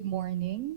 good morning.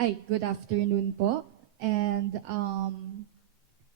Good afternoon po. And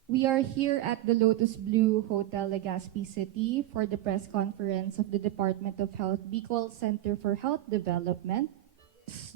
we are here at the Lotus Blue Hotel Legazpi City for the press conference of the Department of Health Bicol Center for Health Development,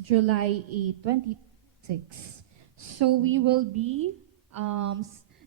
July 8, 2026. So we will be,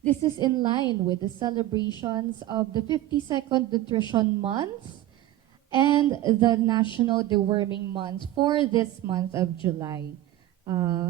this is in line with the celebrations of the 52nd Nutrition Month and the National Deworming Month for this month of July.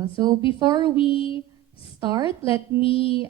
So before we start, let me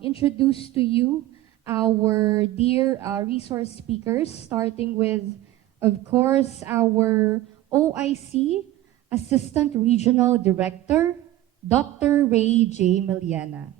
introduce to you our dear resource speakers, starting with, of course, our OIC Assistant Regional Director, Dr. Ray J. Miliana.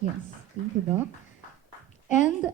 Yes, thank you, Doc. And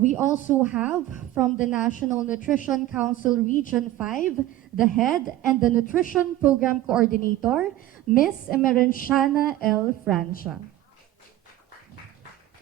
we also have from the National Nutrition Council Region 5, the head and the Nutrition Program Coordinator, Ms. Emerenciana L. Francia.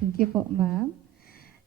Thank you po, ma'am.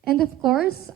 And of course,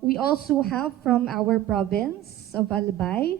we also have from our province of Albay,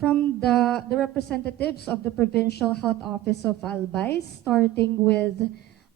from the representatives of the Provincial Health Office of Albay, starting with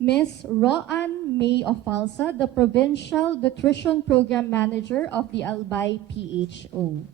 Ms. Roan May Ofalsa, the Provincial Nutrition Program Manager of the Albay PHO.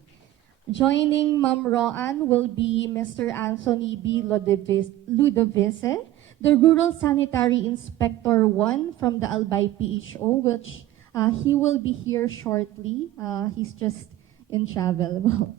Joining Ma'am Roan will be Mr. Anthony B. Ludovice, the Rural Sanitary Inspector 1 from the Albay PHO, which he will be here shortly. He's just in travel.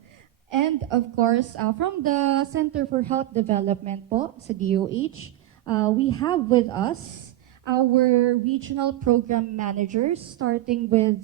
And of course, from the Center for Health Development po, sa DOH, we have with us our regional program managers, starting with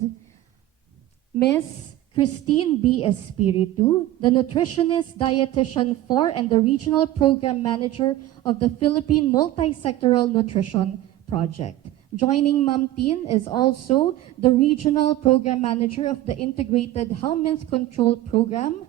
Ms. Christine B. Espiritu, the nutritionist dietitian 4 and the regional program manager of the Philippine Multi-Sectoral Nutrition Project. Joining Ma'am Tin is also the regional program manager of the Integrated Helminth Control Program,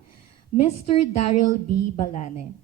Mr. Daryl B. Balane.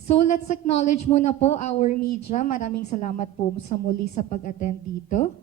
So let's acknowledge muna po our media. Maraming salamat po sa muli sa pag-attend dito.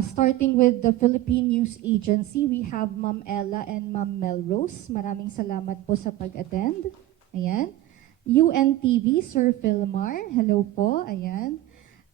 Starting with the Philippine News Agency, we have Ma'am Ella and Ma'am Melrose. Maraming salamat po sa pag-attend. Ayan. UNTV, Sir Philmar. Hello po. Ayan.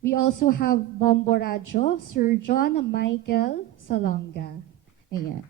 We also have Bombo Radio, Sir John Michael Salonga. Ayan.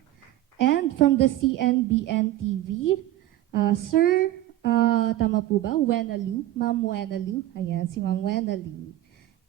And from the CNBN TV, Sir tama po ba? Wenalu, Ma'am Wenalu. Ayan, si Ma'am Wenalu.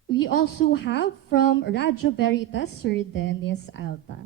We also have from Radyo Veritas, Sir Dennis Alta.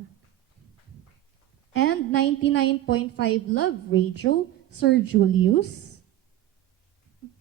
And 99.5 Love Radio, Sir Julius.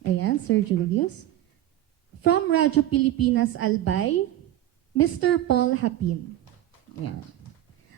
Ayan, Sir Julius. From Radyo Pilipinas Albay, Mr. Paul Hapin. Ayan.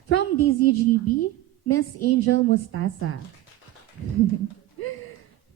From DZGB, Miss Angel Mustasa.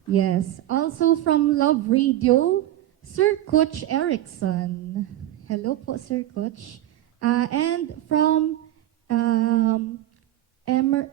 Yes, also from Love Radio, Sir Coach Erickson. Hello po, Sir Coach. And from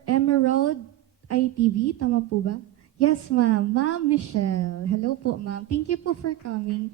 Emerald ITV, tama po ba? Yes, ma'am. Ma'am Michelle. Hello po, ma'am. Thank you po for coming.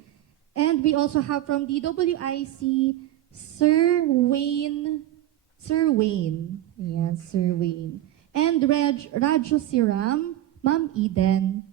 And we also have from DWIC, Sir Wayne. Sir Wayne. Yes, Sir Wayne. And Radyo Siram, Ma'am Eden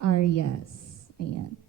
Arias. Ayan.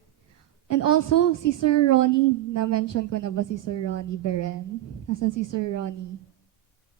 And also, si Sir Ronnie, na-mention ko na ba si Sir Ronnie Beren? Nasaan si Sir Ronnie?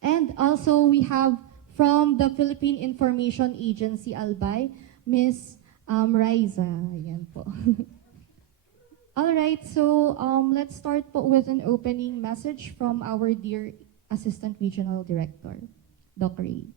And also, we have from the Philippine Information Agency Albay, Miss Riza. Ayan po. Alright, so let's start po with an opening message from our dear Assistant Regional Director, Doc Ray.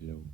Hello.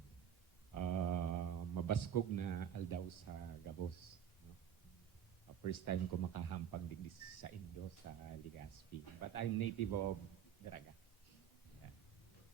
Mabaskog na aldaw sa Gabos. No? First time ko makahampang digdi sa Indo, sa Legazpi. But I'm native of Daraga. Yeah.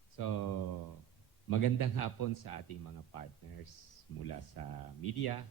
So, magandang hapon sa ating mga partners mula sa media,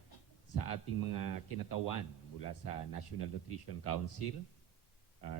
sa ating mga kinatawan mula sa National Nutrition Council,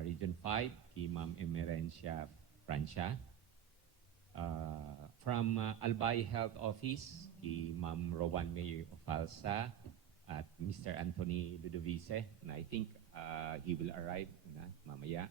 Region 5, kay Ma'am Emerencia Francia. From Albay Health Office, kay Ma'am Rowan May Ofalsa at Mr. Anthony Ludovice, and I think he will arrive na mamaya.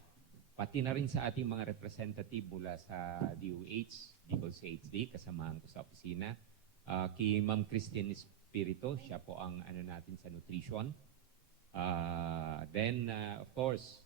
pati na rin sa ating mga representative mula sa DOH, DOCHD, kasamahan ko sa opisina. Kay Ma'am Christine Espirito, siya po ang ano natin sa nutrition. Then, of course,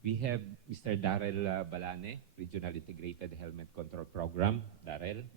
we have Mr. Darrell Balane, Regional Integrated Helmet Control Program, Darrell.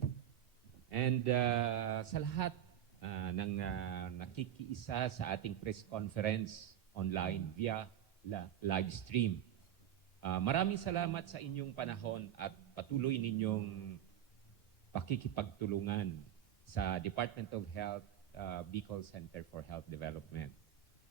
And sa lahat ng nakikiisa sa ating press conference online via live stream. Maraming salamat sa inyong panahon at patuloy ninyong pakikipagtulungan sa Department of Health, Bicol Center for Health Development.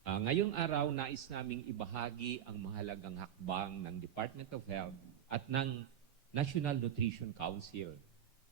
Ngayong araw, nais naming ibahagi ang mahalagang hakbang ng Department of Health at ng National Nutrition Council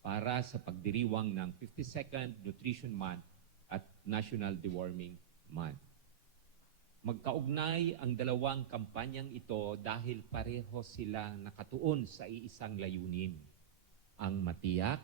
para sa pagdiriwang ng 52nd Nutrition Month at National Deworming Month. Magkaugnay ang dalawang kampanyang ito dahil pareho sila nakatuon sa iisang layunin, ang matiyak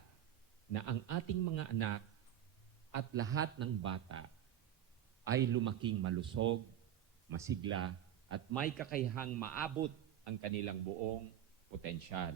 na ang ating mga anak at lahat ng bata ay lumaking malusog, masigla at may kakayahang maabot ang kanilang buong potensyal.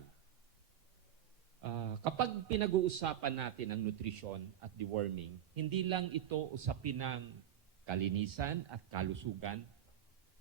Kapag pinag-uusapan natin ang nutrisyon at deworming, hindi lang ito usapin ng kalinisan at kalusugan,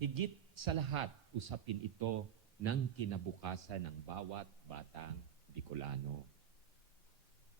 higit sa lahat usapin ito ng kinabukasan ng bawat batang Bicolano.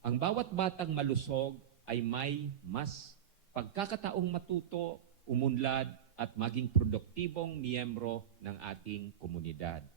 Ang bawat batang malusog ay may mas pagkakataong matuto, umunlad at maging produktibong miyembro ng ating komunidad.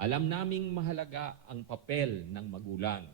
Alam naming mahalaga ang papel ng magulang,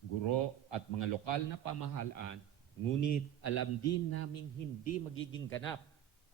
guro at mga lokal na pamahalaan. Ngunit alam din naming hindi magiging ganap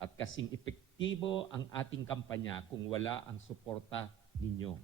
at kasing epektibo ang ating kampanya kung wala ang suporta ninyo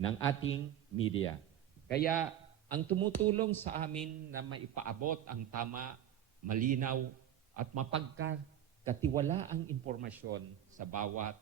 ng ating media. Kaya ang tumutulong sa amin na maipaabot ang tama, malinaw at mapagkatiwalaang impormasyon sa bawat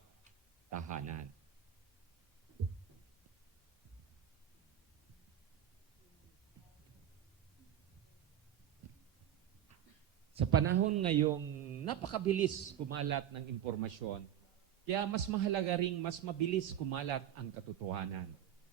tahanan. Sa panahon ngayong napakabilis kumalat ng impormasyon, kaya mas mahalaga ring mas mabilis kumalat ang katotohanan.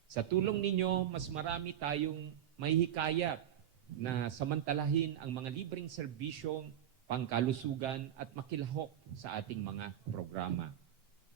Sa tulong ninyo, mas marami tayong mahihikayat na samantalahin ang mga libreng serbisyong pangkalusugan at makilahok sa ating mga programa.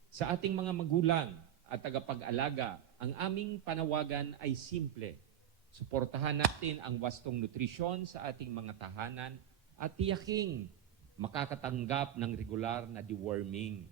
Sa ating mga magulang at tagapag-alaga, ang aming panawagan ay simple. Suportahan natin ang wastong nutrisyon sa ating mga tahanan at tiyaking makakatanggap ng regular na deworming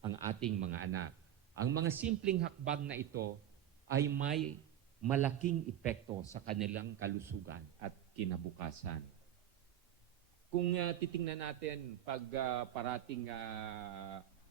ang ating mga anak. Ang mga simpleng hakbang na ito ay may malaking epekto sa kanilang kalusugan at kinabukasan. Kung titingnan natin pag parating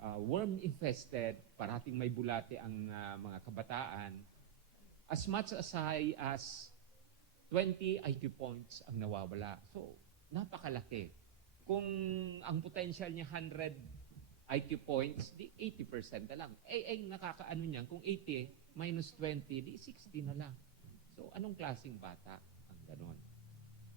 worm-infested, parating may bulate ang mga kabataan, as much as high as 20 IQ points ang nawawala. So, napakalaki. Kung ang potential niya 100 IQ points, di 80% na lang. Nakakaano niyan, kung 80 minus 20, di 60 na lang. So, anong klaseng bata ang ganon?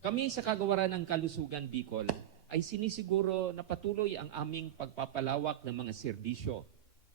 Kami sa Kagawaran ng Kalusugan Bicol ay sinisiguro na patuloy ang aming pagpapalawak ng mga serbisyo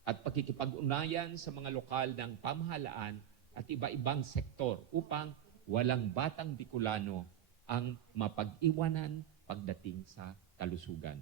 at pakikipag-unayan sa mga lokal ng pamahalaan at iba-ibang sektor upang walang batang Bicolano ang mapag-iwanan pagdating sa kalusugan.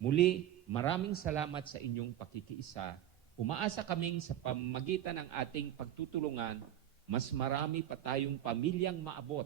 Muli, maraming salamat sa inyong pakikiisa. Umaasa kaming sa pamamagitan ng ating pagtutulungan, mas marami pa tayong pamilyang maabot,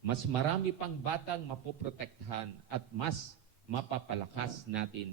mas marami pang batang mapoprotektahan at mas mapapalakas natin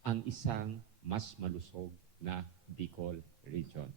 ang isang mas malusog na Bicol Region.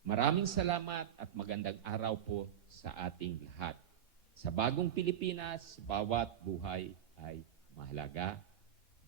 Maraming salamat at magandang araw po sa ating lahat. Sa bagong Pilipinas, bawat buhay ay mahalaga.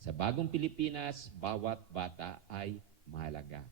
Sa bagong Pilipinas, bawat bata ay mahalaga.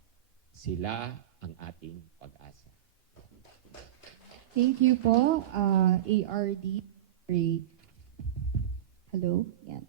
Sila ang ating pag-asa. Thank you po, ARD. Hello? Yan.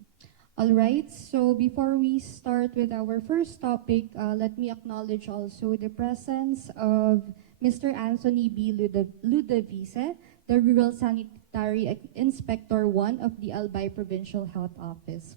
All right, so before we start with our first topic, let me acknowledge also the presence of Mr. Anthony B. Ludavice, the Rural Sanitary Inspector 1 of the Albay Provincial Health Office,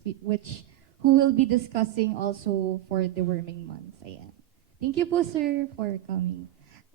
who will be discussing also for the worming month. Ayan. Thank you po, sir, for coming.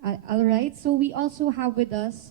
All right, so we also have with us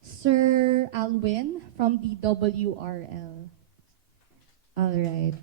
Sir Alwin from the WRL. All right.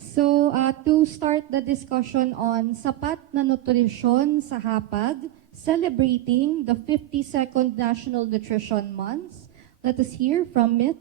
So, to start the discussion on sapat na nutrisyon sa hapag, celebrating the 52nd National Nutrition Month, let us hear from Ms.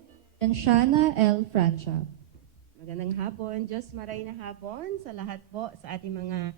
Shana L. Francia. Magandang hapon, Diyos maray na hapon sa lahat po, sa ating mga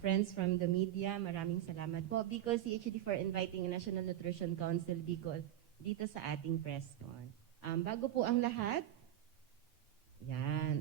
friends from the media. Maraming salamat po, Bicol CHD, for inviting National Nutrition Council Bicol dito sa ating press con. Bago po ang lahat, yan,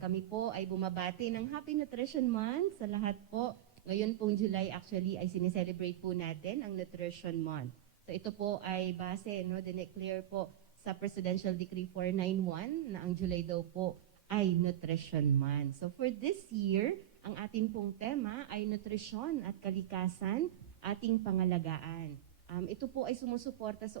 kami po ay bumabati ng Happy Nutrition Month sa lahat po. Ngayon pong July actually ay sineselebrate po natin ang Nutrition Month. So ito po ay base, dineclare po sa Presidential Decree 491 na ang July daw po ay Nutrition Month. So for this year, ang ating pong tema ay nutrisyon at kalikasan, ating pangalagaan. Ito po ay sumusuporta sa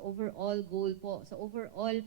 overall goal po, sa overall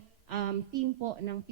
theme po ng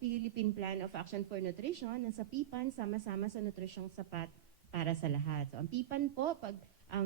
Philippine Plan of Action for Nutrition na sa PIPAN, sama-sama sa nutrisyong sapat para sa lahat. So ang PIPAN po,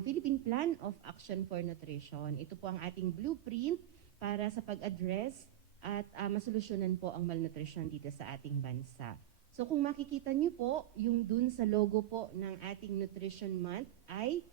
Philippine Plan of Action for Nutrition. Ito po ang ating blueprint para sa pag-address at masolusyonan po ang malnutrition dito sa ating bansa. So kung makikita niyo po, yung dun sa logo po ng ating Nutrition Month ay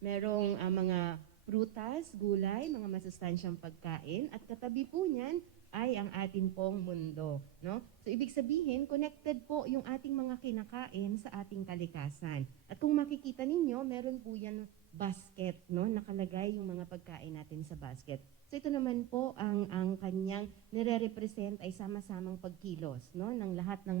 merong mga prutas, gulay, mga masustansyang pagkain, at katabi po niyan ay ang ating pong mundo. No? So ibig sabihin, connected po yung ating mga kinakain sa ating kalikasan. At kung makikita ninyo, meron po yan basket, no? Nakalagay yung mga pagkain natin sa basket. So ito naman po ang kanyang nire-represent ay sama-samang pagkilos, no, ng lahat ng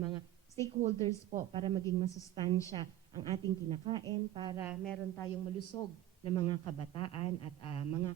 mga stakeholders po para maging masustansya ang ating kinakain, para meron tayong malusog na mga kabataan at mga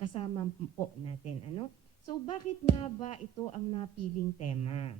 kasama po natin. Ano? So bakit nga ba ito ang napiling tema?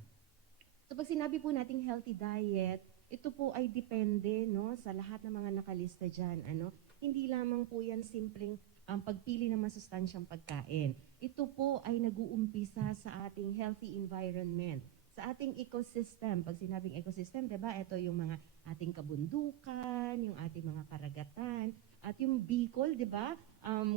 So pag sinabi po nating healthy diet, ito po ay depende, no, sa lahat ng mga nakalista dyan. Ano? Hindi lamang po yan simpleng pagpili ng masustansyang pagkain. Ito po ay nag-uumpisa sa ating healthy environment, sa ating ecosystem. Pag sinabing ecosystem, diba, ito yung mga ating kabundukan, yung ating mga karagatan, at yung Bicol, diba,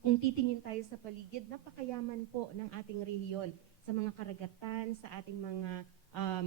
kung titingin tayo sa paligid, napakayaman po ng ating rehiyon sa mga karagatan, sa ating mga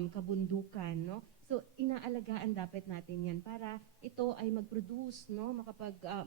kabundukan, no? So, inaalagaan dapat natin yan para ito ay mag-produce, no?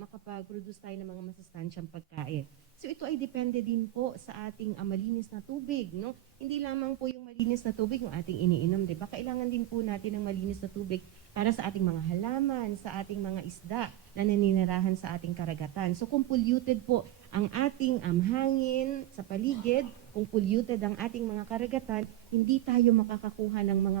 Makapag-produce tayo ng mga masustansyang pagkain. So, ito ay depende din po sa ating malinis na tubig, no? Hindi lamang po yung malinis na tubig yung ating iniinom, di ba? Kailangan din po natin ng malinis na tubig para sa ating mga halaman, sa ating mga isda na naninirahan sa ating karagatan. So, kung polluted po ang ating hangin sa paligid, kung polluted ang ating mga karagatan, hindi tayo makakakuha ng mga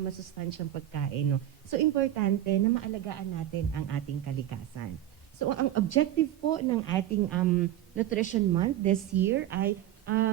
masustansyang pagkain. No? So, importante na maalagaan natin ang ating kalikasan. So, ang objective po ng ating Nutrition Month this year ay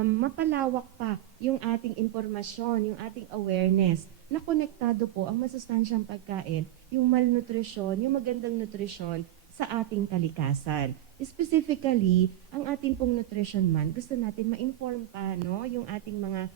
mapalawak pa yung ating impormasyon, yung ating awareness na konektado po ang masustansyang pagkain, yung malnutrisyon, yung magandang nutrisyon sa ating kalikasan. Specifically, ang ating pong Nutrition Month, gusto natin ma-inform pa, no, yung ating mga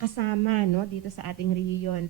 kasama, no, dito sa ating rehiyon.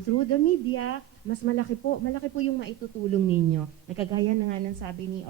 Through the media, mas malaki po yung maitutulong ninyo. Nakagaya na nga ng sabi ni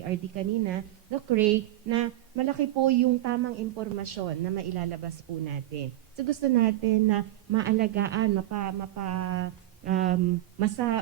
ARD kanina, Doc Ray, na malaki po yung tamang impormasyon na mailalabas po natin. So gusto natin na maalagaan,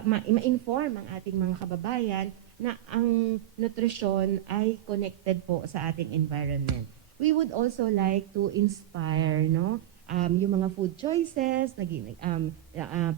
ma-inform ang ating mga kababayan na ang nutrisyon ay connected po sa ating environment. We would also like to inspire, no, yung mga food choices na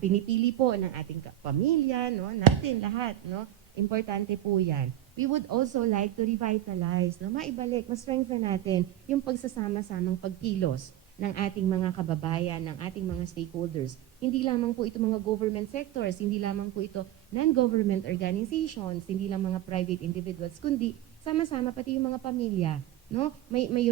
pinipili po ng ating pamilya, no, natin lahat, no. Importante po 'yan. We would also like to revitalize, no, maibalik, ma-strengthen natin yung pagsasama-samang pagkilos ng ating mga kababayan, ng ating mga stakeholders. Hindi lamang po ito mga government sectors, hindi lamang po ito non-government organizations, hindi lang mga private individuals, kundi sama-sama pati yung mga pamilya. No? May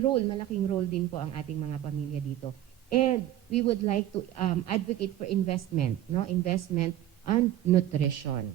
role, malaking role din po ang ating mga pamilya dito. And we would like to advocate for investment, no? Investment on nutrition.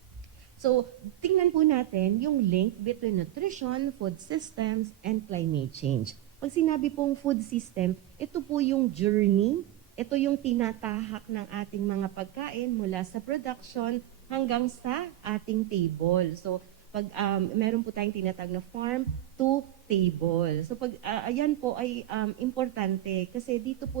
So, tingnan po natin yung link between nutrition, food systems, and climate change. Pag sinabi pong food system, ito po yung journey, ito yung tinatahak ng ating mga pagkain mula sa production hanggang sa ating table. So, pag meron po tayong tinatawag na farm to table. So, pag ayan po ay importante kasi dito po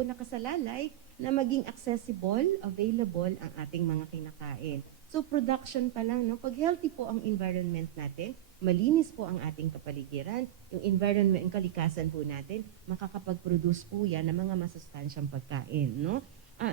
nakasalalay na maging accessible, available ang ating mga kinakain. So, production pa lang, no? Pag healthy po ang environment natin, malinis po ang ating kapaligiran, yung environment, yung kalikasan po natin, makakapag-produce po yan ng mga masustansyang pagkain, no?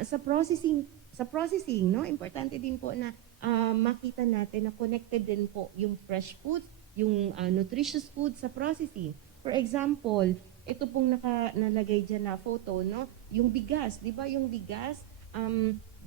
Sa processing, no, importante din po na makita natin na connected din po yung fresh food, yung nutritious food sa processing. For example, ito pong nalagay dyan na photo, no? Yung bigas, di ba yung bigas,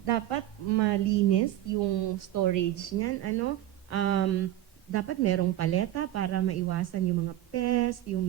dapat malinis yung storage niyan, dapat merong paleta para maiwasan yung mga pest, yung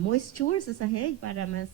moisture sa sahig para mas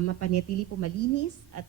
mapanatili po malinis at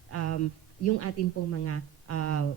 yung ating pong mga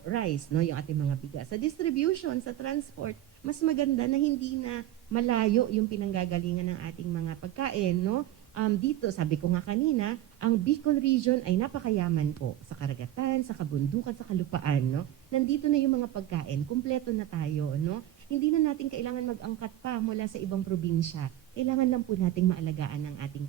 rice, no, yung ating mga bigas. Sa distribution, sa transport, mas maganda na hindi na malayo yung pinanggagalingan ng ating mga pagkain, no? Dito, sabi ko nga kanina, ang Bicol region ay napakayaman po sa karagatan, sa kabundukan, sa kalupaan, no? Nandito na yung mga pagkain, kumpleto na tayo, no? Hindi na natin kailangan mag-angkat pa mula sa ibang probinsya. Kailangan lang po nating maalagaan ang ating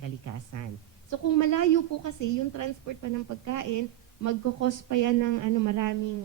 kalikasan. So kung malayo po kasi yung transport pa ng pagkain, magkakos pa yan ng maraming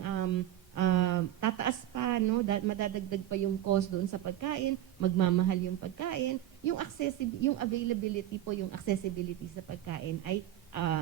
tataas pa, no? Madadagdag pa yung cost doon sa pagkain, magmamahal yung pagkain, yung availability po, yung accessibility sa pagkain ay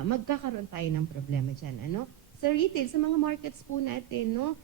magkakaroon tayo ng problema diyan, ano? Sa retail, sa mga markets po natin, no?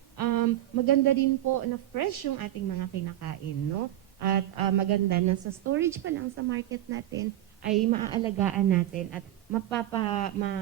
Maganda rin po na fresh yung ating mga kinakain, no? At maganda na sa storage pa lang sa market natin ay maaalagaan natin at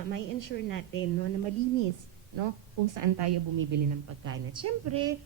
may ensure natin, no, na malinis, no, kung saan tayo bumibili ng pagkain. At syempre,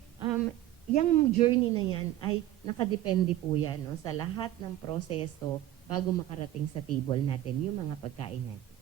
yung journey na yan ay nakadepende po yan, no, sa lahat ng proseso bago makarating sa table natin yung mga pagkain natin.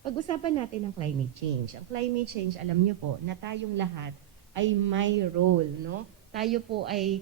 Pag-usapan natin ang climate change. Ang climate change, alam niyo po, na tayong lahat ay may role, no? Tayo po ay,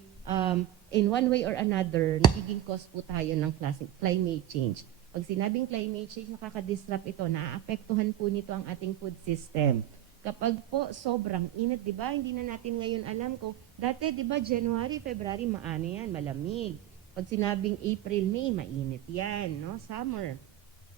in one way or another, nagiging cause po tayo ng climate change. Pag sinabing climate change, nakaka-disrupt ito, naaapektuhan po nito ang ating food system. Kapag po sobrang init, di ba? Hindi na natin ngayon alam kung, dati, di ba, January, February, maano yan, malamig. Pag sinabing April, May, mainit yan, no? Summer.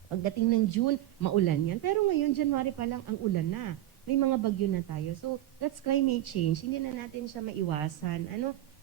Pagdating ng June, maulan yan. Pero ngayon, January pa lang, ang ulan na. May mga bagyo na tayo. So, that's climate change. Hindi na natin siya maiwasan.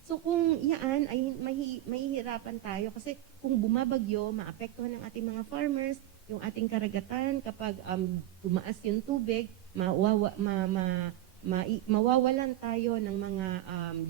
So, kung yan, ay mahihirapan tayo. Kasi kung bumabagyo, maapektuhan ng ating mga farmers, yung ating karagatan, kapag tumaas yung tubig, mawawalan tayo ng mga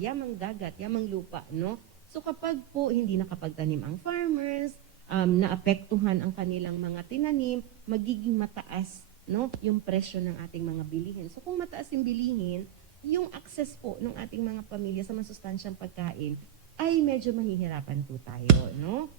yamang dagat, yamang lupa, no? So kapag po hindi nakapagtanim ang farmers, naapektuhan ang kanilang mga tinanim, magiging mataas, no, yung presyo ng ating mga bilihin. So kung mataas yung bilihin, yung access po ng ating mga pamilya sa masustansyang pagkain ay medyo mahihirapan po tayo, no?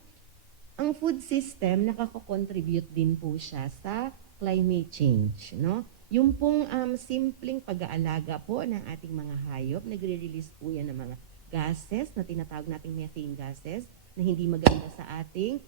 Ang food system nakako-contribute din po siya sa climate change, no? Yung pong simpleng pag-aalaga po ng ating mga hayop, nagre-release po yan ng mga gases na tinatawag nating methane gases na hindi maganda sa ating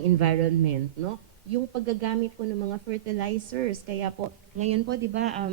environment, no? Yung paggagamit po ng mga fertilizers, kaya po ngayon po 'di ba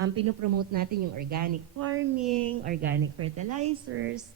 pinopromote natin yung organic farming, organic fertilizers,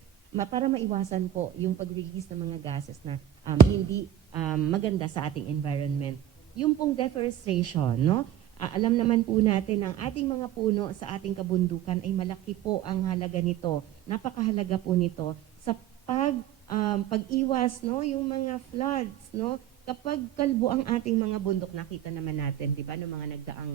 para maiwasan po yung pag-release ng mga gases na hindi maganda sa ating environment. Yung pong deforestation, no? Alam naman po natin ang ating mga puno sa ating kabundukan ay malaki po ang halaga nito. Napakahalaga po nito sa pag-iwas, no, yung mga floods, no? Kapag kalbo ang ating mga bundok, nakita naman natin, 'di ba, no, mga nagdaang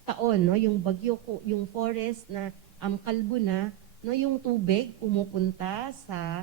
taon, no, yung bagyo, yung forest na kalbo na, no, yung tubig pumupunta sa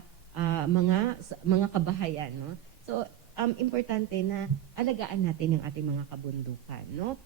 mga kabahayan, no? So importante na alagaan natin ang ating mga kabundukan, no?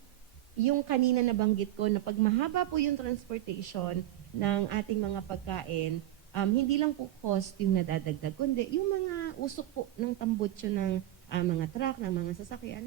Yung kanina nabanggit ko na pag mahaba po yung transportation ng ating mga pagkain, hindi lang po cost yung nadadagdag, kundi yung mga usok po ng tambutso ng mga truck, ng mga sasakyan,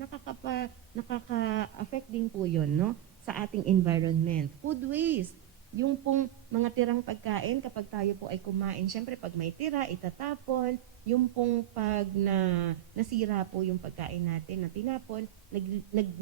nakaka-affect din po yun, no, sa ating environment. Food waste. yung pong mga tirang pagkain, kapag tayo po ay kumain, syempre pag may tira, itatapon. Yung pong pag nasira po yung pagkain natin na tinapon,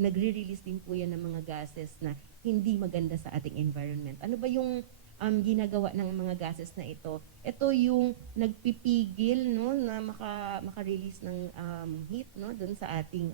nagre-release din po yan ng mga gases na hindi maganda sa ating environment. Ano ba yung ginagawa ng mga gases na ito? Ito yung nagpipigil, no, na maka-release ng heat, no, doon sa ating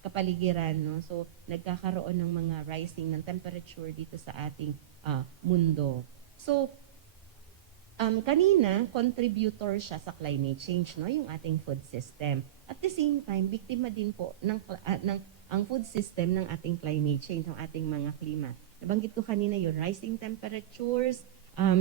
kapaligiran, no. So nagkakaroon ng mga rising ng temperature dito sa ating mundo. So kanina contributor siya sa climate change, no, yung ating food system. At the same time, biktima din po ng ang food system ng ating climate change, ng ating mga klima. Nabanggit ko kanina yung rising temperatures.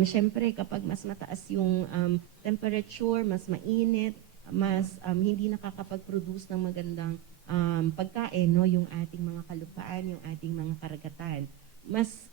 Syempre, kapag mas mataas yung temperature, mas mainit, mas hindi nakakapag-produce ng magandang pagkain, no, yung ating mga kalupaan, yung ating mga karagatan. Mas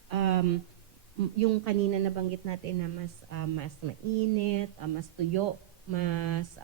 yung kanina nabanggit natin na mas mainit, mas tuyo, mas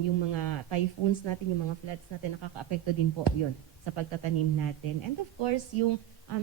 yung mga typhoons natin, yung mga floods natin, nakaka-apekto din po yun sa pagtatanim natin. And of course, yung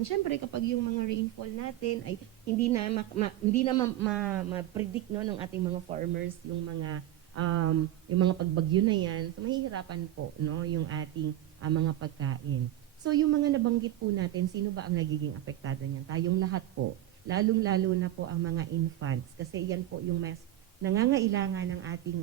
syempre kapag yung mga rainfall natin ay hindi na ma-predict, no, ng ating mga farmers yung mga pagbagyo na yan, so mahihirapan po, no, yung ating mga pagkain. So yung mga nabanggit po natin, sino ba ang nagiging apektado niyan? Tayong lahat po. Lalong-lalo na po ang mga infants kasi yan po yung mas nangangailangan ng ating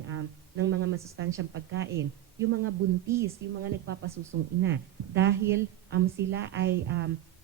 ng mga masustansyang pagkain. Yung mga buntis, yung mga nagpapasusong ina dahil sila ay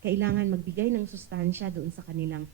kailangan magbigay ng sustansya doon sa kanilang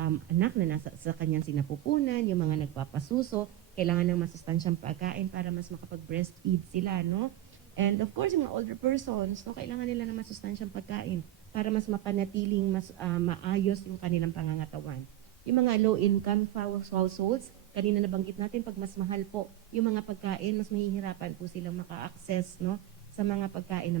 anak na nasa sa kanyang sinapupunan, yung mga nagpapasuso, kailangan ng masustansyang pagkain para mas makapag-breastfeed sila, no? And of course, yung mga older persons, no, kailangan nila ng masustansyang pagkain para mas mapanatiling mas maayos yung kanilang pangangatawan. Yung mga low-income households, kanina nabanggit natin, pag mas mahal po yung mga pagkain, mas mahihirapan po silang maka-access, no, sa mga pagkain na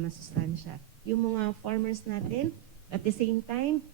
masustansya. Yung mga farmers natin, at the same time,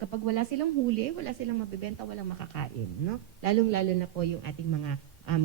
kapag wala silang huli, wala silang mabibenta, walang makakain, no? Lalong-lalo na po yung ating mga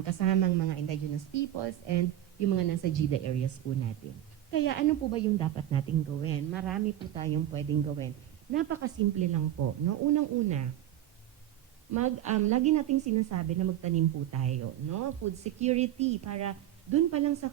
kasamang mga indigenous peoples and yung mga nasa GIDA areas po natin. Kaya ano po ba yung dapat nating gawin? Marami po tayong pwedeng gawin. Napakasimple lang po, no? Unang-una, lagi nating sinasabi na magtanim po tayo, no? Food security para dun pa lang sa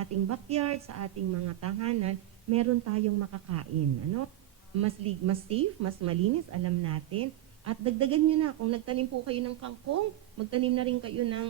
ating backyard, sa ating mga tahanan, meron tayong makakain, ano? Mas safe, mas malinis, alam natin. At dagdagan nyo na, kung nagtanim po kayo ng kangkong, magtanim na rin kayo ng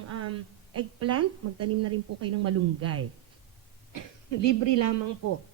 eggplant, magtanim na rin po kayo ng malunggay. Libre lamang po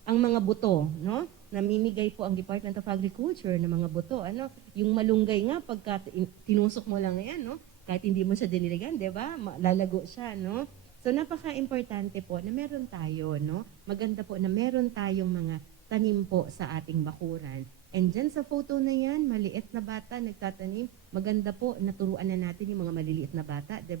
ang mga buto, no? Namimigay po ang Department of Agriculture ng mga buto, ano? Yung malunggay nga, pagka tinusok mo lang yan, no? Kahit hindi mo siya diniligan, di ba? Lalago siya, no? So napaka-importante po na meron tayo, no? Maganda po na meron tayong mga tanim po sa ating bakuran. And dyan sa photo na yan, maliit na bata nagtatanim, maganda po naturuan na natin yung mga maliliit na bata, 'di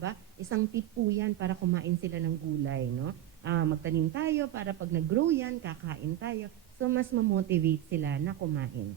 ba? Isang tip po yan para kumain sila ng gulay, no? Magtanim tayo para pag nag-grow yan, kakain tayo. So mas ma-motivate sila na kumain.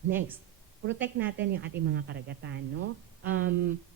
Next, protect natin yung ating mga karagatan, no?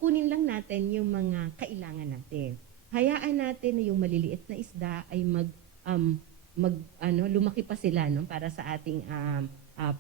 Kunin lang natin yung mga kailangan natin. Hayaan natin na yung maliliit na isda ay lumaki pa sila, no, para sa ating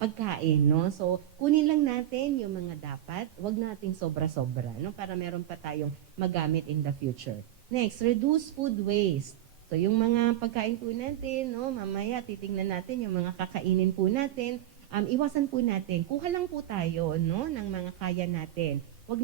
pagkain, no. So kunin lang natin yung mga dapat, wag nating sobra-sobra, no, para meron pa tayong magamit in the future. Next, reduce food waste. So yung mga pagkain po natin, no, mamaya titingnan natin yung mga kakainin po natin, iwasan po natin. Kuha lang po tayo, no, ng mga kaya natin. Wag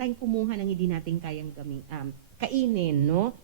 tayong kumuha ng hindi natin kayang kainin, no?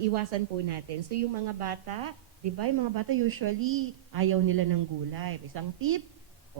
Iwasan po natin. So yung mga bata, 'di ba? Yung mga bata usually ayaw nila ng gulay. Isang tip,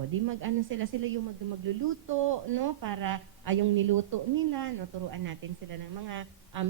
di sila yung magluluto, no? Para yung niluto nila, no, turuan natin sila ng mga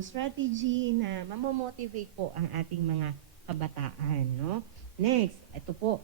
strategy na mamomotivate po ang ating mga kabataan, no? Next, ito po,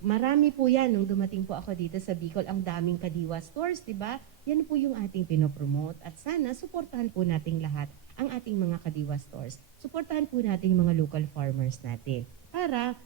marami po yan nung dumating po ako dito sa Bicol, ang daming Kadiwa stores, 'di ba? Yan po yung ating pinopromote at sana suportahan po nating lahat ang ating mga Kadiwa stores. Suportahan po natin yung mga local farmers natin para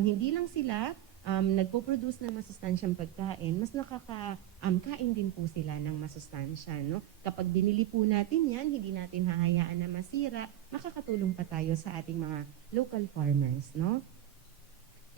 hindi lang sila nagpo-produce ng masustansyang pagkain, mas nakakain din po sila ng masustansya, no? Kapag binili po natin yan, hindi natin hahayaan na masira, makakatulong pa tayo sa ating mga local farmers, no?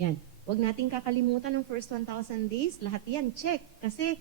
Yan. Huwag nating kakalimutan ng first 1,000 days, lahat yan, check. Kasi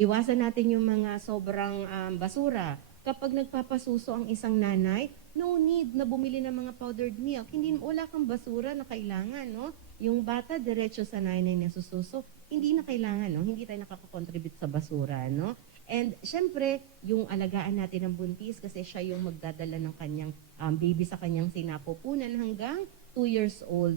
iwasan natin yung mga sobrang basura. Kapag nagpapasuso ang isang nanay, no need na bumili ng mga powdered milk. Hindi, wala kang basura na kailangan, no? Yung bata, diretso sa nanay na sususo, hindi na kailangan, no? Hindi tayo nakaka-contribute sa basura, no? And syempre, yung alagaan natin ng buntis kasi siya yung magdadala ng kanyang baby sa kanyang sinapupunan hanggang 2 years old,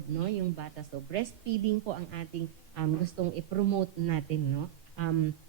no? Yung bata. So breastfeeding po ang ating gustong i-promote natin, no?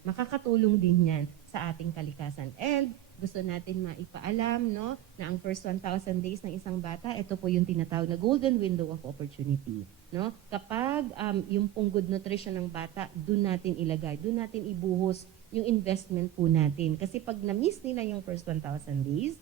Makakatulong din yan sa ating kalikasan. And gusto natin maipaalam, no, na ang first 1,000 days ng isang bata, ito po yung tinatawag na golden window of opportunity, no? Kapag yung pong good nutrition ng bata, doon natin ilagay, doon natin ibuhos yung investment po natin. Kasi pag na-miss nila yung first 1,000 days,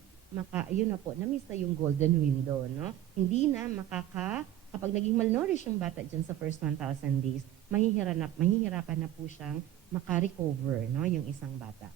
yun na po, na-miss na yung golden window, no? Hindi na kapag naging malnourished yung bata dyan sa first 1,000 days, mahihirapan na po siyang makarecover, no, yung isang bata.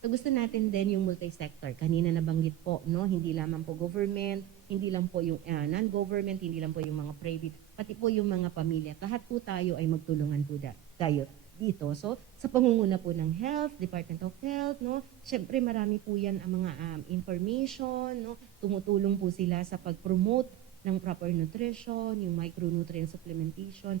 So gusto natin din yung multi-sector. Kanina nabanggit po, no, hindi lamang po government, hindi lang po yung non-government, hindi lang po yung mga private, pati po yung mga pamilya. Lahat po tayo ay magtulungan po tayo dito. So sa pangunguna po ng Health, Department of Health, no, syempre marami po yan ang mga information, no, tumutulong po sila sa pag-promote ng proper nutrition, yung micronutrient supplementation,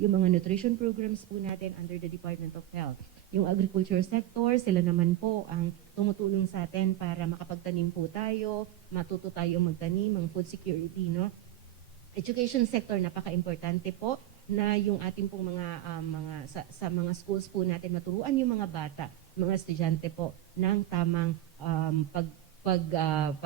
yung mga nutrition programs po natin under the Department of Health. Yung agriculture sector, sila naman po ang tumutulong sa atin para makapagtanim po tayo, matuto tayo magtanim, ang food security, no? Education sector, napaka-importante po na yung ating pong sa mga schools po natin maturuan yung mga bata, mga estudyante po ng tamang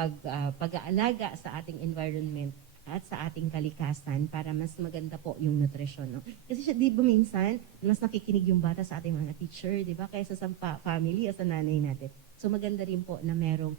pag-aalaga sa ating environment at sa ating kalikasan para mas maganda po yung nutrition, no? Kasi di ba minsan, mas nakikinig yung bata sa ating mga teacher, di ba? Kaysa sa family o sa nanay natin. So maganda rin po na merong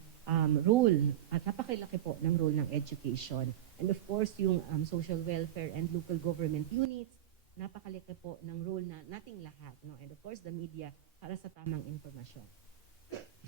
role at napakilaki po ng role ng education. And of course, yung social welfare and local government units, napakalaki po ng role na nating lahat, no? And of course, the media para sa tamang informasyon.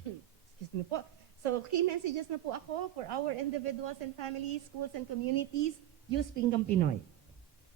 Excuse me po. So, key messages na po ako for our individuals and families, schools and communities, use Pinggang Pinoy.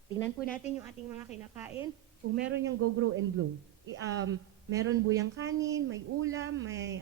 Tingnan po natin yung ating mga kinakain. Kung meron yung Go Grow and Bloom. Meron buyang kanin, may ulam, may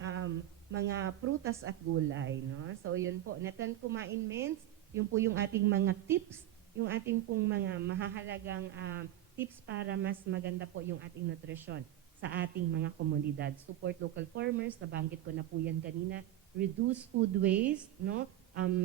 mga prutas at gulay, no? So, yun po. Natan kumain means, yun po yung ating mga tips, yung ating pong mga mahahalagang tips para mas maganda po yung ating nutrisyon sa ating mga komunidad. Support local farmers, nabanggit ko na po yan kanina. Reduce food waste, no?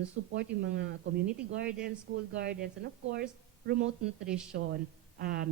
Support yung mga community gardens, school gardens, and of course, promote nutrition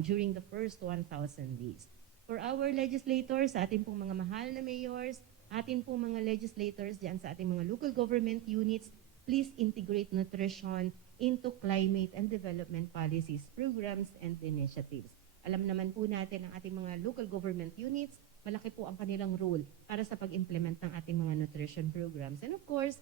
during the first 1,000 days. For our legislators, sa ating pong mga mahal na mayors, ating pong mga legislators diyan sa ating mga local government units, please integrate nutrition into climate and development policies, programs, and initiatives. Alam naman po natin ang ating mga local government units, malaki po ang kanilang role para sa pag-implement ng ating mga nutrition programs. And of course,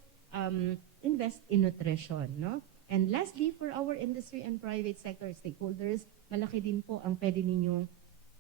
invest in nutrition, no? And lastly, for our industry and private sector stakeholders, malaki din po ang pwede ninyong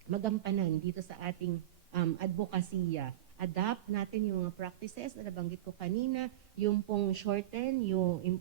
magampanan dito sa ating advokasya. Adapt natin yung mga practices na nabanggit ko kanina, yung pong shorten yung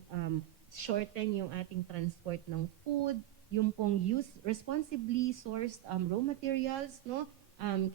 ating transport ng food, yung pong use responsibly sourced raw materials, no?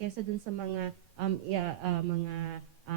Kesa dun sa mga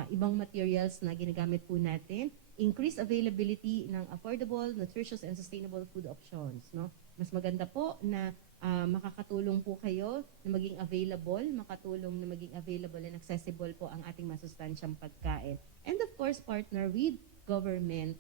ibang materials na ginagamit po natin, increase availability ng affordable, nutritious, and sustainable food options, no? Mas maganda po na makakatulong po kayo na maging available, makatulong na maging available and accessible po ang ating masustansyang pagkain. And of course, partner with government,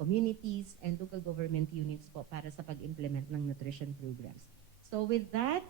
communities, and local government units po para sa pag-implement ng nutrition programs. So with that,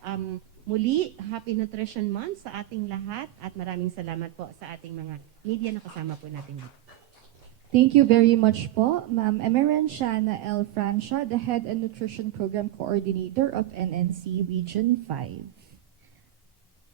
muli, Happy Nutrition Month sa ating lahat at maraming salamat po sa ating mga media na kasama po natin dito. Thank you very much po, Ma'am Emeran Shana L. Francia, the Head and Nutrition Program Coordinator of NNC Region 5.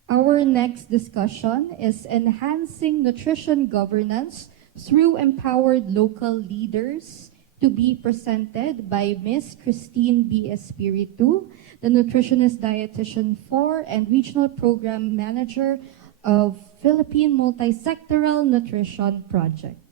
Our next discussion is enhancing nutrition governance through empowered local leaders, to be presented by Ms. Christine B. Espiritu, the Nutritionist Dietitian 4 and Regional Program Manager of Philippine Multisectoral Nutrition Project.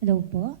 Hello po.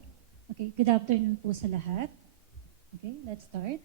Okay, good afternoon po sa lahat. Okay, let's start.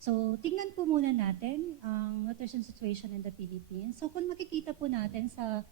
So, tingnan po muna natin ang nutrition situation in the Philippines. So, kung makikita po natin sa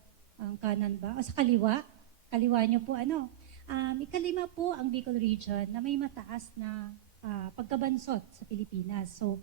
kanan ba, o sa kaliwa nyo po ikalima po ang Bicol region na may mataas na pagkabansot sa Pilipinas. So,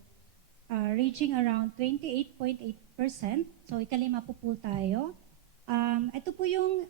reaching around 28.8%. So, ikalima po tayo. Ito po yung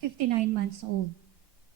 59 months old.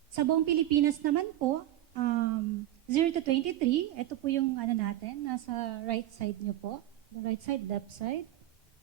Sa buong Pilipinas naman po, 0 to 23, ito po yung natin, nasa right side nyo po. The right side, left side.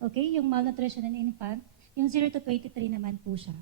Okay, yung malnutrition in infant. Yung 0 to 23 naman po siya.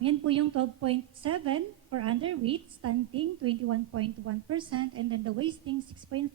Yan po yung 12.7 for underweight, stunting 21.1%, and then the wasting 6.3,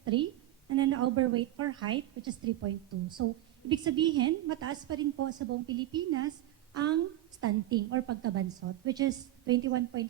and then the overweight for height, which is 3.2. So, ibig sabihin, mataas pa rin po sa buong Pilipinas ang stunting or pagkabansot, which is 21.1%.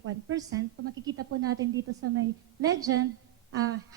Kung makikita po natin dito sa may legend,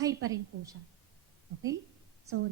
high pa rin po siya. Okay? So,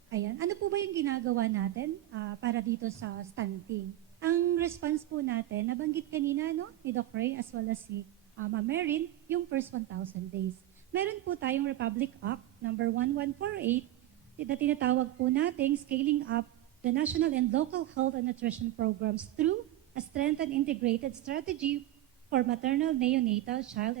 ayan. Ano po ba yung ginagawa natin para dito sa stunting? Ang response po natin, nabanggit kanina ni Doc Ray as well as si Ma'am Marin, yung first 1,000 days. Meron po tayong Republic Act number 1148 na tinatawag po nating scaling up the national and local health and nutrition programs through a strengthened integrated strategy for maternal, neonatal, child,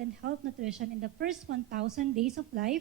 and health nutrition in the first 1,000 days of life,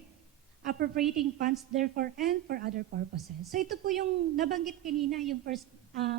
appropriating funds therefore and for other purposes. So ito po yung nabanggit kanina, yung first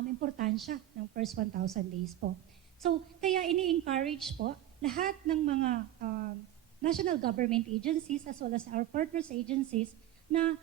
importansya ng first 1,000 days po. So kaya ini-encourage po lahat ng mga national government agencies as well as our partners agencies na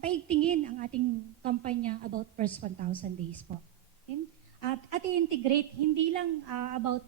paigtingin ang ating kampanya about first 1,000 days po. Okay? At i-integrate hindi lang about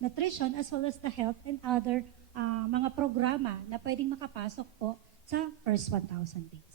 nutrition as well as the health and other mga programa na pwedeng makapasok po sa first 1,000 days.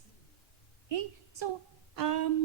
Okay? So,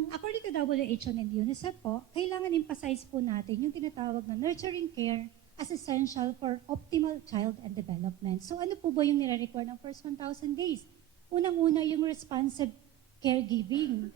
according to WHO and UNICEF po, kailangan emphasize po natin yung tinatawag na nurturing care as essential for optimal child and development. So, ano po ba yung nire-require ng first 1,000 days? Unang-una yung responsive caregiving.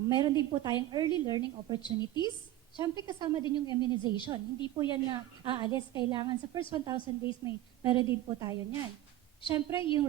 Meron din po tayong early learning opportunities. Siyempre kasama din yung immunization. Hindi po yan na aalis. Kailangan sa first 1,000 days meron din po tayo niyan. Siyempre yung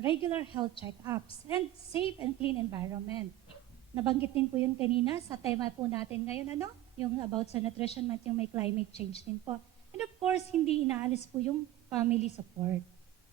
regular health check-ups and safe and clean environment. Nabanggit din po yun kanina sa tema po natin ngayon, yung about sa nutrition month, yung may climate change din po. And of course, hindi inaalis po yung family support.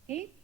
Okay?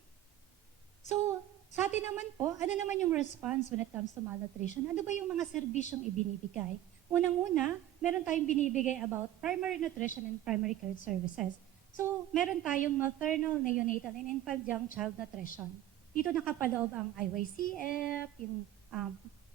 So, sa atin naman po, ano naman yung response when it comes to malnutrition? Ano ba yung mga serbisyong ibinibigay? Unang-una, meron tayong binibigay about primary nutrition and primary care services. So, meron tayong maternal, neonatal, and infant young child nutrition. Dito nakapaloob ang IYCF, yung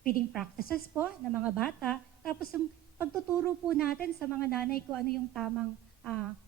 feeding practices po ng mga bata. Tapos yung pagtuturo po natin sa mga nanay ko ano yung tamang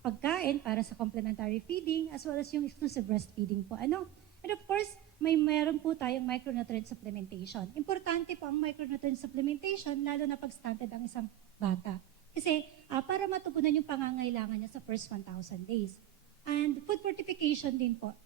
pagkain para sa complementary feeding as well as yung exclusive breastfeeding po. And of course, meron po tayong micronutrient supplementation. Importante po ang micronutrient supplementation, lalo na pag stunted ang isang bata. Kasi para matugunan yung pangangailangan niya sa first 1,000 days. And food fortification din po.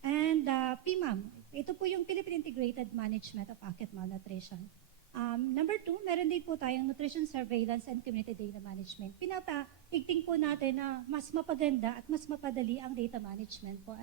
And PMAM, ito po yung Philippine Integrated Management of Acute Malnutrition. Number 2, meron din po tayong nutrition surveillance and community data management. Pinapaigting po natin na mas mapaganda at mas mapadali ang data management po.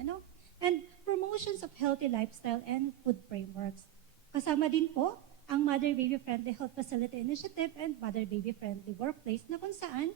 And promotions of healthy lifestyle and food frameworks. Kasama din po ang Mother Baby Friendly Health Facility Initiative and Mother Baby Friendly Workplace na kung saan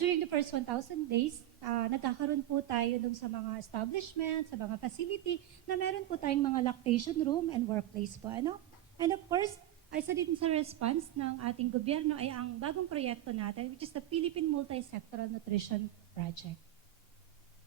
during the first 1,000 days, nagkakaroon po tayo dun sa mga establishment, sa mga facility, na meron po tayong mga lactation room and workplace po. And of course, isa din sa response ng ating gobyerno ay ang bagong proyekto natin, which is the Philippine Multi-Sectoral Nutrition Project.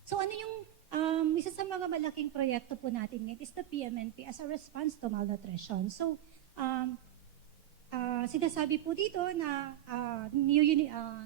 So ano yung isa sa mga malaking proyekto po natin ngayon is the PMNP as a response to malnutrition. So, sinasabi po dito na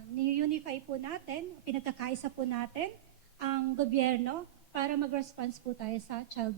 ni-unify po natin, pinagkakaisa po natin ang gobyerno para mag-response po tayo sa child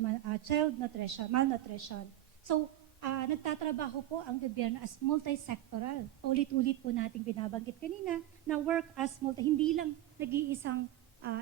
malnutrition. So, nagtatrabaho po ang gobyerno as multi-sectoral. Ulit-ulit po nating binabanggit kanina na work as hindi lang nag-iisang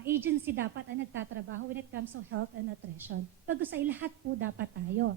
agency dapat ang nagtatrabaho when it comes to health and nutrition. Pag-usay lahat po dapat tayo.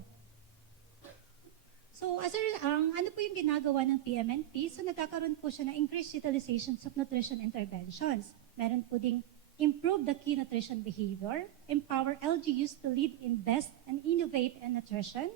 So, ano po yung ginagawa ng PMNP? So, nagkakaroon po siya ng increased utilizations of nutrition interventions. Meron po ding improve the key nutrition behavior, empower LGUs to lead, invest, and innovate in nutrition.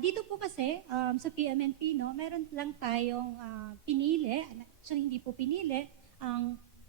Dito po kasi, sa PMNP, no, meron lang tayong pinili, actually hindi po pinili,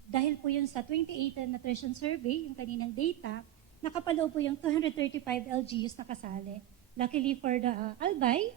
dahil po yun sa 2018 Nutrition Survey, yung kaninang data, nakapaloob po yung 235 LGUs na kasali. Luckily for the Albay,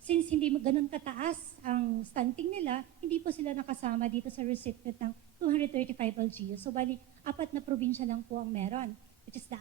since hindi mo ganun kataas ang stunting nila, hindi po sila nakasama dito sa recipient ng 235 LGUs. So bali, 4 na probinsya lang po ang meron, which is the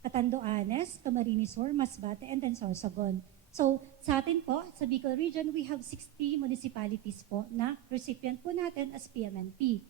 Catanduanes, Camarines Sur, Masbate, and then Sorsogon. So sa atin po, sa Bicol region, we have 60 municipalities po na recipient po natin as PMNP.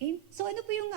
Okay? So ano po yung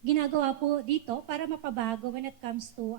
ginagawa po dito para mapabago when it comes to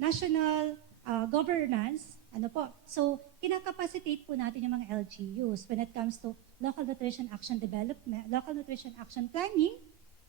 national governance, ano po? So, kinakapacitate po natin yung mga LGUs when it comes to local nutrition action development, local nutrition action planning.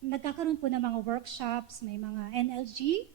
Nagkakaroon po ng mga workshops, may mga NLG,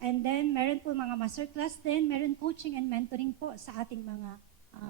and then meron po mga masterclass din, meron coaching and mentoring po sa ating mga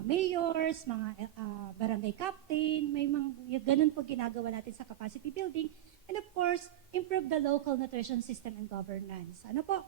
mayors, mga barangay captain, may mga ganun po ginagawa natin sa capacity building. And of course, improve the local nutrition system and governance. Ano po?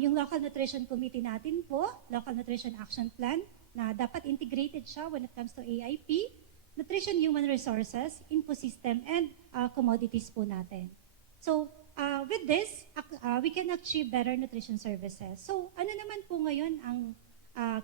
Yung Local Nutrition Committee natin po, Local Nutrition Action Plan, na dapat integrated siya when it comes to AIP, Nutrition Human Resources, Info System, and commodities po natin. So, with this, we can achieve better nutrition services. So, ano naman po ngayon ang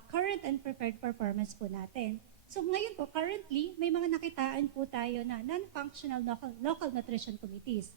current and preferred performance po natin? So, ngayon po, currently, may mga nakitaan po tayo na non-functional local nutrition committees.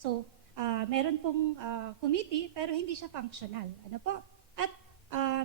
So, meron pong committee pero hindi siya functional. Ano po? At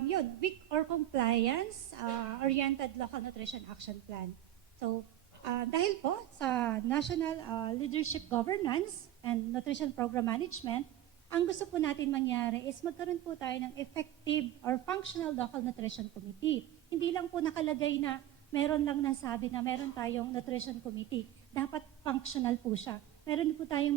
yun, weak or compliance oriented local nutrition action plan. So, dahil po sa National Leadership Governance and Nutrition Program Management, ang gusto po natin mangyari is magkaroon po tayo ng effective or functional local nutrition committee. Hindi lang po nakalagay na meron lang nasabi na meron tayong nutrition committee. Dapat functional po siya. Meron po tayong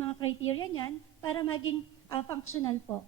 mga criteria niyan para maging functional po.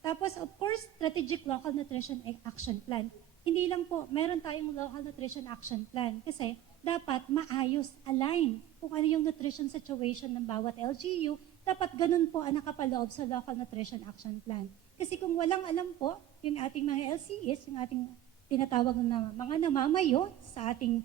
Tapos, of course, strategic local nutrition action plan. Hindi lang po, meron tayong local nutrition action plan kasi dapat maayos, align kung ano yung nutrition situation ng bawat LGU, dapat ganun po ang nakapaloob sa local nutrition action plan. Kasi kung walang alam po, yung ating mga LCEs, yung ating tinatawag na mga namamayo sa ating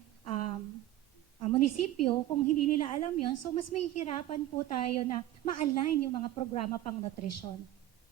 munisipyo, kung hindi nila alam yon, so mas may hirapan po tayo na ma-align yung mga programa pang nutrition.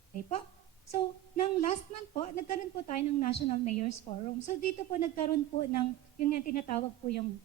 Okay po? So, nang last month po, nagkaroon po tayo ng National Mayor's Forum. So, dito po nagkaroon po ng, yung tinatawag po yung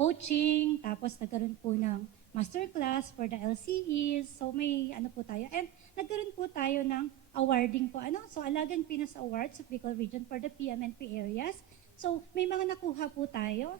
coaching, tapos nagkaroon po ng masterclass for the LCEs. So, may ano po tayo. And nagkaroon po tayo ng awarding po. So, Alagang Pinas Awards of Bicol Region for the PMNP areas. So, may mga nakuha po tayo.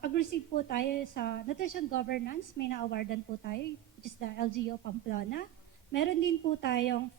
Pag-receive po tayo sa nutrition governance, may na-awardan po tayo, which is the LGU Pamplona. Meron din po tayong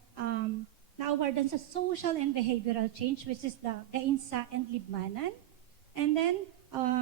na-awardan sa social and behavioral change, which is the GAINSA and Libmanan. And then,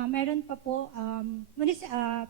meron pa po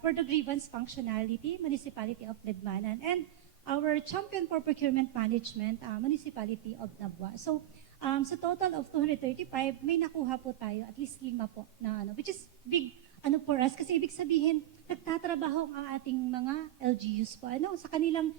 for the grievance functionality, Municipality of Libmanan. And our champion for procurement management, Municipality of Nabua. So, sa total of 235, may nakuha po tayo, at least 5 po, na which is big for us. Kasi ibig sabihin, nagtatrabaho ang ating mga LGUs po. Sa kanilang,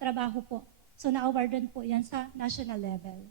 trabaho po. So, na-awardan po yan sa national level.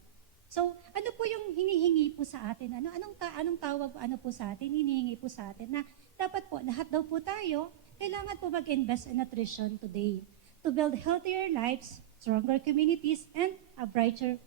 So, ano po yung hinihingi po sa atin? Anong tawag po sa atin? Hinihingi po sa atin na dapat po, lahat daw po tayo, kailangan po mag-invest in nutrition today to build healthier lives, stronger communities, and a brighter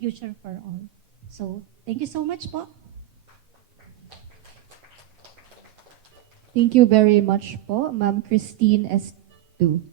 future for all. So, thank you so much po. Thank you very much po, Ma'am Christine S2.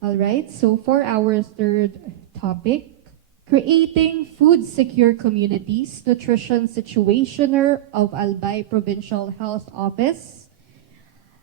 All right, so for our third topic, creating food-secure communities, nutrition situationer of Albay Provincial Health Office.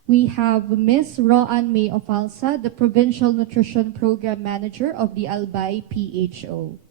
We have Ms. Roan May Ofalsa, the Provincial Nutrition Program Manager of the Albay PHO.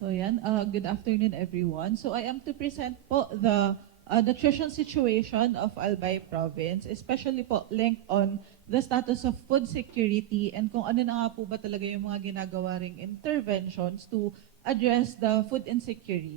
So yan, good afternoon everyone. So I am to present po the nutrition situation of Albay Province, especially po linked on the status of food security and kung ano na nga po ba talaga yung mga ginagawa ring interventions to address the food insecurity.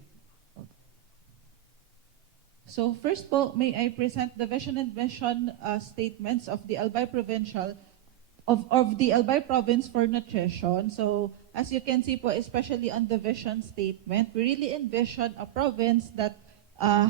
So first po, may I present the vision and mission statements of the Albay Provincial of the Albay Province for nutrition. So as you can see po, especially on the vision statement, we really envision a province that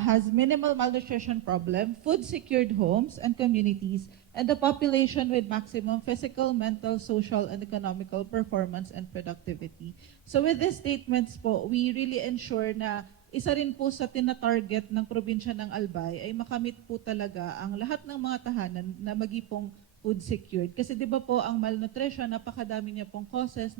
has minimal malnutrition problem, food-secured homes and communities, and a population with maximum physical, mental, social, and economical performance and productivity. So with these statements po, we really ensure na isa rin po sa tina-target ng probinsya ng Albay ay makamit po talaga ang lahat ng mga tahanan na magipong food secured. Kasi di ba po ang malnutrition, napakadami niya pong causes,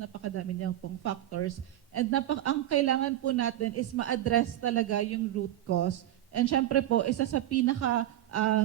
napakadami niya pong factors, and ang kailangan po natin is ma-address talaga yung root cause. And syempre po, isa sa pinaka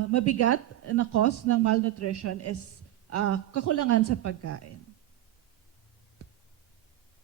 mabigat na cause ng malnutrition is kakulangan sa pagkain.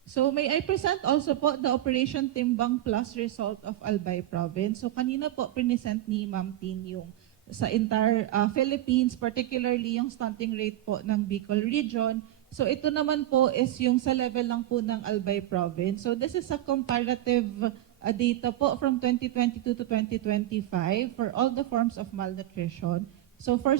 So may I present also po the Operation Timbang Plus result of Albay Province. So kanina po present ni Ma'am Tin yung sa entire Philippines, particularly yung stunting rate po ng Bicol region. So ito naman po is yung sa level lang po ng Albay Province. So this is a comparative data po from 2022 to 2025 for all the forms of malnutrition. So for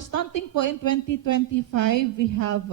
stunting po in 2025, we have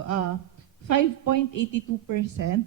5.82%.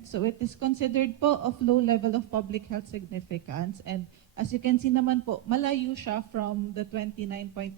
So it is considered po of low level of public health significance. And as you can see naman po, malayo siya from the 29.8%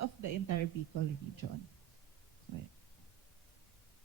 of the entire Bicol region.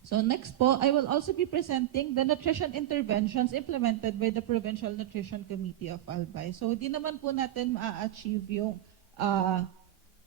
So next po, I will also be presenting the nutrition interventions implemented by the Provincial Nutrition Committee of Albay. So di naman po natin ma-achieve yung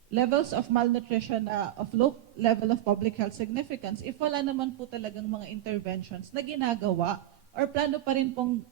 levels of malnutrition of low level of public health significance if wala naman po talagang mga interventions na ginagawa or plano pa rin pong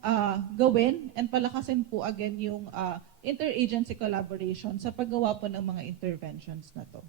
gawin and palakasin po again yung interagency collaboration sa paggawa po ng mga interventions na to.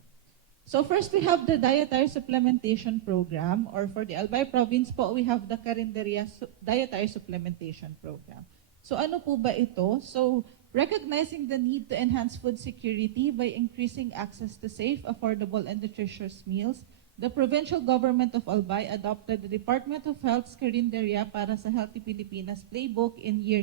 So first we have the dietary supplementation program, or for the Albay Province po, we have the Carinderia Dietary Supplementation Program. So ano po ba ito? So recognizing the need to enhance food security by increasing access to safe, affordable, and nutritious meals, the provincial government of Albay adopted the Department of Health's Carinderia para sa Healthy Pilipinas Playbook in year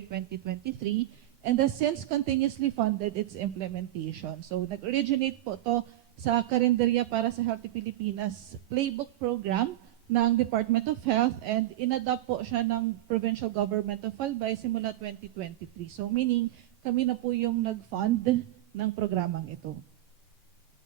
2023 and has since continuously funded its implementation. So nag-originate po to sa Carinderia para sa Healthy Pilipinas Playbook program ng Department of Health, and inadopt po siya ng Provincial Government of Albay simula 2023. So meaning, kami na po yung nag-fund ng programang ito.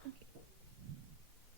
Okay.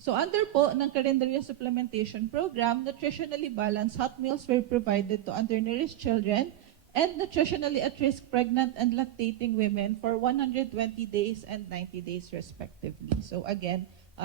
So under po ng Carinderia Supplementation Program, nutritionally balanced hot meals were provided to undernourished children and nutritionally at-risk pregnant and lactating women for 120 days and 90 days respectively. So again,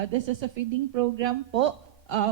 this is a feeding program po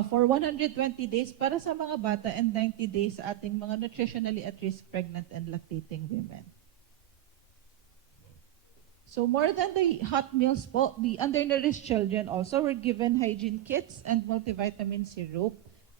for 120 days para sa mga bata and 90 days sa ating mga nutritionally at-risk pregnant and lactating women. So more than the hot meals po, the undernourished children also were given hygiene kits and multivitamin syrup.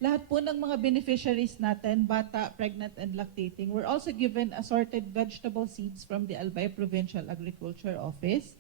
Lahat po ng mga beneficiaries natin, bata, pregnant, and lactating, were also given assorted vegetable seeds from the Albay Provincial Agriculture Office.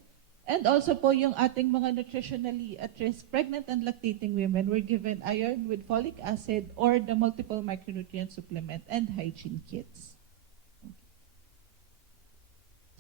And also po yung ating mga nutritionally at-risk pregnant and lactating women were given iron with folic acid or the multiple micronutrient supplement and hygiene kits.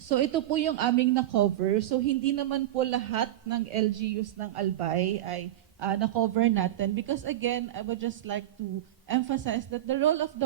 So ito po yung aming na-cover. So hindi naman po lahat ng LGUs ng Albay ay na-cover natin, because again, I would just like to emphasize that the role of the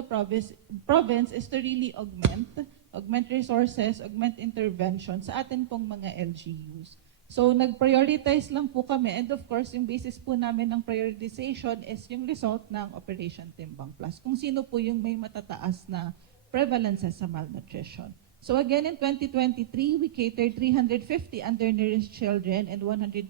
province is to really augment resources, augment intervention sa atin pong mga LGUs. So nag-prioritize lang po kami, and of course, yung basis po namin ng prioritization is yung result ng Operation Timbang Plus, kung sino po yung may matataas na prevalences sa malnutrition. So again, in 2023, we catered 350 undernourished children and 126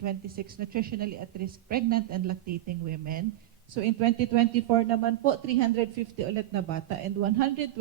nutritionally at-risk pregnant and lactating women. So in 2024 naman po, 350 ulit na bata and 122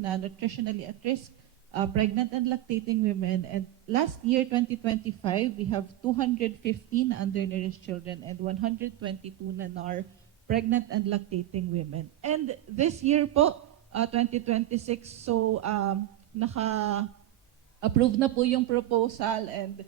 na nutritionally at-risk pregnant and lactating women. And last year, 2025, we have 215 undernourished children and 122 na NAR pregnant and lactating women. And this year po, 2026, so naka-approve na po yung proposal and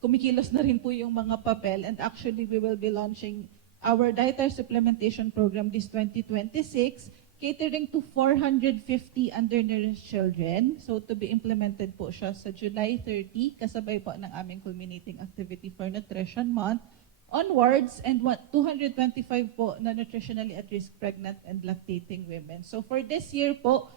kumikilos na rin po yung mga papel, and actually we will be launching our dietary supplementation program this 2026, catering to 450 undernourished children. So to be implemented po siya sa July 30, kasabay po ng aming culminating activity for Nutrition Month onwards, and 225 po na nutritionally at-risk pregnant and lactating women. So for this year po,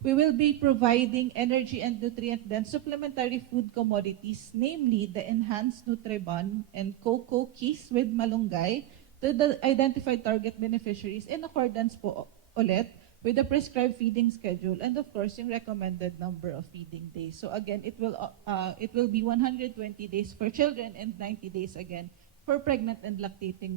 we will be providing energy and nutrient-dense supplementary food commodities, namely the Enhanced Nutribon and Cocoa Keys with Malunggay to the identified target beneficiaries in accordance po ulit with the prescribed feeding schedule and of course yung recommended number of feeding days. So again, it will be 120 days for children and 90 days again for pregnant and lactating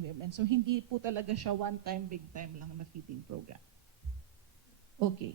women. So hindi po talaga siya one-time, big-time lang na feeding program. Okay.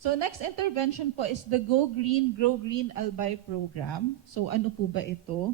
So next intervention po is the Go Green, Grow Green Albay program. So ano po ba ito?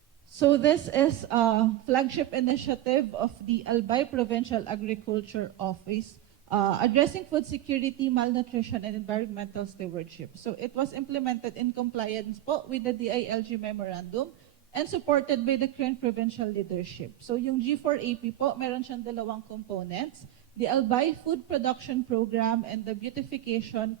So this is a flagship initiative of the Albay Provincial Agriculture Office addressing food security, malnutrition, and environmental stewardship. So it was implemented in compliance po with the DILG memorandum and supported by the current provincial leadership. So yung G4AP po, meron siyang dalawang components, the Albay Food Production Program and the Beautification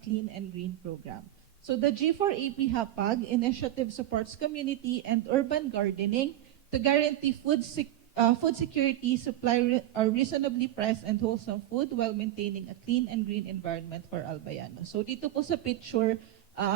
Clean and Green Program. So the G4AP HAPAG initiative supports community and urban gardening to guarantee food security, supply reasonably priced and wholesome food while maintaining a clean and green environment for Albayanos. So dito po sa picture,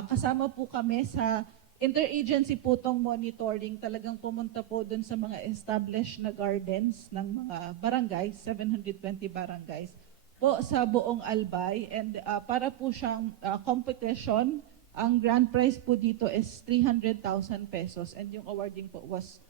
kasama po kami sa interagency po tong monitoring, talagang pumunta po dun sa mga established na gardens ng mga barangays, 720 barangays po sa buong Albay. And para po siyang competition, ang grand prize po dito is 300,000 pesos and yung awarding po was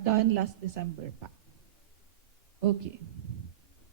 done last December pa. Okay.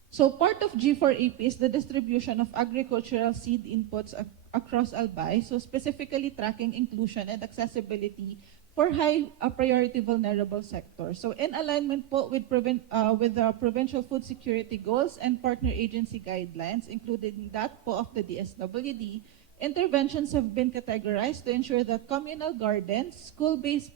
So part of G4AP is the distribution of agricultural seed inputs across Albay, so specifically tracking inclusion and accessibility for high priority vulnerable sectors. So in alignment po with the provincial food security goals and partner agency guidelines, including that po of the DSWD, interventions have been categorized to ensure that communal gardens, school-based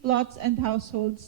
plots, and household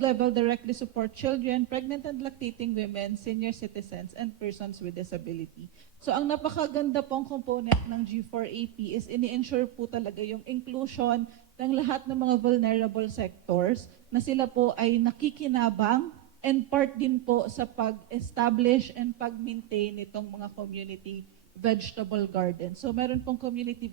level directly support children, pregnant and lactating women, senior citizens, and persons with disability. So ang napakaganda pong component ng G4AP is ini-ensure po talaga yung inclusion ng lahat ng mga vulnerable sectors na sila po ay nakikinabang and part din po sa pag-establish and pag-maintain itong mga community vegetable gardens. So meron pong community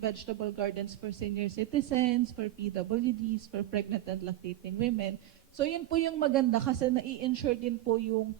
vegetable gardens for senior citizens, for PWDs, for pregnant and lactating women. So yun po yung maganda kasi nai-ensure din po yung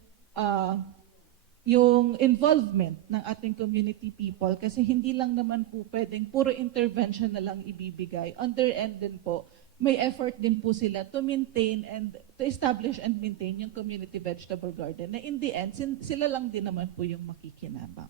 involvement ng ating community people kasi hindi lang naman po pwedeng puro intervention na lang ibibigay. On their end din po, may effort din po sila to maintain and to establish and maintain yung community vegetable garden na in the end, sila lang din naman po yung makikinabang.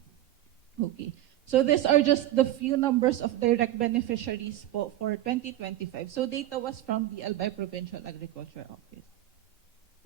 Okay. So these are just the few numbers of direct beneficiaries po for 2025. So data was from the Albay Provincial Agriculture Office.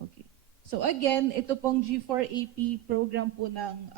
Okay. So again, ito pong G4AP program po ng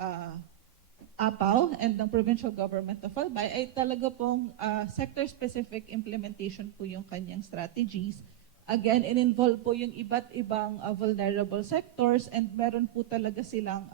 APAW and ng Provincial Government of Albay ay talaga pong sector-specific implementation po yung kanyang strategies. Again, in-involve po yung iba't ibang vulnerable sectors and meron po talaga silang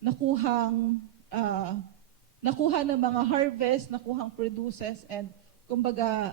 nakuha ng mga harvest, nakuhang produces, and kumbaga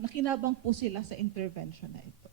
nakinabang po sila sa intervention na ito.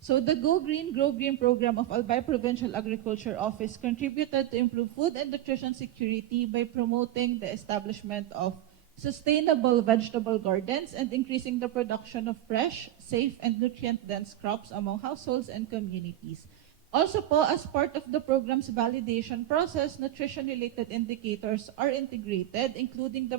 So the Go Green, Grow Green program of Albay Provincial Agriculture Office contributed to improve food and nutrition security by promoting the establishment of sustainable vegetable gardens and increasing the production of fresh, safe, and nutrient-dense crops among households and communities. Also po, as part of the program's validation process, nutrition-related indicators are integrated, including the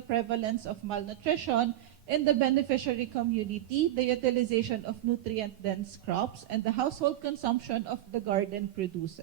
prevalence of malnutrition in the beneficiary community, the utilization of nutrient-dense crops, and the household consumption of the garden produce.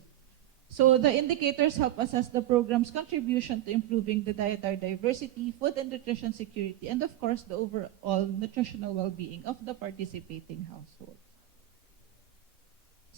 So the indicators help assess the program's contribution to improving the dietary diversity, food and nutrition security, and of course, the overall nutritional well-being of the participating household.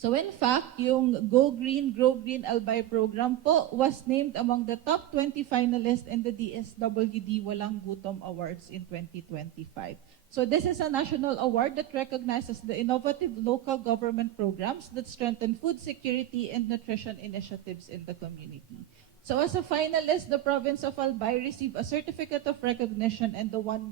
So in fact, yung Go Green, Grow Green Albay program po was named among the top 20 finalists in the DSWD Walang Gutom Awards in 2025. So this is a national award that recognizes the innovative local government programs that strengthen food security and nutrition initiatives in the community. So as a finalist, the province of Albay received a certificate of recognition and the 1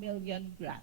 million grant.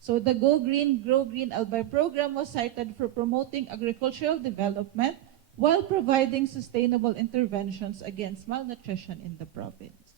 So the Go Green, Grow Green Albay program was cited for promoting agricultural development while providing sustainable interventions against malnutrition in the province.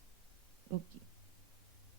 Okay.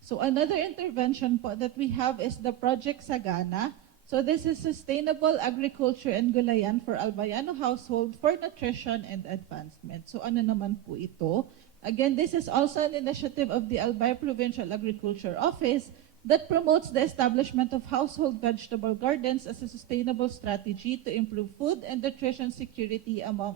So another intervention po that we have is the Project Sagana. So this is Sustainable Agriculture and Gulayan for Albayano Household for Nutrition and Advancement. So ano naman po ito? Again, this is also an initiative of the Albay Provincial Agriculture Office that promotes the establishment of household vegetable gardens as a sustainable strategy to improve food and nutrition security among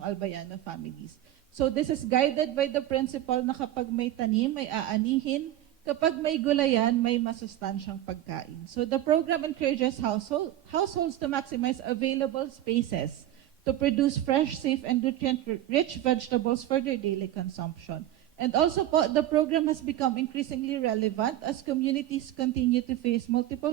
Albayano families. So this is guided by the principle na kapag may tanim, may aanihin, kapag may gulayan, may masustansyang pagkain. So the program encourages households to maximize available spaces to produce fresh, safe, and nutrient-rich vegetables for their daily consumption. And also po, the program has become increasingly relevant as communities continue to face multiple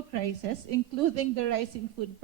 crises, including the rising food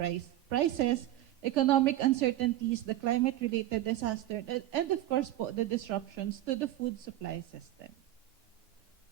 prices, economic uncertainties, the climate-related disaster, and of course po, the disruptions to the food supply system.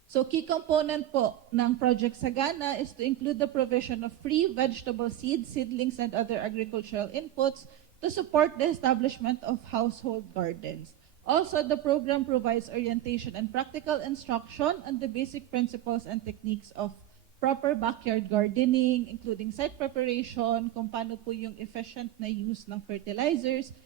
So key component po ng Project Sagana is to include the provision of free vegetable seeds, seedlings, and other agricultural inputs to support the establishment of household gardens. Also, the program provides orientation and practical instruction on the basic principles and techniques of proper backyard gardening, including site preparation, kung paano po yung efficient na use ng fertilizers,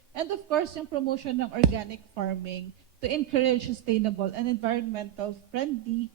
and of course, yung promotion ng organic farming to encourage sustainable and environmental friendly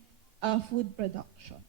food production.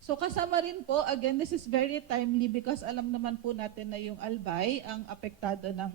So kasama rin po, again, this is very timely because alam naman po natin na yung Albay ang apektado ng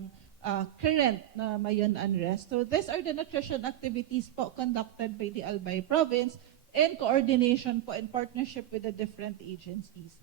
current na Mayon unrest. So these are the nutrition activities po conducted by the Albay province in coordination po in partnership with the different agencies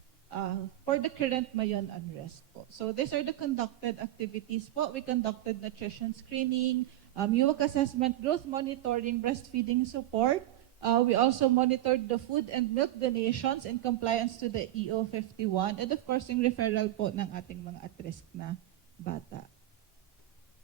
for the current Mayon unrest po. So these are the conducted activities po. We conducted nutrition screening, UWAC assessment, growth monitoring, breastfeeding support. We also monitored the food and milk donations in compliance to the EO 51 and of course yung referral po ng ating mga at-risk na bata.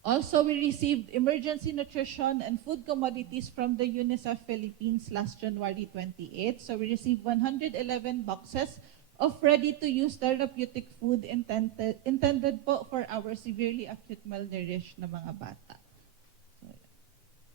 Also, we received emergency nutrition and food commodities from the UNICEF Philippines last January 28. So we received 111 boxes of ready-to-use therapeutic food intended po for our severely acute malnourished na mga bata.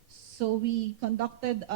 So we conducted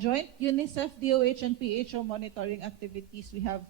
joint UNICEF, DOH, and PHO monitoring activities. We have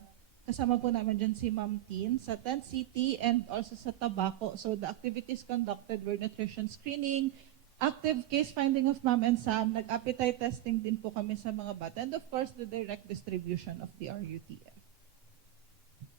kasama po namin dyan si Ma'am Tin sa Tent City and also sa Tabaco. So the activities conducted were nutrition screening, active case finding of Ma'am and Sam, nag-appetite testing din po kami sa mga bata, and of course the direct distribution of the RUTF.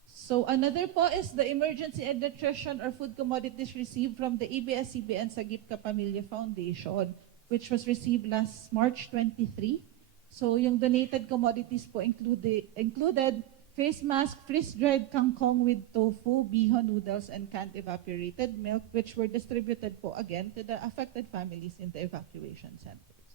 So another po is the emergency and nutrition or food commodities received from the ABS-CBN Sagip Kapamilya Foundation, which was received last March 23. So yung donated commodities po included face mask, freeze-dried kangkong with tofu, bihon noodles, and canned evaporated milk, which were distributed po again to the affected families in the evacuation centers.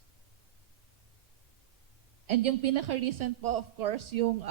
And yung pinaka-recent po, of course, yung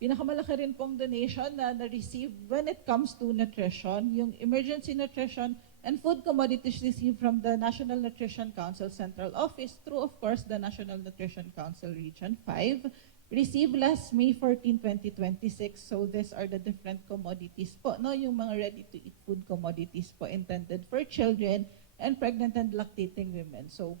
pinakamalaki rin pong donation na na-receive when it comes to nutrition, yung emergency nutrition and food commodities received from the National Nutrition Council Central Office through, of course, the National Nutrition Council Region 5, received last May 14, 2026. So these are the different commodities po, no? Yung mga ready-to-eat food commodities po intended for children and pregnant and lactating women. So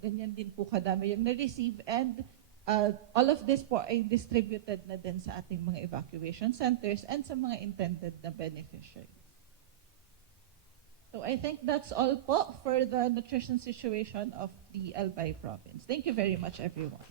ganyan din po kadami yung na-receive and all of this po ay distributed na din sa ating mga evacuation centers and sa mga intended na beneficiaries. So I think that's all po for the nutrition situation of the Albay province. Thank you very much, everyone.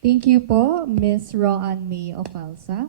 Thank you po, Ms. Roan May of ALSA.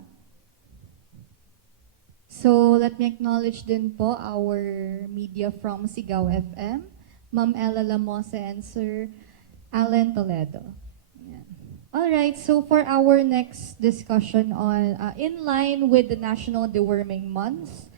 So let me acknowledge din po our media from Sigaw FM, Ma'am Ella Lamose and Sir Alan Toledo. Ayan. All right, so for our next discussion on, in line with the National Deworming Month,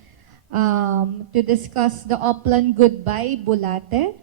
to discuss the Oplan Goodbye Bulate,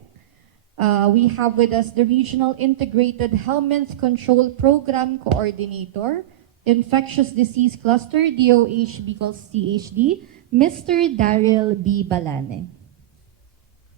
we have with us the Regional Integrated Helminth Control Program Coordinator, Infectious Disease Cluster, DOH Bicol CHD, Mr. Daryl B. Balane.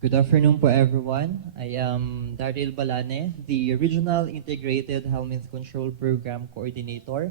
Good afternoon po everyone. I am Daryl Balane, the Regional Integrated Helminth Control Program Coordinator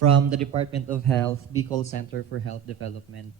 from the Department of Health, Bicol Center for Health Development.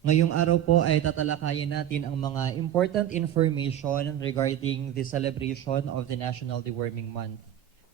Ngayong araw po ay tatalakayin natin ang mga important information regarding the celebration of the National Deworming Month.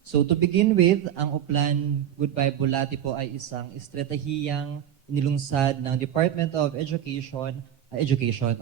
So to begin with, ang Uplan Goodbye Bulati po ay isang estratehiyang inilungsad ng Department of Education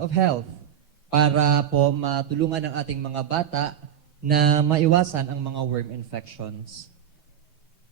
of Health para po matulungan ang ating mga bata na maiwasan ang mga worm infections.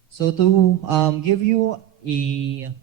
So to give you a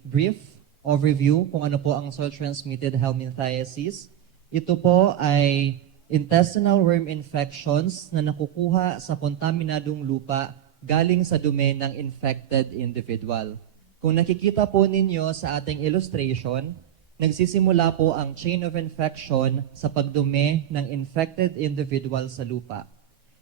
brief overview kung ano po ang soil-transmitted helminthiasis, ito po ay intestinal worm infections na nakukuha sa kontaminadong lupa galing sa dumi ng infected individual. Kung nakikita po ninyo sa ating illustration, nagsisimula po ang chain of infection sa pagdumi ng infected individual sa lupa.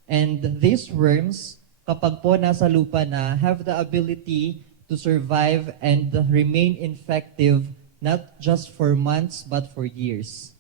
And these worms, kapag po nasa lupa na, have the ability to survive and remain infective not just for months but for years.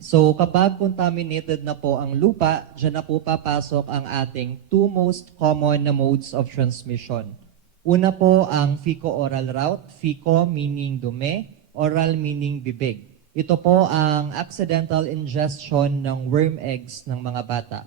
So kapag contaminated na po ang lupa, dyan na po papasok ang ating two most common na modes of transmission. Una po ang feco-oral route, feco meaning dumi, oral meaning bibig. Ito po ang accidental ingestion ng worm eggs ng mga bata.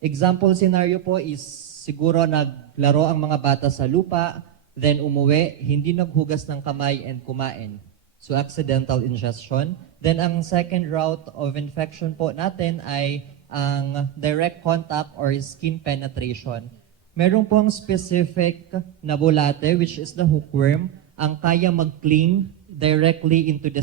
Example scenario po is siguro naglaro ang mga bata sa lupa, then umuwi, hindi naghugas ng kamay and kumain. So accidental ingestion. Then ang second route of infection po natin ay ang direct contact or skin penetration. Meron pong specific na bulate which is the hookworm ang kaya mag-cling directly into the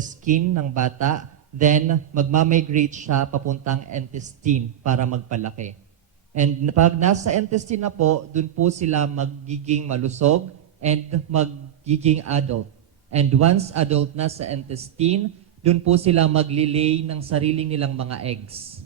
skin ng bata, then magmamigrate siya papuntang intestine para magpalaki. And pag nasa intestine na po, dun po sila magiging malusog and magiging adult. And once adult na sa intestine, dun po sila maglilay ng sariling nilang mga eggs.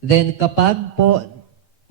Then kapag po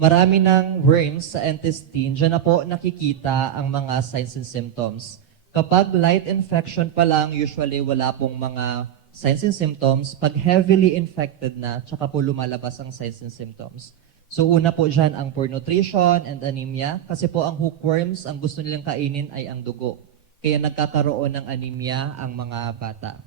marami ng worms sa intestine, dyan na po nakikita ang mga signs and symptoms. Kapag light infection pa lang, usually wala pong mga signs and symptoms. Pag heavily infected na, tsaka po lumalabas ang signs and symptoms. So una po dyan ang poor nutrition and anemia, kasi po ang hookworms, ang gusto nilang kainin ay ang dugo. Kaya nagkakaroon ng anemia ang mga bata.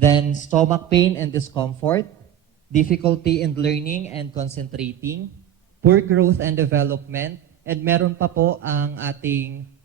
Then stomach pain and discomfort, difficulty in learning and concentrating, poor growth and development, and meron pa po ang ating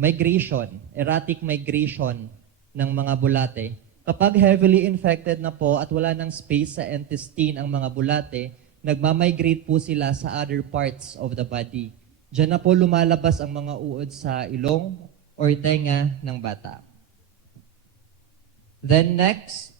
migration, erratic migration ng mga bulate. Kapag heavily infected na po at wala ng space sa intestine ang mga bulate, nagmamigrate po sila sa other parts of the body. Diyan na po lumalabas ang mga uod sa ilong or tenga ng bata. Then next,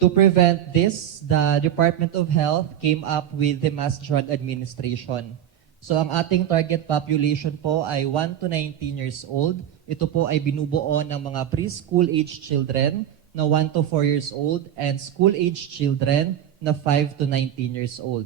to prevent this, the Department of Health came up with the Mass Drug Administration. So ang ating target population po ay 1 to 19 years old. Ito po ay binubuo ng mga preschool age children na 1 to 4 years old and school age children na 5 to 19 years old.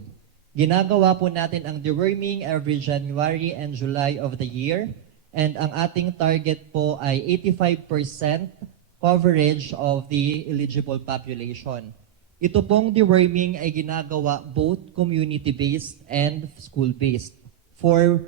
Ginagawa po natin ang deworming every January and July of the year. And ang ating target po ay 85% coverage of the eligible population. Ito pong deworming ay ginagawa both community-based and school-based. For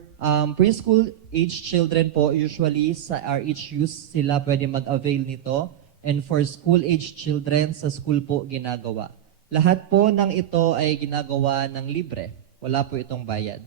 preschool age children po, usually sa RHUs sila pwede mag-avail nito. And for school age children, sa school po ginagawa. Lahat po ng ito ay ginagawa ng libre. Wala po itong bayad.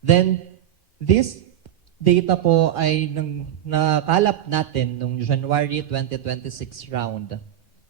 Then, this data po ay nakalap natin noong January 2026 round.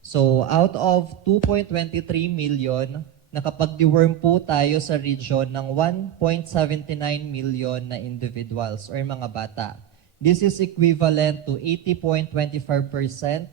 So, out of 2.23 million, nakapag-deworm po tayo sa region ng 1.79 million na individuals or mga bata. This is equivalent to 80.25%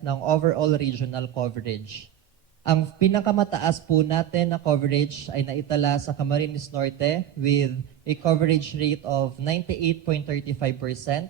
ng overall regional coverage. Ang pinakamataas po natin na coverage ay naitala sa Camarines Norte with a coverage rate of 98.35%,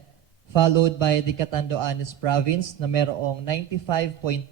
followed by the Catanduanes Province na mayroong 95.90%,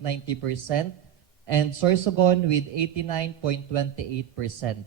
and Sorsogon with 89.28%.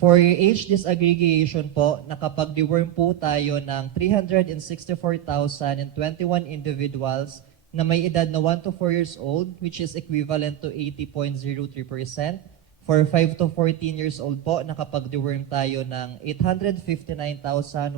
For age disaggregation po, nakapag-deworm po tayo ng 364,021 individuals na may edad na 1 to 4 years old, which is equivalent to 80.03%. For 5 to 14 years old po, nakapag-deworm tayo ng 859,164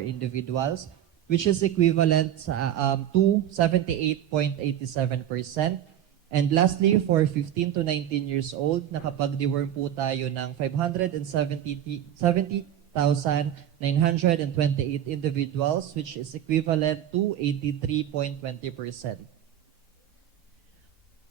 individuals, which is equivalent to 78.87%. And lastly, for 15 to 19 years old, nakapag-deworm po tayo ng 570,928 individuals, which is equivalent to 83.20%.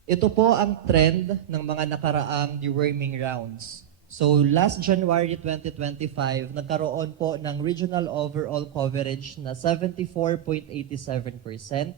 Ito po ang trend ng mga nakaraang deworming rounds. So last January 2025, nagkaroon po ng regional overall coverage na 74.87%.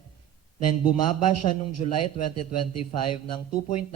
Then bumaba siya nung July 2025 ng 2.93%,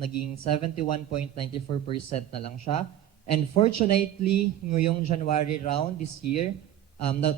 naging 71.94% na lang siya. And fortunately, ngayong January round this year,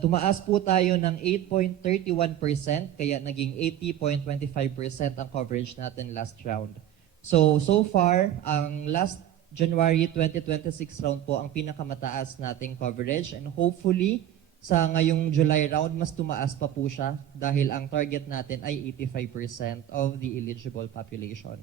tumaas po tayo ng 8.31%, kaya naging 80.25% ang coverage natin last round. So far, ang last January 2026 round po ang pinakamataas nating coverage, and hopefully, sa ngayong July round, mas tumaas pa po siya dahil ang target natin ay 85% of the eligible population.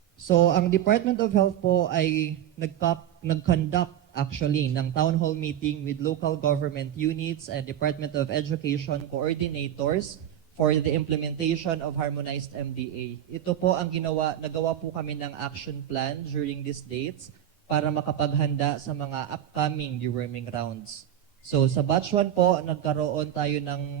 So ang Department of Health po ay nag-conduct actually ng town hall meeting with local government units and Department of Education coordinators for the implementation of harmonized MDA. Ito po ang nagawa po kami ng action plan during these dates para makapaghanda sa mga upcoming deworming rounds. So sa batch 1 po, nagkaroon tayo ng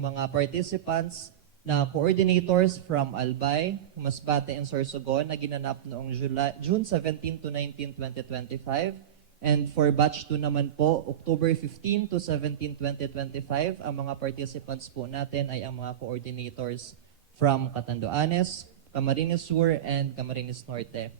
mga participants na coordinators from Albay, Masbate, and Sorsogon na ginanap noong June 17 to 19, 2025. And for batch 2 naman po, October 15 to 17, 2025, ang mga participants po natin ay ang mga coordinators from Catanduanes, Camarines Sur, and Camarines Norte.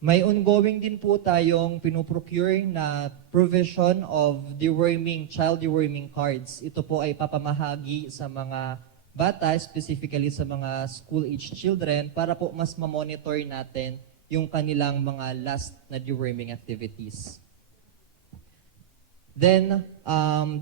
May ongoing din po tayong pinoprocure na provision of child deworming cards. Ito po ay papamahagi sa mga bata, specifically sa mga school-age children, para po mas ma-monitor natin yung kanilang mga last na deworming activities. Then,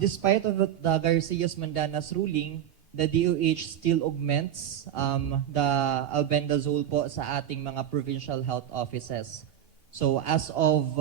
despite of the Garcias-Mandanas ruling, the DOH still augments the albendazole po sa ating mga provincial health offices. So as of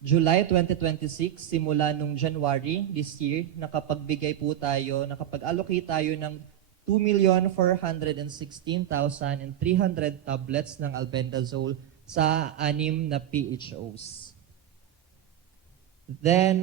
July 2026, simula nung January this year, nakapag-allocate tayo ng 2,416,300 tablets ng albendazole sa 6 na PHOs. Then,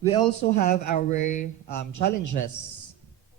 we also have our challenges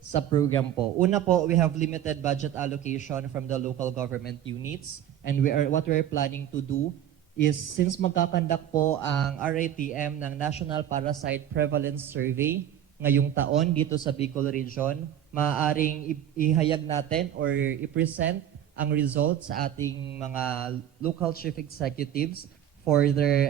sa program po. Una po, we have limited budget allocation from the local government units, and what we are planning to do is, since magkakandak po ang RITM ng National Parasite Prevalence Survey ngayong taon dito sa Bicol Region, maaaring ihayag natin or i-present ang results sa ating mga local chief executives for their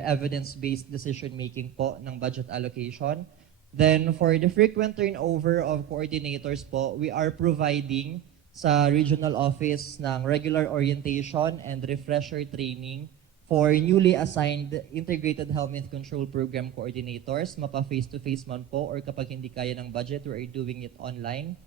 evidence-based decision-making po ng budget allocation. Then for the frequent turnover of coordinators po, we are providing sa regional office ng regular orientation and refresher training for newly assigned Integrated Helminth Control Program coordinators, mapa face-to-face man po, or kapag hindi kaya ng budget, we are doing it online.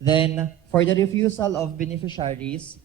Then, for the refusal of beneficiaries,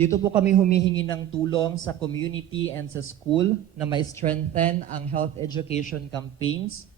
dito po kami humihingi ng tulong sa community and sa school na ma-strengthen ang health education campaigns,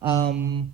and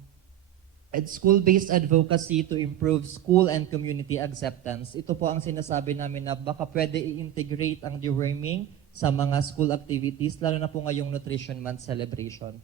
school-based advocacy to improve school and community acceptance. Ito po ang sinasabi namin na baka pwede i-integrate ang deworming sa mga school activities, lalo na po ngayong Nutrition Month celebration.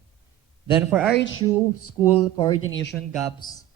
Then for RHU school coordination gaps,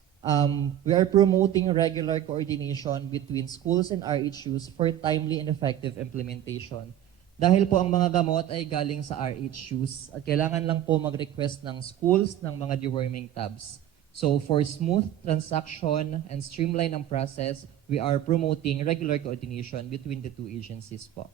we are promoting regular coordination between schools and RHUs for timely and effective implementation. Dahil po ang mga gamot ay galing sa RHUs, at kailangan lang po mag-request ng schools ng mga deworming tabs. So for smooth transaction and streamline ang process, we are promoting regular coordination between the two agencies po.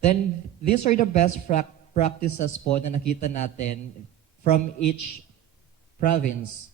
Then, these are the best practices po na nakita natin from each province.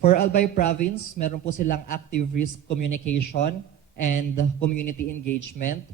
For Albay Province, meron po silang active risk communication and community engagement.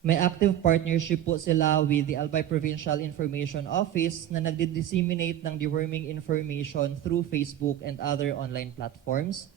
May active partnership po sila with the Albay Provincial Information Office na nagdi-disseminate ng deworming information through Facebook and other online platforms.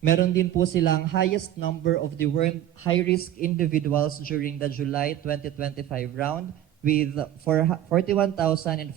Meron din po silang highest number of the world high-risk individuals during the July 2025 round with 41,014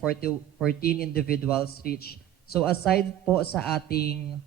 individuals reached. So aside po sa ating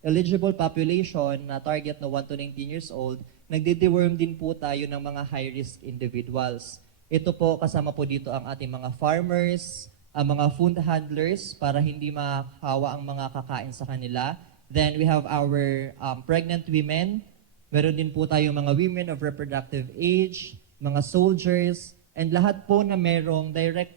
eligible population na target na 1 to 19 years old, nagde-deworm din po tayo ng mga high-risk individuals. Ito po, kasama po dito ang ating mga farmers, ang mga food handlers para hindi makahawa ang mga kakain sa kanila. Then we have our pregnant women. Meron din po tayong mga women of reproductive age, mga soldiers, and lahat po na merong direct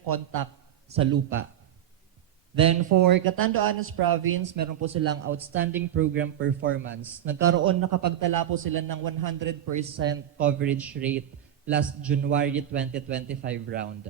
contact sa lupa. Then for Catanduanes Province, meron po silang outstanding program performance. Nakapagtala po sila ng 100% coverage rate last January 2025 round.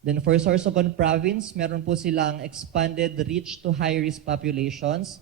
Then for Sorsogon Province, meron po silang expanded reach to high-risk populations.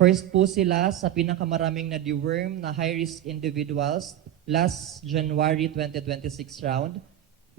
First po sila sa pinakamaraming na-deworm na high-risk individuals last January 2026 round.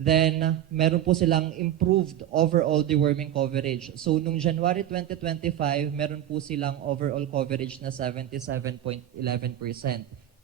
Then, meron po silang improved overall deworming coverage. So, nung January 2025, meron po silang overall coverage na 77.11%.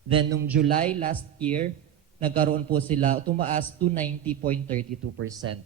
Then, nung July last year, nagkaroon po sila, tumaas to 90.32%.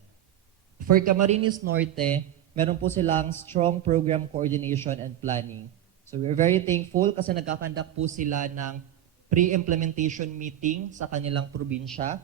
For Camarines Norte, meron po silang strong program coordination and planning. So we're very thankful kasi nagkakandak po sila ng pre-implementation meeting sa kanilang probinsya.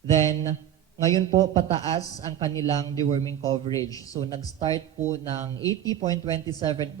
Then, ngayon po pataas ang kanilang deworming coverage. So nag-start po ng 80.27%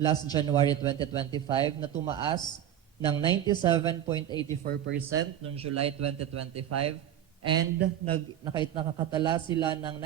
last January 2025 na tumaas ng 97.84% noong July 2025 and nakakatala sila ng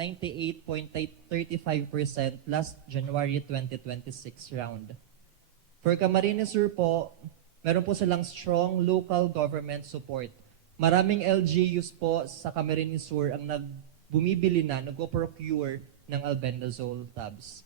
98.35% last January 2026 round. For Camarines Sur po, meron po silang strong local government support. Maraming LGUs po sa Camarines Sur ang bumibili na, nag-procure ng albendazole tabs.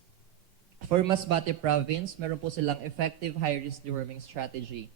For Masbate Province, meron po silang effective high-risk deworming strategy.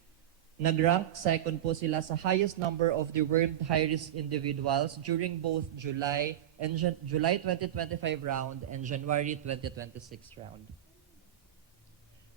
Nag-rank second po sila sa highest number of dewormed high-risk individuals during both July 2025 round and January 2026 round.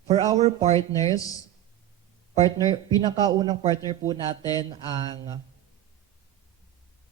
For our partners, pinakaunang partner po natin ang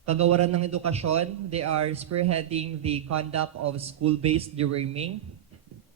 Kagawaran ng Edukasyon. They are spearheading the conduct of school-based deworming.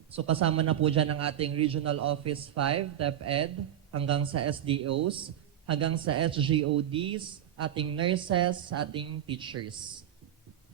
So kasama na po dyan ang ating Regional Office 5, DepEd, hanggang sa SDOs, hanggang sa SGODs, ating nurses, ating teachers.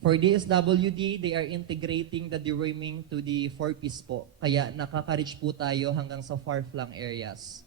For DSWD, they are integrating the deworming to the 4Ps po. Kaya nakaka-reach po tayo hanggang sa far-flung areas.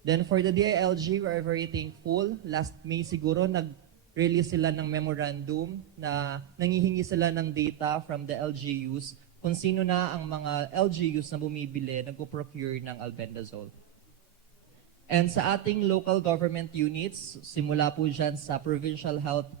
Then for the DILG, we are very thankful. Last May siguro, nag-release sila ng memorandum na nangihingi sila ng data from the LGUs kung sino na ang mga LGUs na bumibili, nag-procure ng albendazole. And sa ating local government units, simula po dyan sa provincial health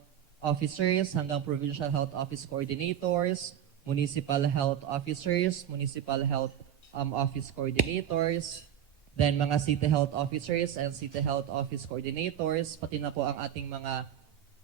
officers hanggang provincial health office coordinators, municipal health officers, municipal health office coordinators, then mga city health officers and city health office coordinators, pati na po ang ating mga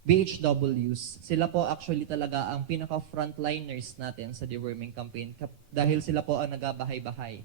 BHWs. Sila po actually talaga ang pinaka-frontliners natin sa deworming campaign dahil sila po ang nagabahay-bahay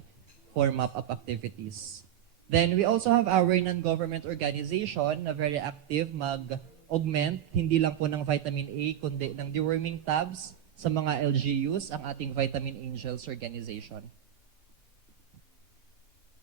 for map-up activities. Then we also have our non-government organization na very active mag-augment, hindi lang po ng Vitamin A, kundi ng deworming tabs sa mga LGUs, ang ating Vitamin Angels organization.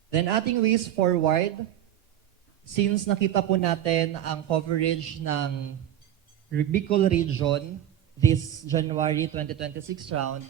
Then ating ways forward, since nakita po natin ang coverage ng Bicol Region this January 2026 round,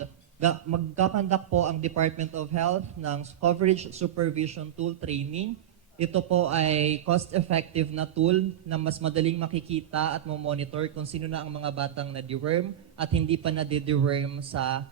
magkakandak po ang Department of Health ng Coverage Supervision Tool Training. Ito po ay cost-effective na tool na mas madaling makikita at monitor kung sino na ang mga batang na-deworm at hindi pa na-deworm sa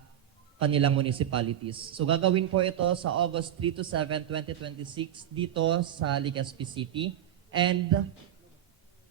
kanilang municipalities. So gagawin po ito sa August 3 to 7, 2026 dito sa Legazpi City. And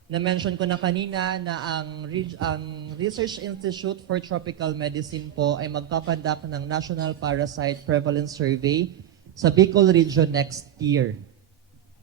na-mention ko na kanina na ang Research Institute for Tropical Medicine po ay magkakandak ng National Parasite Prevalence Survey sa Bicol Region next year.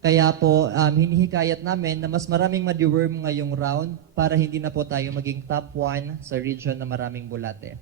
Kaya po, hinihikayat namin na mas maraming ma-deworm ngayong round para hindi na po tayo maging top 1 sa region na maraming bulate.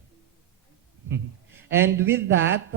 And with that,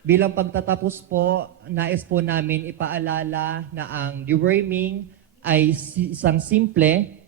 bilang pagtatapos po, nais po namin ipaalala na ang deworming ay isang simple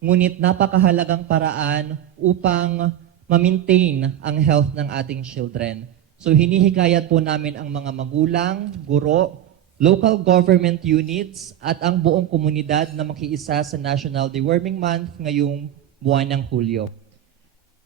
ngunit napakahalagang paraan upang ma-maintain ang health ng ating children. So hinihikayat po namin ang mga magulang, guro, local government units at ang buong komunidad na makiisa sa National Deworming Month ngayong buwan ng Hulyo.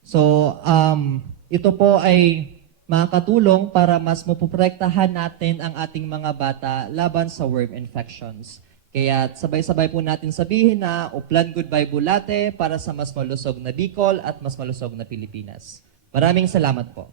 So ito po ay makakatulong para mas mapoprotektahan natin ang ating mga bata laban sa worm infections. Kaya sabay-sabay po natin sabihin na Uplan Goodbye Bulate para sa mas malusog na Bicol at mas malusog na Pilipinas. Maraming salamat po.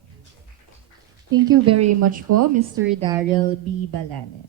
Thank you very much po, Mr. Daryl B. Balane.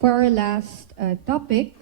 For our last topic,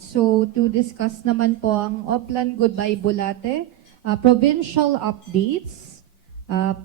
so to discuss naman po ang Uplan Goodbye Bulate, provincial updates.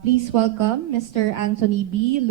Please welcome Mr. Anthony B.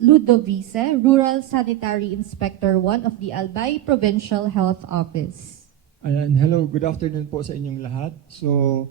Ludovice, Rural Sanitary Inspector 1 of the Albay Provincial Health Office. Ayan, hello, good afternoon po sa inyong lahat. So,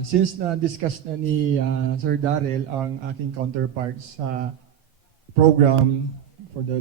since na-discuss na ni Sir Daryl ang aking counterpart sa program for the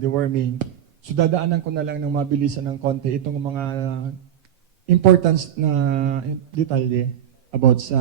deworming, so dadaanan ko na lang ng mabilisan ng konti itong mga importance na detalye about sa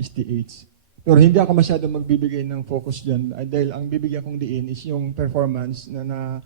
STH. Pero hindi ako masyadong magbibigay ng focus dyan dahil ang bibigyan kong diin is yung performance na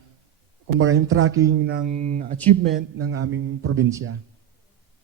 kumbaga yung tracking ng achievement ng aming probinsya.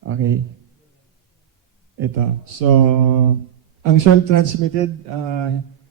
Okay? Ito. So, ang self-transmitted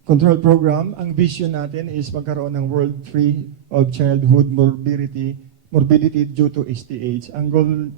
control program, ang vision natin is magkaroon ng world free of childhood morbidity due to STH. Ang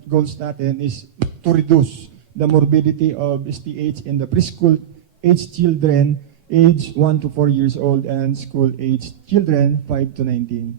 goals natin is to reduce the morbidity of STH in the preschool age children age 1 to 4 years old and school age children 5 to 19.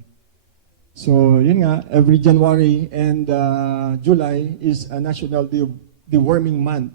So yun nga, every January and July is a National Deworming Month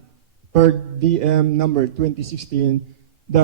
per DM number 2016-0212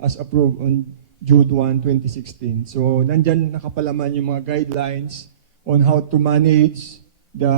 as approved on June 1, 2016. So nandyan nakapalaman yung mga guidelines on how to manage the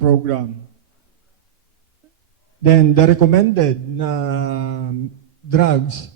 program. Then the recommended na drugs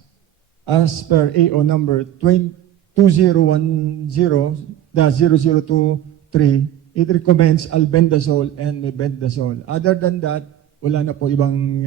as per AO number 2010-0023, it recommends albendazole and mebendazole. Other than that, wala na po ibang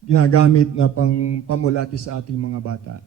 ginagamit na pamulati sa ating mga bata.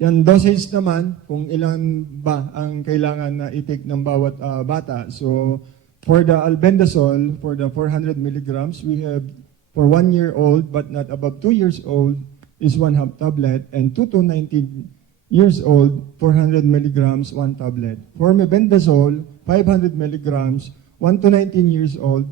Yan dosage naman, kung ilan ba ang kailangan na i-take ng bawat bata. So, for the albendazole, for the 400 milligrams, we have for 1 year old but not above 2 years old is 1/2 tablet, and 2 to 19 years old, 400 milligrams, 1 tablet. For mebendazole, 500 milligrams, 1 to 19 years old,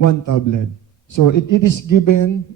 1 tablet. So it is given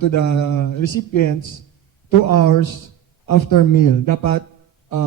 to the recipients 2 hours after meal. Dapat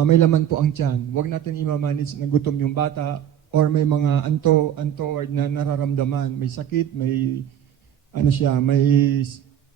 may laman po ang tiyan. Huwag natin i-manage na gutom yung bata or may mga untoward na nararamdaman, may sakit, may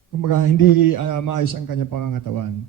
kumbaga hindi maayos ang kanyang pangangatawan.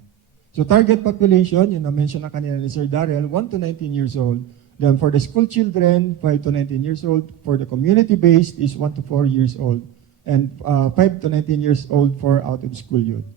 So target population, yun na-mention na kanina ni Sir Daryl, 1 to 19 years old. Then for the school children, 5 to 19 years old. For the community-based is 1 to 4 years old. And 5 to 19 years old for out-of-school youth.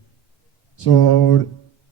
So,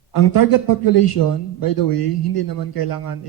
ang target population, by the way, hindi naman kailangan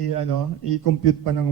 i-compute pa ng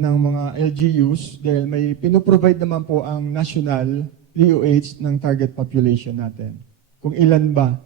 mga LGUs dahil may pinoprovide naman po ang national DOH ng target population natin. Kung ilan ba.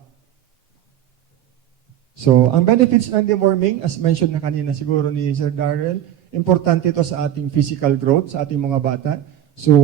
So, ang benefits ng deworming, as mentioned na kanina siguro ni Sir Daryl, importante ito sa ating physical growth, sa ating mga bata. So,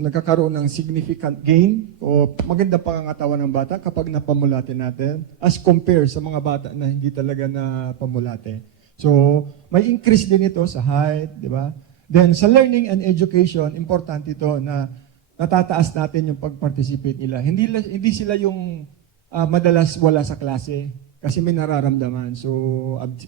nagkakaroon ng significant gain o maganda pangangatawan ng bata kapag napamulate natin as compared sa mga bata na hindi talaga na pamulate. So, may increase din ito sa height, di ba? Then, sa learning and education, importante ito na natataas natin yung pag-participate nila. Hindi sila yung madalas wala sa klase kasi may nararamdaman. So,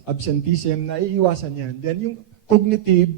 absenteeism, naiiwasan yan. Then, yung cognitive,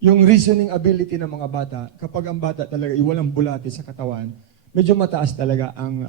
yung reasoning ability ng mga bata, kapag ang bata talaga walang bulate sa katawan, medyo mataas talaga ang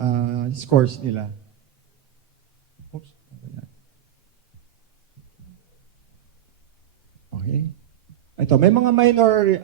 scores nila. Oops. Okay. Ito, may mga minor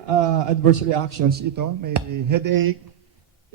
adverse reactions ito. May headache,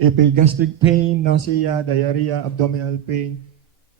epigastric pain, nausea, diarrhea, abdominal pain.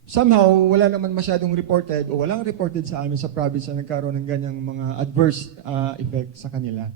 Somehow, wala naman masyadong reported o walang reported sa amin sa province na nagkaroon ng ganyang mga adverse effect sa kanila.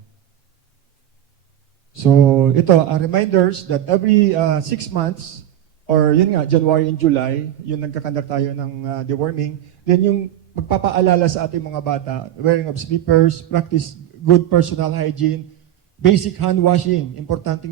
So, ito, reminders that every 6 months, or yun nga, January and July, yun nagkakandak tayo ng deworming, then yung magpapaalala sa ating mga bata, wearing of slippers, practice good personal hygiene, basic hand washing, importante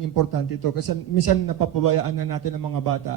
ito. Kasi minsan napapabayaan na natin ang mga bata,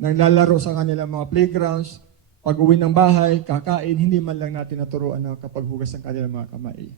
naglalaro sa kanilang mga playgrounds, pag uwi ng bahay, kakain, hindi man lang natin naturuan na kapag hugas ng kanilang mga kamay.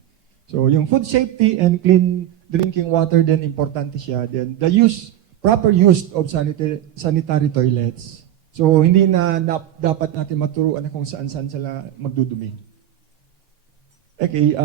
So yung food safety and clean drinking water din, importante siya. Then the proper use of sanitary toilets. So hindi na dapat natin maturuan na kung saan-saan sila magdudumi. Okay,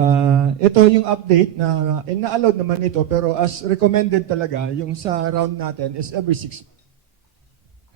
ito yung update na na-allowed naman ito, pero as recommended talaga, yung sa round natin is every 6.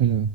Hello.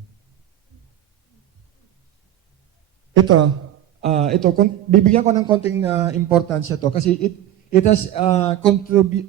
Ito, bibigyan ko ng konting importansya to kasi it has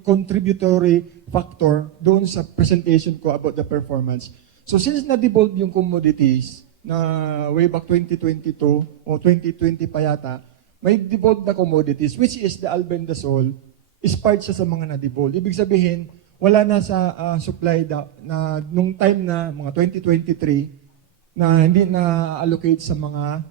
contributory factor doon sa presentation ko about the performance. So since na-devolve yung commodities na way back 2022 o 2020 pa yata, may devolved na commodities, which is the albendazole, is part siya sa mga na-devolve. Ibig sabihin, wala na sa supply na nung time na mga 2023 na hindi na allocate sa mga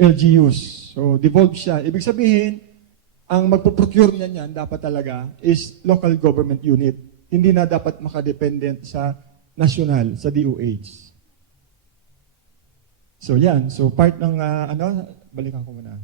LGUs. So, devolved siya. Ibig sabihin, ang magpo-procure niyan dapat talaga is local government unit. Hindi na dapat makadependent sa national, sa DOH. So, yan. So, part ng, balikan ko muna.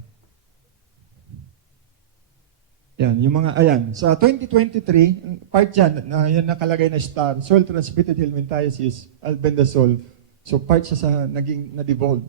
Yan, yung mga, ayan. Sa 2023, part yan, yan nakalagay na star, soil-transmitted helminthiasis, albendazole. So, part siya sa naging na-devolve.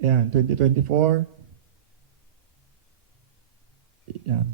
Yan, 2024. Yan.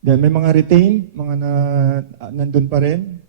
Then, may mga retained, mga nandun pa rin.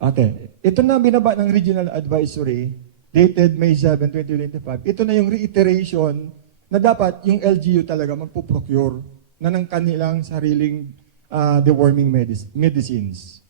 Okay. Ito na binaba ng Regional Advisory, dated May 7, 2025. Ito na yung reiteration na dapat yung LGU talaga magpo-procure na ng kanilang sariling deworming medicines.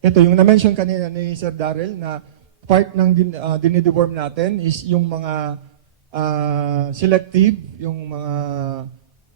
Ito, yung na-mention kanina ni Sir Darrell na part ng dinideworm natin is yung mga selective, yung mga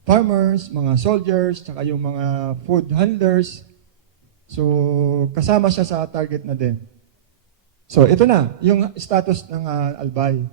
farmers, mga soldiers, tsaka yung mga food handlers. So, kasama siya sa target na din. So, ito na, yung status ng Albay.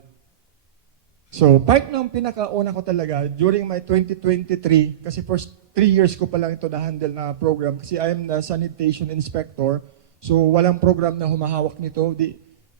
So, part ng pinakauna ko talaga, during my 2023, kasi first 3 years ko pa lang ito na-handle na program, kasi I am the sanitation inspector, so walang program na humahawak nito.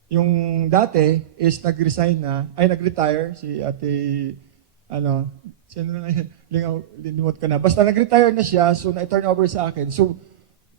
Yung dati is nag-retire, si ate, sino na yun? Linimot ko na. Basta nag-retire na siya, so na-turn over sa akin. So,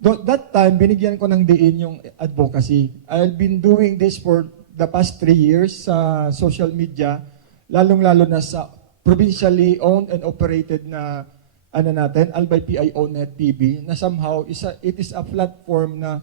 that time, binigyan ko ng diin yung advocacy. I've been doing this for the past 3 years sa social media, lalong-lalo na sa provincially owned and operated na Albay PIO Net TV, na somehow it is a platform na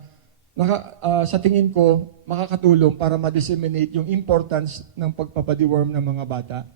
sa tingin ko makakatulong para ma-disseminate yung importance ng pagpapadeworm ng mga bata.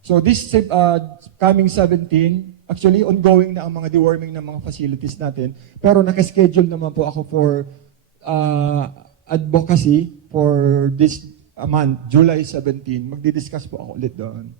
So this coming 17, actually ongoing na ang mga deworming ng mga facilities natin, pero nakaschedule naman po ako for advocacy for this month, July 17. Magdi-discuss po ako ulit doon.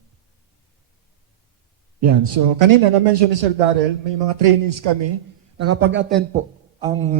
Yan. So, kanina na-mention ni Sir Darrell, may mga trainings kami. Nakapag-attend po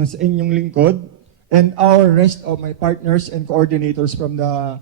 sa inyong lingkod and our rest of my partners and coordinators from the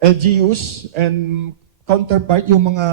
LGUs and counterpart, yung mga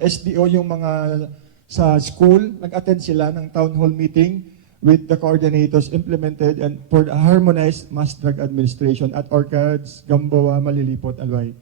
SDO, yung mga sa school, nag-attend sila ng town hall meeting with the coordinators implemented and for the harmonized mass drug administration at Orchids, Gamboa, Malilipot, Albay.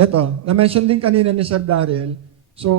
Ito, na-mention din kanina ni Sir Darrell. So,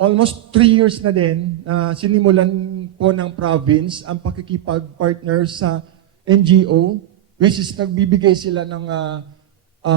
almost 3 years na din, sinimulan po ng province ang pakikipag-partner sa NGO, which is nagbibigay sila ng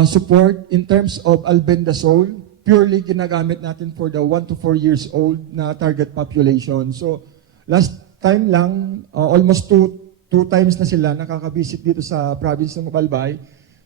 support in terms of albendazole, purely ginagamit natin for the 1 to 4 years old na target population. So, last time lang, almost two times na sila nakaka-visit dito sa province ng Albay.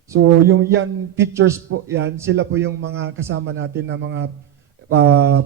So, yung yan, pictures po yan, sila po yung mga kasama natin na mga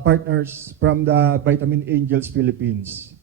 partners from the Vitamin Angels Philippines.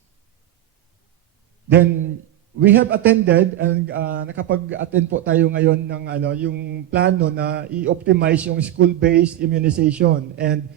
Then we have attended and nakapag-attend po tayo ngayon ng yung plano na i-optimize yung school-based immunization and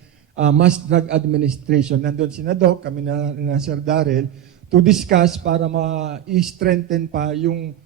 mass drug administration. Nandun si Doc, kami na Sir Darrell, to discuss para ma-strengthen pa yung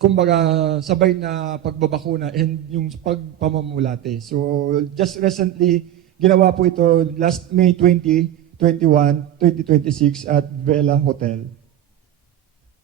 kumbaga sabay na pagbabakuna and yung pagpamamulate. So just recently, ginawa po ito last May 20, 21, 2026 at Vela Hotel.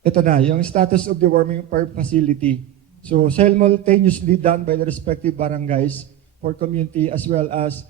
Ito na, yung status of the warming park facility. So simultaneously done by the respective barangays for community as well as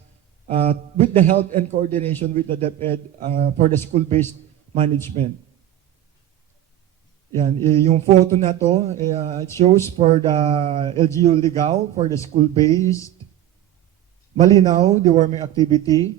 with the help and coordination with the DepEd for the school-based management. Yan, yung photo na to, it shows for the LGU Ligao, for the school-based. Malinaw, deworming activity.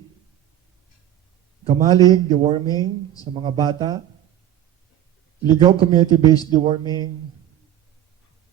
Kamalig, deworming sa mga bata. Ligao community-based deworming.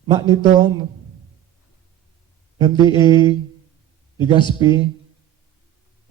Manito, MDA, Legazpi.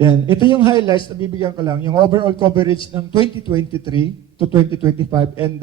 Yan, ito yung highlights na bibigyan ko lang. Yung overall coverage ng 2023 to 2025 and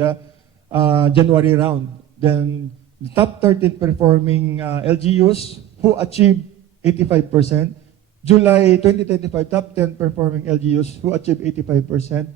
January round. Then, the top 13 performing LGUs who achieved 85%. July 2025, top 10 performing LGUs who achieved 85%.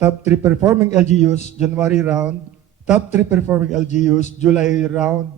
Top 3 performing LGUs, January round. Top 3 performing LGUs, July round.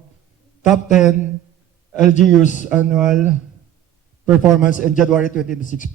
Top 10 LGUs annual performance and January 2026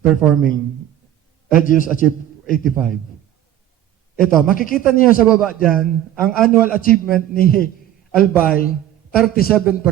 performing LGUs achieved 85. Ito, makikita niyo sa baba dyan, ang annual achievement ni Albay, 37%.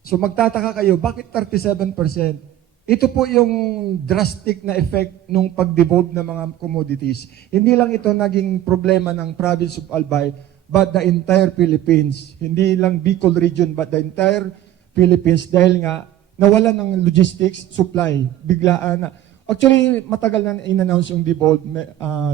So magtataka kayo, bakit 37%? Ito po yung drastic na effect nung pag-devolve ng mga commodities. Hindi lang ito naging problema ng province of Albay, but the entire Philippines. Hindi lang Bicol region, but the entire Philippines dahil nga nawalan ng logistics, supply, biglaan na. Actually, matagal na in-announce yung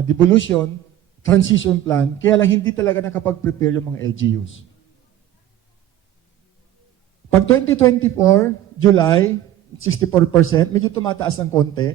devolution, transition plan, kaya lang hindi talaga nakapag-prepare yung mga LGUs. Pag 2024, July, 64%, medyo tumataas ng konti.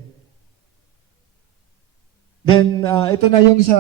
Then, ito na yung sa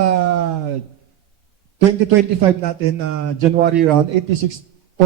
2025 natin na January round, 86.51%.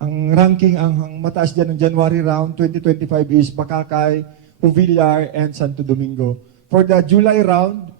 Ang ranking, ang mataas dyan ng January round, 2025 is Bacacay, Jubillar, and Santo Domingo. For the July round,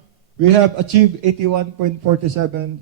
we have achieved 81.47%.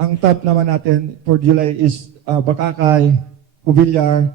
Ang top naman natin for July is Bacacay, Jubillar,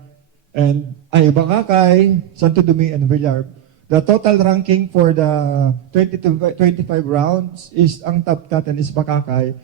and Bacacay, Santo Domingo, and Jubillar. The total ranking for the 2025 rounds is, ang top natin is Bacacay.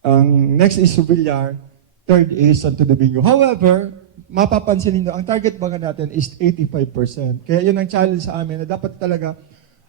Ang next is Jubillar, third is Santo Domingo. However, mapapansin niyo, ang target baga natin is 85%. Kaya yun ang challenge sa amin na dapat talaga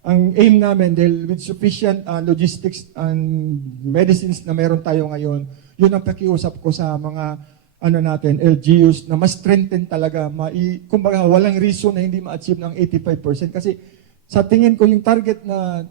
ang aim namin, dahil with sufficient logistics and medicines na meron tayo ngayon, yun ang pakiusap ko sa mga natin, LGUs, na mas strengthen talaga, kumbaga walang reason na hindi ma-achieve ng 85%. Kasi sa tingin ko yung target na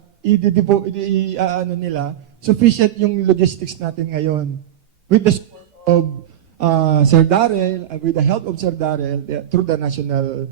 nila, sufficient yung logistics natin ngayon. With the support of Sir Darrell, with the help of Sir Darrell, through the national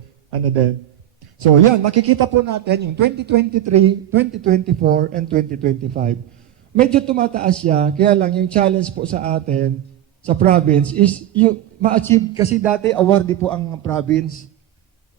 So yan, makikita po natin yung 2023, 2024, and 2025. Medyo tumataas siya, kaya lang yung challenge po sa atin, sa province, is yung ma-achieve, kasi dati awardee po ang province.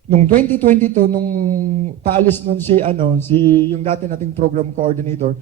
Nung 2022, nung paalis nun yung dati nating program coordinator,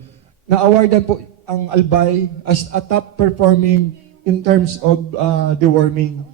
na-awardan po ang Albay as a top performing in terms of deworming.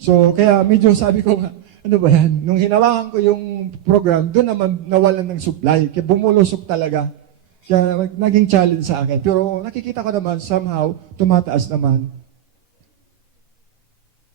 So kaya medyo sabi ko nga, ano ba yan? Nung hinawakan ko yung program, doon naman nawalan ng supply. Kaya bumulusok talaga. Kaya naging challenge sa akin. Pero nakikita ko naman, somehow, tumataas naman.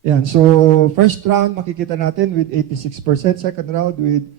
Yan. So, first round, makikita natin with 86%. Second round with,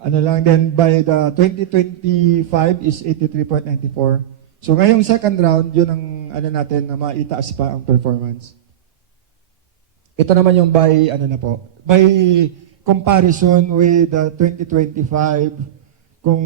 Then by the 2025 is 83.94. So, ngayong second round, yun ang, natin, na maitaas pa ang performance. Ito naman yung by comparison with 2025, kung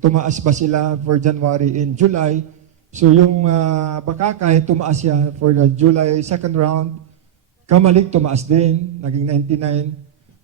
tumaas ba sila for January and July. So yung Bacacay, tumaas siya for the July second round. Kamalig, tumaas din, naging 99.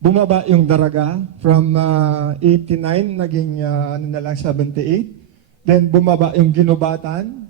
bumaba yung Daraga from 89 naging ano na lang 78. Then bumaba yung Ginubatan.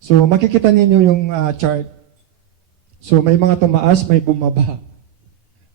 So makikita ninyo yung chart. So may mga tumaas, may bumaba.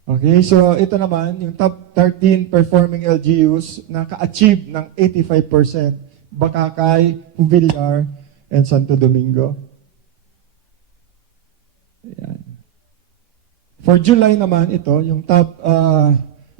Okay, so ito naman yung top 13 performing LGUs na ka-achieve ng 85%. Bakakay, Villar, and Santo Domingo. Ayan. For July naman, ito, yung top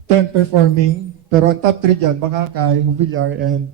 10 performing, pero ang top 3 dyan, Bakakay, Villar, and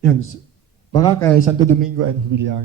yun, Bakakay, Santo Domingo, and Villar.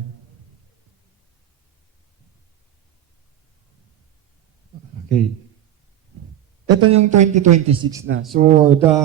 Okay. Ito yung 2026 na. So, the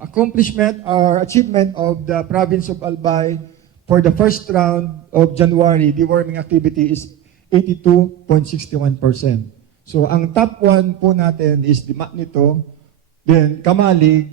accomplishment or achievement of the province of Albay for the first round of January deworming activity is 82.61%. So, ang top 1 po natin is the Magnito, then Kamalig,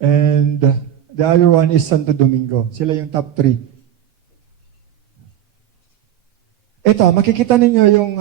and the other one is Santo Domingo. Sila yung top 3. Ito, makikita ninyo yung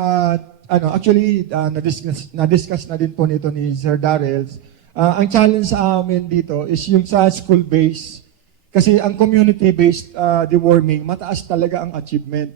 na-discuss na din po nito ni Sir Darrell. Ang challenge sa amin dito is yung sa school-based. Kasi ang community-based deworming, mataas talaga ang achievement.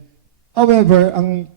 However, ang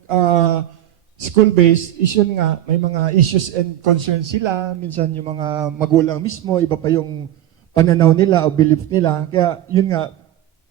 school-based is yun nga, may mga issues and concerns sila. Minsan yung mga magulang mismo, iba pa yung pananaw nila o belief nila. Kaya yun nga,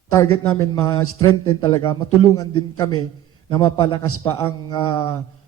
target namin ma-strengthen talaga, matulungan din kami na mapalakas pa ang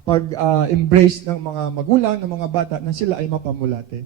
pag-embrace ng mga magulang, ng mga bata na sila ay mapamulate.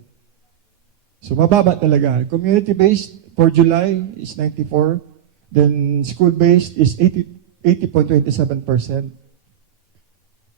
So mababa talaga. Community-based for July is 94. Then school-based is 80.27%.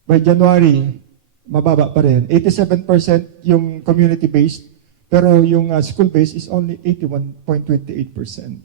By January, mababa pa rin. 87% yung community-based, pero yung school-based is only 81.28%.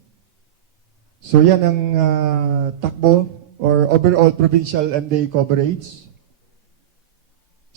So yan ang takbo or overall provincial MDA coverage.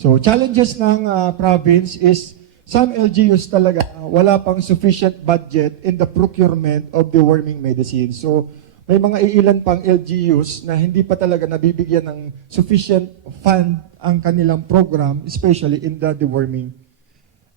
So, challenges ng province is some LGUs talaga wala pang sufficient budget in the procurement of the deworming medicine. So, may mga iilan pang LGUs na hindi pa talaga nabibigyan ng sufficient fund ang kanilang program, especially in the deworming.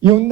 Yung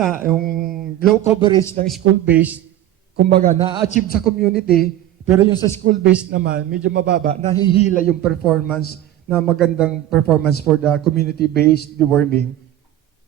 low coverage ng school-based, kumbaga, na-achieve sa community, pero yung sa school-based naman, medyo mababa, nahihila yung performance na magandang performance for the community-based deworming.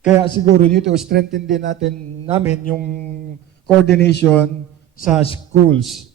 Kaya siguro dito, strengthen din namin yung coordination sa schools.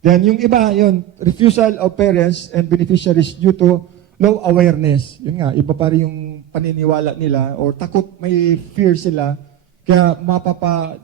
Then yung iba, yun, refusal of parents and beneficiaries due to low awareness. Yun nga, iba pa rin yung paniniwala nila or takot, may fear sila. Kaya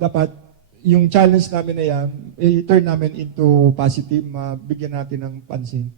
dapat yung challenge namin na yan, i-turn namin into positive, mabigyan natin ng pansin.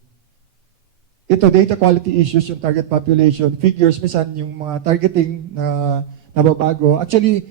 Ito, data quality issues, yung target population, figures, minsan yung mga targeting na nababago. Actually,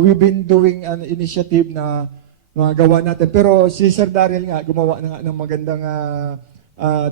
we've been doing an initiative na gawa natin. Pero si Sir Darrell nga, gumawa na nga ng magandang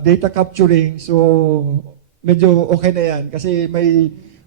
data capturing. So, medyo okay na yan. Kasi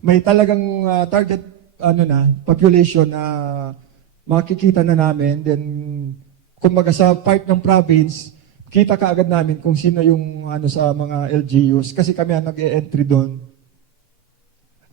may talagang target population na makikita na namin. Then, kumbaga sa part ng province, kita kaagad namin kung sino yung sa mga LGUs kasi kami ang nag-e-entry doon.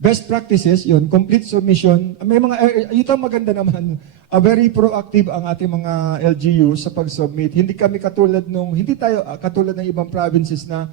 Best practices, yun, complete submission. May mga, ito maganda naman, very proactive ang ating mga LGUs sa pag-submit. Hindi tayo katulad ng ibang provinces na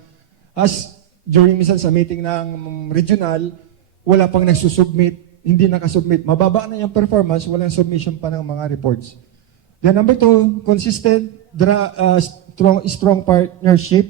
as during minsan sa meeting ng regional, wala pang nagsusubmit, hindi nakasubmit. Mababa na yung performance, walang submission pa ng mga reports. Then number 2, consistent, strong partnership.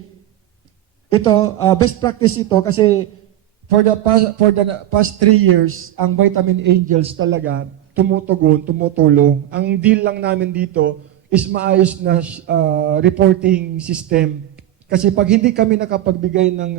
Ito, best practice ito kasi for the past 3 years, ang Vitamin Angels talaga tumutulong. Ang deal lang namin dito is maayos na reporting system. Kasi pag hindi kami nakapagbigay ng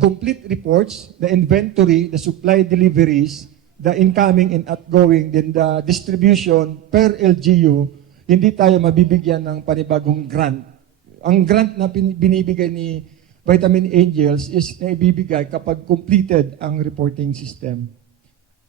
complete reports, the inventory, the supply deliveries, the incoming and outgoing, then the distribution per LGU, hindi tayo mabibigyan ng panibagong grant. Ang grant na binibigay ni Vitamin Angels is naibibigay kapag completed ang reporting system.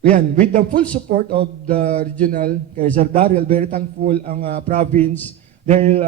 Yan, with the full support of the regional, kay Sir Darrell, very thankful ang province dahil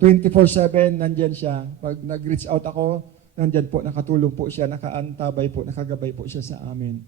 24/7 nandyan siya. Pag nag-reach out ako, nandyan po, nakatulong po siya, nakaantabay po, nakagabay po siya sa amin.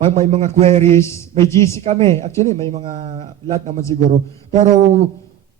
Pag may mga queries, may GC kami. Actually, may mga lahat naman siguro. Pero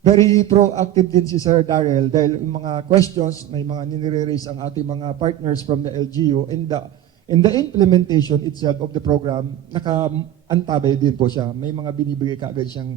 very proactive din si Sir Darrell dahil yung mga questions, may mga nire-raise ang ating mga partners from the LGU in the implementation itself of the program, naka-antabay din po siya. May mga binibigay kaagad siyang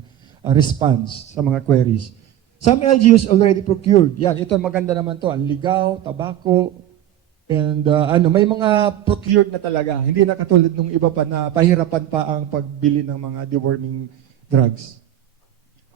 response sa mga queries. Some LGUs already procured. Yan, ito maganda naman to. Ang ligaw, tabako, and may mga procured na talaga. Hindi na katulad nung iba pa na pahirapan pa ang pagbili ng mga deworming drugs.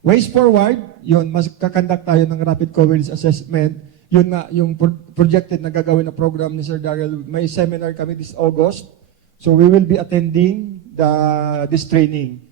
Ways forward, yun, mas kakandak tayo ng rapid coverage assessment. Yun nga, yung projected na gagawin na program ni Sir Darrell. May seminar kami this August. So we will be attending this training.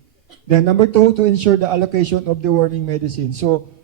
Then number 2, to ensure the allocation of deworming medicine. So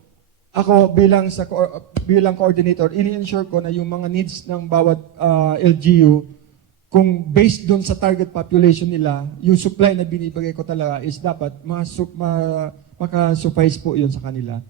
ako bilang coordinator, ini-ensure ko na yung mga needs ng bawat LGU, kung based doon sa target population nila, yung supply na binibigay ko talaga is dapat maka-suffice po yun sa kanila.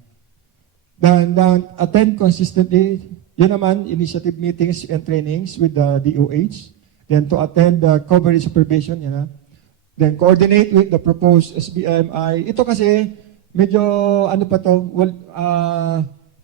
Then attend consistently, yun naman, initiative meetings and trainings with the DOH. Then to attend the coverage supervision, yan na. Then coordinate with the proposed SBMI. Ito kasi, medyo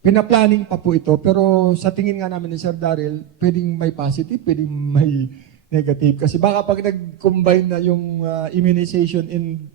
pinaplanning pa po ito. Pero sa tingin nga namin ni Sir Darrell, pwedeng may positive, pwedeng may negative. Kasi baka pag nag-combine na yung immunization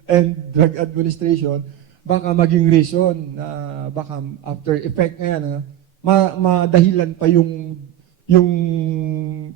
and drug administration, baka maging reason na baka after effect ngayon, madahilan pa yung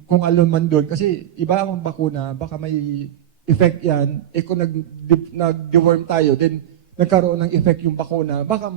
kung alon man doon. Kasi iba ang bakuna, baka may effect yan. Kung nag-deworm tayo, then nagkaroon ng effect yung bakuna, baka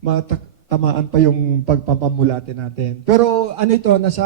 matamaan pa yung pagpapamulate natin. Pero ito, nasa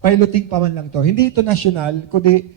piloting pa man lang to. Hindi ito national, kundi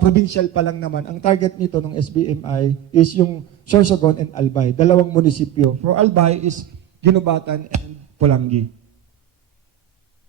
provincial pa lang naman. Ang target nito ng SBMI is yung Sorsogon and Albay, dalawang munisipyo. For Albay is Ginubatan and Pulangi.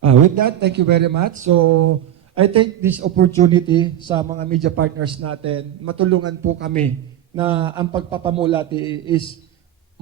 With that, thank you very much. So, I take this opportunity sa mga media partners natin, matulungan po kami na ang pagpapamulati is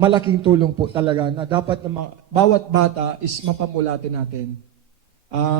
malaking tulong po talaga na dapat na bawat bata is mapamulati natin.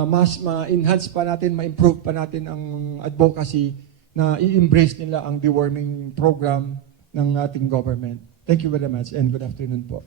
Mas ma-enhance pa natin, ma-improve pa natin ang advocacy na i-embrace nila ang deworming program ng ating government. Thank you very much and good afternoon po.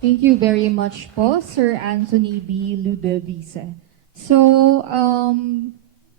Thank you very much po, Sir Anthony B. Ludovice. So,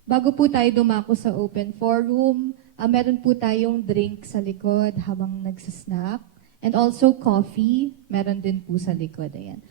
bago po tayo dumako sa open forum, meron po tayong drink sa likod habang nagsasnack. And also coffee, meron din po sa likod. Ayan.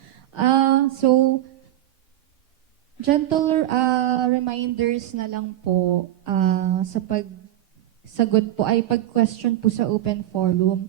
So, gentle reminders na lang po sa pagsagot po, ay pag-question po sa open forum,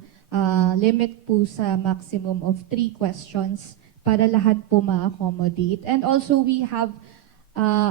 limit po sa maximum of 3 questions para lahat po ma-accommodate. And also we have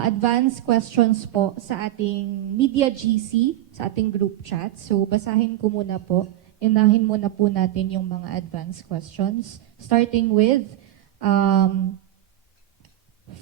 advanced questions po sa ating media GC, sa ating group chat. So basahin ko muna po, inahin muna po natin yung mga advanced questions. Starting with,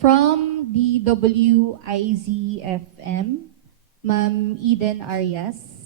from the WIZFM, Ma'am Eden Arias.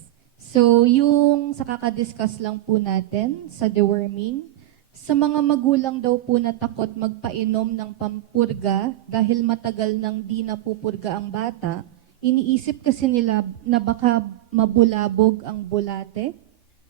So, yung sa kakadiscuss lang po natin sa deworming, sa mga magulang daw po na takot magpainom ng pampurga dahil matagal nang di napupurga ang bata, iniisip kasi nila na baka mabulabog ang bulate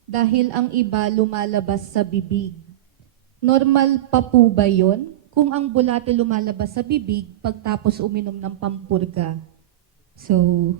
dahil ang iba lumalabas sa bibig. Normal pa po ba yun kung ang bulate lumalabas sa bibig pagtapos uminom ng pampurga? So,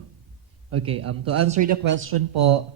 Okay, to answer the question po,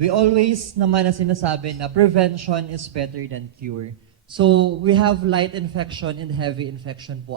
we always naman na sinasabi na prevention is better than cure. So, we have light infection and heavy infection po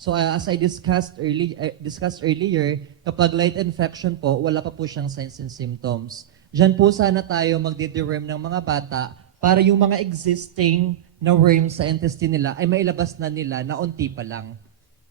So, as I discussed earlier, kapag light infection po, wala pa po siyang signs and symptoms. Diyan po sana tayo magde-deworm ng mga bata para yung mga existing na worms sa intestine nila ay mailabas na nila na unti pa lang.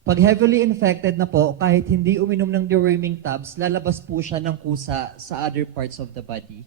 Pag heavily infected na po, kahit hindi uminom ng deworming tabs, lalabas po siya ng kusa sa other parts of the body.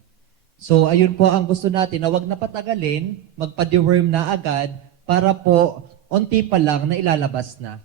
So, ayun po ang gusto natin na wag na patagalin, magpa-deworm na agad para po unti pa lang na ilalabas na.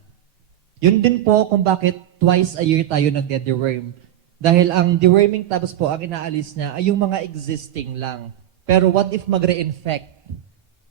Yun din po kung bakit twice a year tayo nagde-deworm. Dahil ang deworming tabs po, ang inaalis niya ay yung mga existing lang. Pero what if mag-reinfect?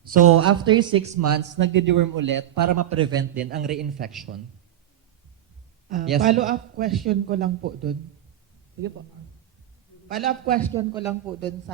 So, after 6 months, nagde-deworm ulit para ma-prevent din ang reinfection. Yes. Follow-up question ko lang po dun. Sige po. follow-up question ko lang po doon sa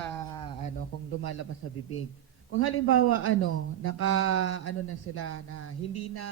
kung lumalabas sa bibig. Kung halimbawa ano na sila na hindi na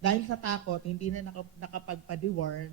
dahil sa takot hindi na nakapagpa-deworm.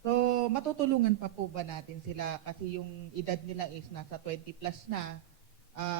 So matutulungan pa po ba natin sila kasi yung edad nila is nasa 20 plus na.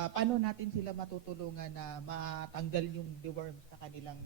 Paano natin sila matutulungan na matanggal yung deworm sa kanilang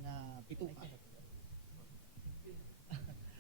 bituka?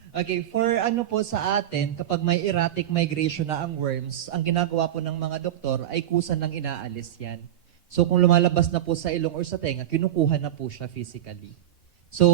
Okay, for ano po sa atin, kapag may erratic migration na ang worms, ang ginagawa po ng mga doktor ay kusan ng inaalis yan. So kung lumalabas na po sa ilong or sa tenga, kinukuha na po siya physically. So,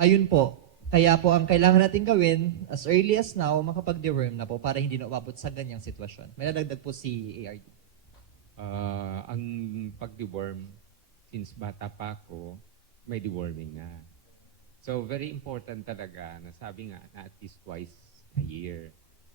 ayun po. Kaya po ang kailangan natin gawin, as early as now, makapag-deworm na po para hindi na umabot sa ganyang sitwasyon. May nadagdag po si ARD. Ang pag-deworm, since bata pa ako, may deworming na. So, very important talaga na sabi nga na at least twice a year.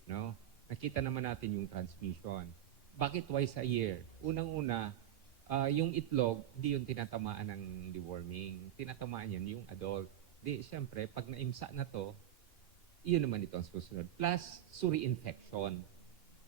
No? Nakita naman natin yung transmission. Bakit twice a year? Unang-una, yung itlog, di yung tinatamaan ng deworming. Tinatamaan yan yung adult. Di, syempre, pag naimsa na to, iyon naman ito ang susunod. Plus, suri infection.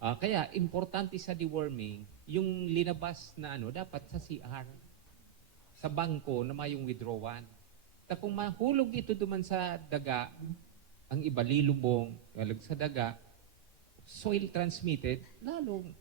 Kaya, importante sa deworming, yung linabas na dapat sa CR, sa bangko na may yung withdrawan. Kung mahulog ito duman sa daga, ang iba lilubong, walog sa daga, soil transmitted, lalong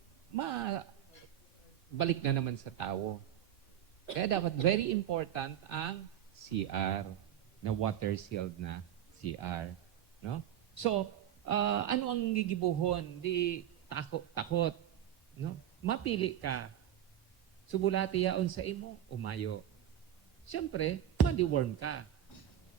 balik na naman sa tao. Kaya dapat very important ang CR, na water sealed na CR. No? So, ano ang gigibuhon? Di takot. No? Mapili ka. Subulati yaon sa imo, umayo. Siyempre, ma-deworm ka.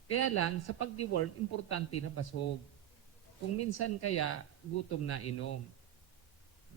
Kaya lang, sa pag-deworm, importante na basog. Kung minsan kaya, gutom na inom.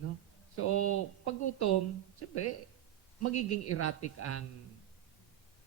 No? So, pag gutom, siyempre, magiging erratic ang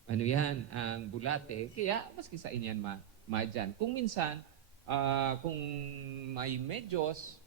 ang bulate. Kaya, maski sa inyan madyan. Kung minsan, kung may medyos,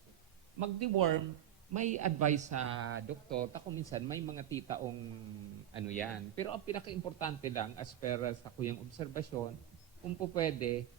mag-deworm, may advice sa doktor, kung minsan may mga titaong yan. Pero ang pinaka-importante lang, as per sa kuyang obserbasyon, kung po pwede,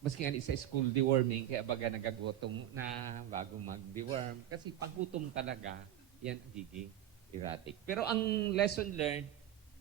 maski nga sa school deworming, kaya baga nagagutom na bago mag-deworm. Kasi pag gutom talaga, yan ang giging erratic. Pero ang lesson learned,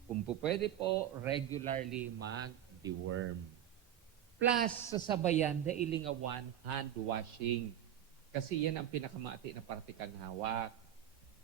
kung po pwede po, regularly mag-deworm. Plus, sasabayan, dailing a one-hand washing. Kasi yan ang pinakamati na partikang hawak.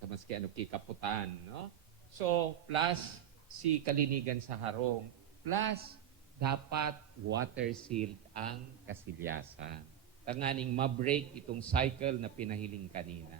Maski kikaputan, no? So, plus, si kalinigan sa harong. Plus, dapat water sealed ang kasilyasan. Tanganing ma-break itong cycle na pinahiling kanina.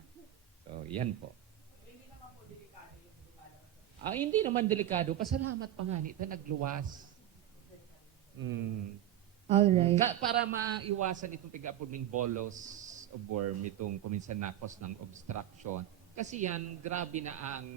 So, yan po. Hindi naman delikado. Pasalamat pa nga nito, nagluwas. Alright. Para maiwasan itong tiga-pulming bolos of worm, itong kuminsan nakos ng obstruction. Kasi yan, grabe na ang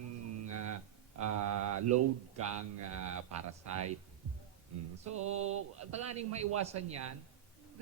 load kang parasite. So, tanganing maiwasan yan,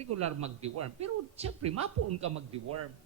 regular mag-deworm. Pero, siyempre, mapuon ka mag-deworm.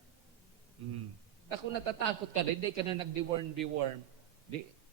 Kung natatakot ka, hindi ka na nag-deworm.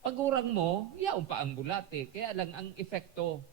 Pag-urang mo, yaon pa ang bulate. Kaya lang, ang epekto,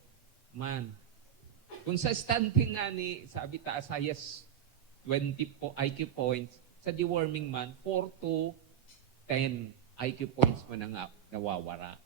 kung sa stunting nga sabi taas, highest 20 IQ points, sa deworming man, 4 to 10 IQ points mo na nawawara.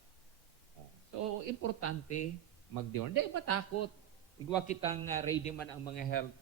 So, importante mag-deworm. Hindi ba takot? Igwa kitang ready man ang mga health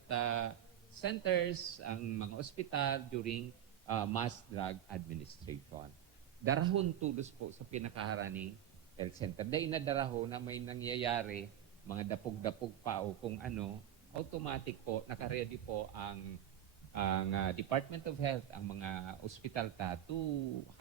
centers, ang mga ospital during mass drug administration. Darahon tulos po sa pinakaharaning health center. Dahil na darahon na may nangyayari, mga dapog-dapog pa o kung automatic po, nakaready po ang Department of Health, ang mga ospital to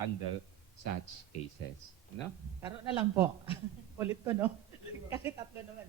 handle such cases. No? Taro na lang po. Ulit ko, no? Kasi tatlo naman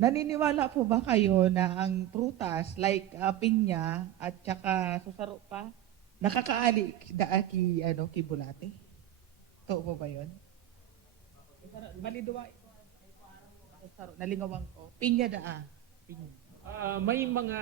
naniniwala po ba kayo na ang prutas like pinya at saka susaro pa nakakaali ki bulate? Totoo po ba 'yon? Maliduwa susaro nalingawang ko. Pinya pinya. May mga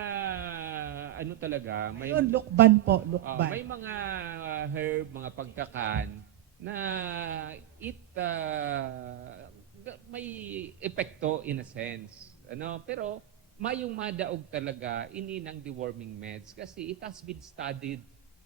talaga, may Ayun, lukban po, lukban. may mga herb, mga pagkakan na may epekto in a sense. Pero mayong madaog talaga ininang deworming meds kasi it has been studied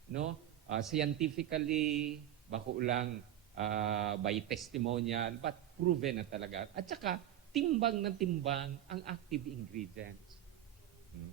no? Scientifically, bako lang by testimonial, but proven na talaga. At saka, timbang na timbang ang active ingredients.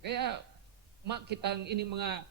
Kaya, makitang ini mga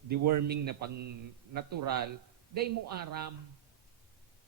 deworming na pang natural, day mo aram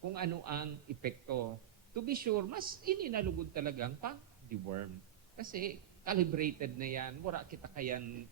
kung ano ang epekto. To be sure, mas ininalugod talagang pang deworm. Kasi calibrated na yan, wala kita kayan,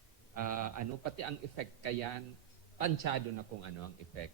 pati ang effect kayan, tansyado na kung ano ang effect.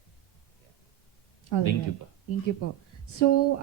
Thank you po. Thank you po. So,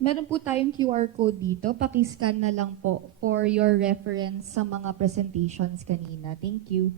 meron po tayong QR code dito. Pakiscan na lang po for your reference sa mga presentations kanina. Thank you.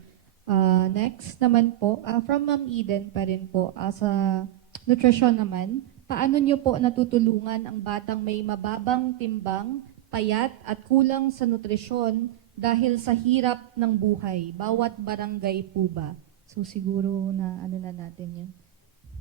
Next naman po, from Ma'am Eden pa rin po, sa nutrition naman, paano nyo po natutulungan ang batang may mababang timbang, payat at kulang sa nutrisyon dahil sa hirap ng buhay? Bawat barangay po ba? So siguro na ano na natin yun.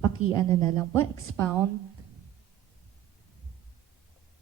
Paki-ano na lang po, expound.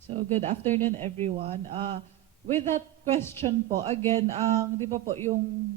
So, good afternoon, everyone. With that question po, again, di ba po, yung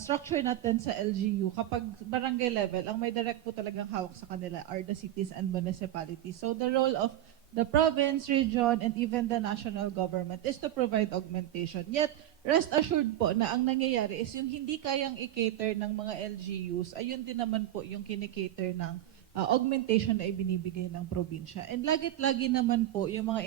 structure natin sa LGU, kapag barangay level, ang may direct po talagang hawak sa kanila are the cities and municipalities. So, the role of the province, region, and even the national government is to provide augmentation. Yet, rest assured po na ang nangyayari is yung hindi kayang i-cater ng mga LGUs, ayun din naman po yung kinikater ng augmentation na ibinibigay ng probinsya. And lagi naman po yung mga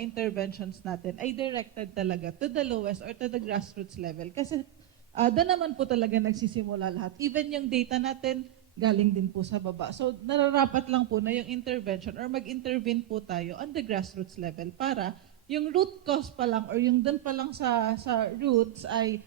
interventions natin ay directed talaga to the lowest or to the grassroots level. Kasi doon naman po talaga nagsisimula lahat. Even yung data natin, galing din po sa baba. So nararapat lang po na yung intervention or mag-intervene po tayo on the grassroots level para yung root cause pa lang or yung doon pa lang sa roots ay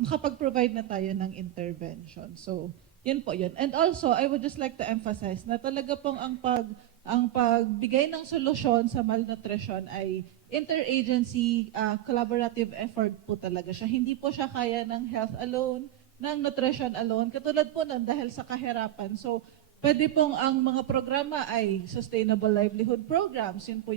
makapag-provide na tayo ng intervention. So yun po yun. And also, I would just like to emphasize na talaga pong ang pagbigay ng solusyon sa malnutrition ay interagency collaborative effort po talaga siya. Hindi po siya kaya ng health alone, ng nutrition alone. Katulad po nun dahil sa kahirapan. So, pwede pong ang mga programa ay sustainable livelihood programs. Yun po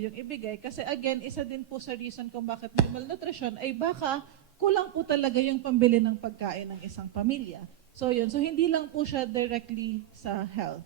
yung ibigay. Kasi again, isa din po sa reason kung bakit may malnutrition ay baka kulang po talaga yung pambili ng pagkain ng isang pamilya. So yun, so hindi lang po siya directly sa health.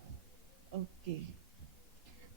Okay.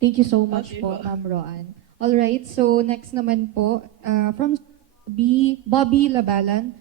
Thank you so much Okay po, po. Ma'am Roan. All right, so next naman po, from Bobby Labalan,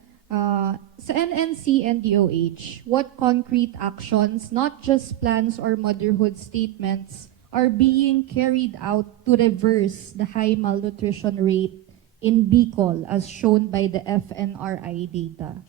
sa NNC and DOH, what concrete actions, not just plans or motherhood statements, are being carried out to reverse the high malnutrition rate in Bicol as shown by the FNRI data?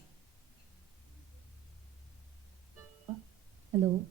Hello.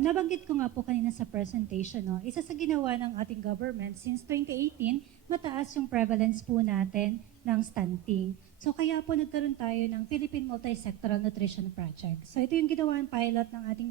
Nabanggit ko nga po kanina sa presentation, no? Isa sa ginawa ng ating government since 2018, mataas yung prevalence po natin ng stunting. So kaya po nagkaroon tayo ng Philippine Multi-Sectoral Nutrition Project. So ito yung ginawa ng pilot ng ating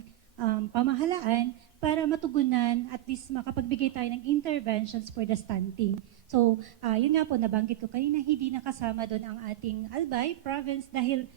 pamahalaan para matugunan at least makapagbigay tayo ng interventions for the stunting. So yun nga po, nabanggit ko kanina, hindi nakasama doon ang ating Albay province dahil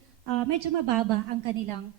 medyo mababa ang kanilang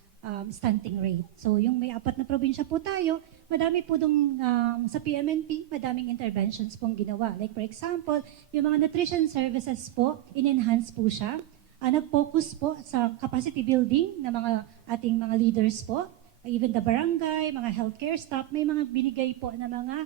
stunting rate. So yung may 4 na probinsya po tayo, madami po dong sa PMNP, madaming interventions pong ginawa. Like for example, yung mga nutrition services po, in-enhance po siya. Nag-focus po sa capacity building ng mga ating mga leaders po. Even the barangay, mga healthcare staff, may mga binigay po na mga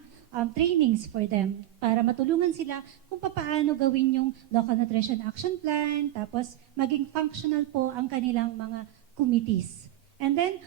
trainings for them para matulungan sila kung paano gawin yung local nutrition action plan, tapos maging functional po ang kanilang mga committees. And then,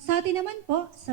sa atin naman po, sa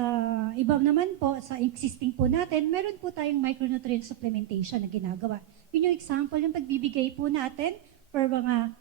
iba naman po, sa existing po natin, meron po tayong micronutrient supplementation na ginagawa. Yun yung example, yung pagbibigay po natin for mga,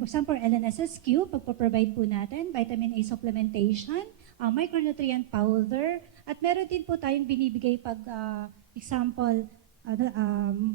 for example, LNSSQ, pagpo-provide po natin, vitamin A supplementation, micronutrient powder, at meron din po tayong binibigay pag, example,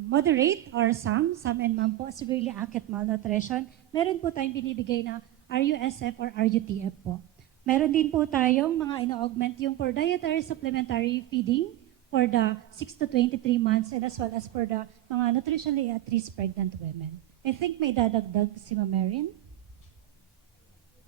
moderate or some and ma'am po, severely acute malnutrition, meron po tayong binibigay na RUSF or RUTF po. Meron din po tayong mga ino-augment yung for dietary supplementary feeding for the 6 to 23 months and as well as for the mga nutritionally at risk pregnant women. I think may dadagdag si Ma'am Marin.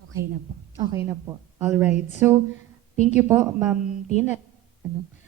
Okay na po. Okay na po. All right. So, thank you po, Ma'am Tina.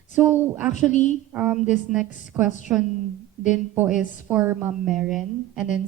So, actually, this next question din po is for Ma'am Maren. And then,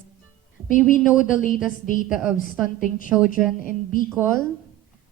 may we know the latest data of stunting children in Bicol?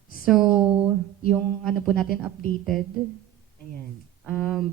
So, yung ano po natin updated. Ayan.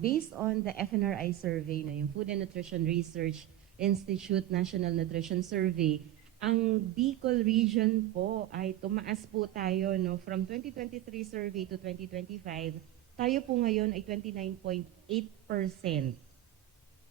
Based on the FNRI survey, no, yung Food and Nutrition Research Institute National Nutrition Survey, ang Bicol region po ay tumaas po tayo, no, from 2023 survey to 2025. Tayo po ngayon ay 29.8%.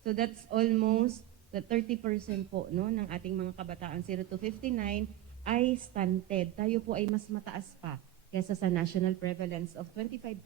So that's almost the 30% po, no, ng ating mga kabataan 0 to 59 ay stunted. Tayo po ay mas mataas pa kaysa sa national prevalence of 25.3%.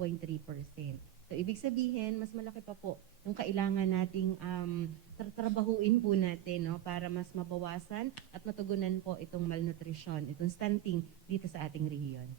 So ibig sabihin, mas malaki pa po yung kailangan nating trabahuin po natin, no, para mas mabawasan at matugunan po itong malnutrition, itong stunting dito sa ating rehiyon.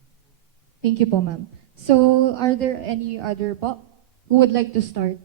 Thank you po, ma'am. So, are there any other po who would like to start?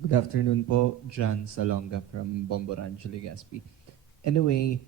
Good afternoon po, John Salonga from Bomborancho, Legazpi. Anyway,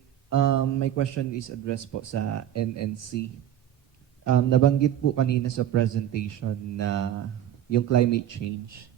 my question is addressed po sa NNC. Nabanggit po kanina sa presentation na yung climate change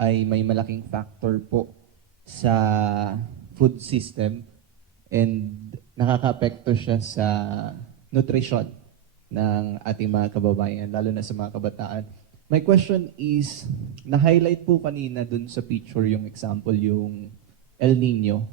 ay may malaking factor po sa food system and nakaka-apekto siya sa nutrition ng ating mga kababayan, lalo na sa mga kabataan. My question is, na-highlight po kanina dun sa picture yung example, yung El Nino.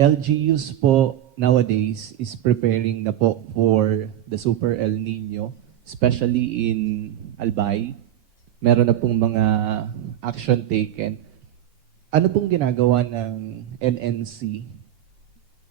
LGUs po nowadays is preparing na po for the Super El Nino, especially in Albay. Meron na pong mga action taken. Ano pong ginagawa ng NNC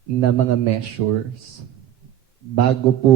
na mga measures bago po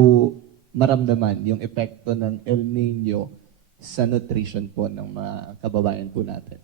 maramdaman yung epekto ng El Nino sa nutrition po ng mga kababayan po natin?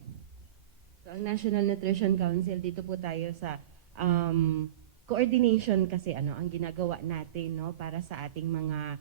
So, ang National Nutrition Council, dito po tayo sa coordination kasi ang ginagawa natin, no, para sa ating mga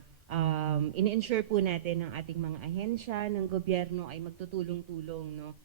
ini-ensure po natin ng ating mga ahensya ng gobyerno ay magtutulong-tulong, no,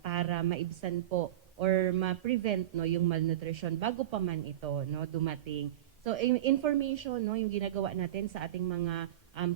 para maibsan po or ma-prevent, no, yung malnutrition bago pa man ito, no, dumating. So information, no, yung ginagawa natin sa ating mga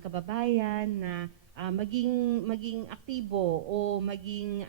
kababayan na maging aktibo o maging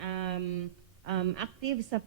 active sa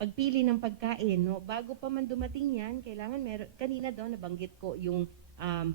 pagpili ng pagkain, no? Bago pa man dumating yan, kailangan kanina daw nabanggit ko yung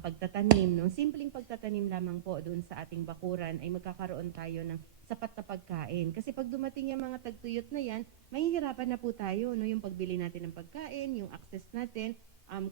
pagtatanim, no? Simpleng pagtatanim lamang po doon sa ating bakuran ay magkakaroon tayo ng sapat na pagkain. Kasi pag dumating yung mga tagtuyot na yan, mahihirapan na po tayo, no? Yung pagbili natin ng pagkain, yung access natin,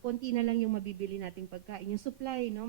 konti na lang yung mabibili nating pagkain, yung supply, no?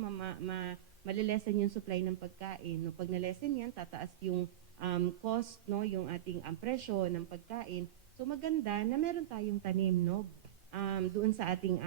Malilesen yung supply ng pagkain, no? Pag nalesen yan, tataas yung cost, no? Yung ating presyo ng pagkain. So maganda na meron tayong tanim, no, doon sa ating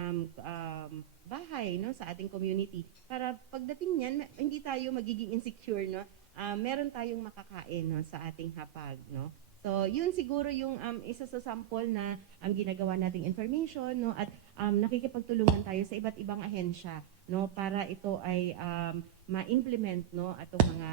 bahay, no, sa ating community. Para pagdating niyan, hindi tayo magiging insecure, no. Meron tayong makakain, no, sa ating hapag, no. So yun siguro yung isa sa sample na ginagawa nating information, no, at nakikipagtulungan tayo sa iba't ibang ahensya, no, para ito ay ma-implement, no, atong mga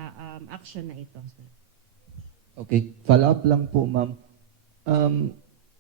action na ito. Okay, follow up lang po, ma'am.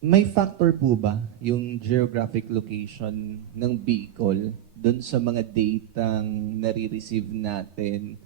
May factor po ba yung geographic location ng Bicol dun sa mga datang nare-receive natin?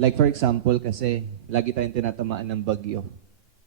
Like for example, kasi lagi tayong tinatamaan ng bagyo.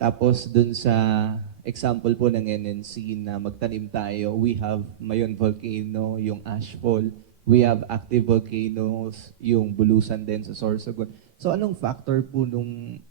Tapos dun sa example po ng NNC na magtanim tayo, we have Mayon Volcano, yung Ashfall. We have active volcanoes, yung Bulusan din sa Sorsogon. So anong factor po nung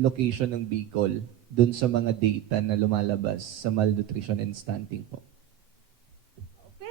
location ng Bicol dun sa mga data na lumalabas sa malnutrition and stunting po?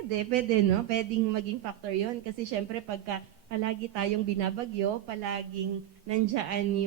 Pwede, no? Pwedeng maging factor yon kasi syempre pagka palagi tayong binabagyo, palaging nandiyan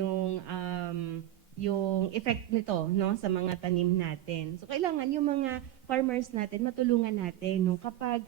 yung effect nito, no, sa mga tanim natin. So kailangan yung mga farmers natin matulungan natin, no, kapag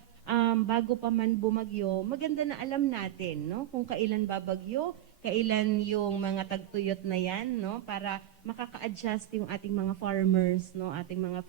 bago pa man bumagyo, maganda na alam natin, no, kung kailan babagyo, kailan yung mga tagtuyot na yan, no, para makaka-adjust yung ating mga farmers, no, ating mga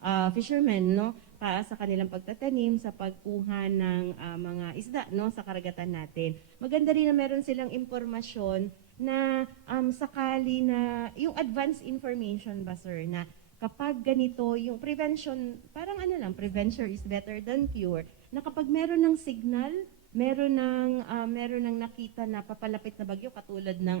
fishermen, no, para sa kanilang pagtatanim, sa pagkuha ng mga isda, no, sa karagatan natin. Maganda rin na meron silang impormasyon na sakali na yung advanced information ba, sir, na kapag ganito, yung prevention, parang prevention is better than cure, na kapag meron ng signal, meron ng nakita na papalapit na bagyo katulad ng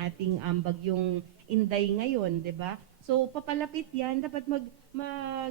ating bagyong Inday ngayon, 'di ba? So papalapit 'yan, dapat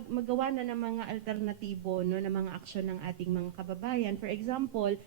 magawa na ng mga alternatibo, no, ng mga aksyon ng ating mga kababayan. For example,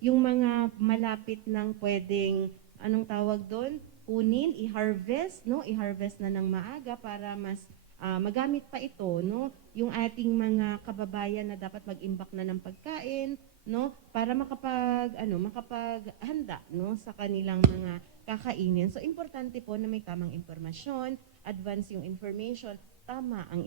yung mga malapit ng pwedeng, anong tawag doon? Kunin, i-harvest, no? I-harvest na ng maaga para mas magamit pa ito, no? Yung ating mga kababayan na dapat mag-imbak na ng pagkain, no? Para makapaghanda, no? Sa kanilang mga kakainin. So, importante po na may tamang impormasyon, advance yung information, tama ang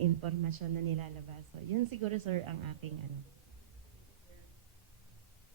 impormasyon na nilalabas. So, yun siguro, sir, ang aking ano.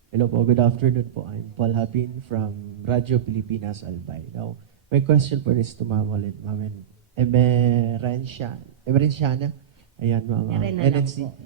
Hello po, good afternoon po. I'm Paul Hapin from Radyo Pilipinas Albay. Now, my question po is to Ma'am ulit, Ma'am Emerenciana. Ayan, Ma'am. Eren na lang NNC. po.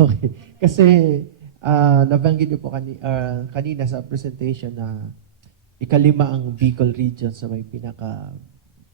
Okay. Kasi nabanggit niyo po kanina sa presentation na ikalima ang Bicol region sa may pinaka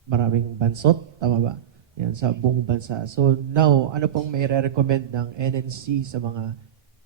maraming bansot, tama ba? Yan, sa buong bansa. So now, ano pong may recommend ng NNC sa mga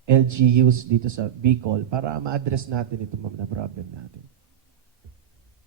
LGUs dito sa Bicol para ma-address natin ito na problem natin?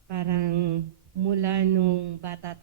Parang mula nung bata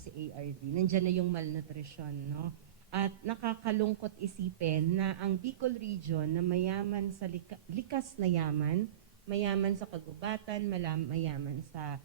si ARD, nandyan na yung malnutrition, no? At nakakalungkot isipin na ang Bicol region na mayaman sa likas na yaman, mayaman sa kagubatan, mayaman sa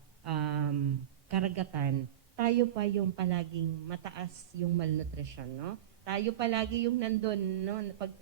karagatan, tayo pa yung palaging mataas yung malnutrition, no? Tayo palagi yung nandun, no? Pag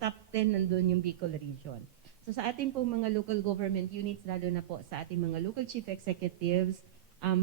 top 10, nandun yung Bicol region. So sa ating pong mga local government units, lalo na po sa ating mga local chief executives,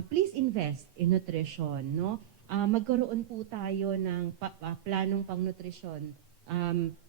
please invest in nutrition, no? Magkaroon po tayo ng planong pang-nutrisyon.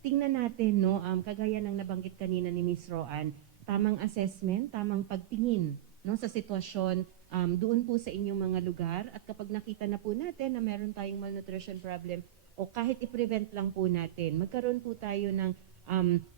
Tingnan natin, no? Kagaya ng nabanggit kanina ni Ms. Roan, tamang assessment, tamang pagtingin, no? Sa sitwasyon doon po sa inyong mga lugar. At kapag nakita na po natin na meron tayong malnutrition problem, o kahit i-prevent lang po natin, magkaroon po tayo ng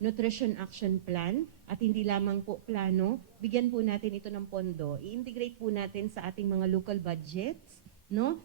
nutrition action plan at hindi lamang po plano, bigyan po natin ito ng pondo. I-integrate po natin sa ating mga local budgets, no?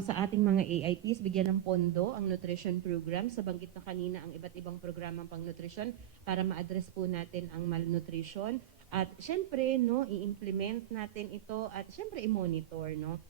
Sa ating mga AIPs, bigyan ng pondo ang nutrition program. Sa banggit na kanina ang iba't ibang programang pang-nutrition para ma-address po natin ang malnutrition. At syempre, no, i-implement natin ito at syempre i-monitor, no?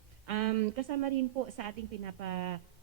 Kasama rin po sa ating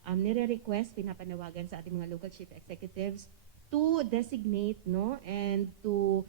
nire-request, pinapanawagan sa ating mga local chief executives to designate, no, and to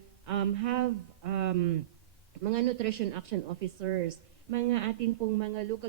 have mga nutrition action officers, mga ating pong mga local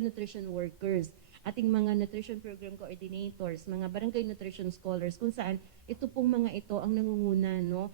nutrition workers, ating mga nutrition program coordinators, mga barangay nutrition scholars, kung saan ito pong mga ito ang nangunguna, no,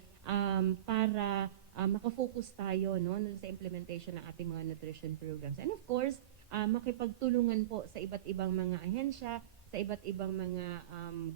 para makafocus tayo, no, sa implementation ng ating mga nutrition programs. And of course, makipagtulungan po sa iba't ibang mga ahensya, sa iba't ibang mga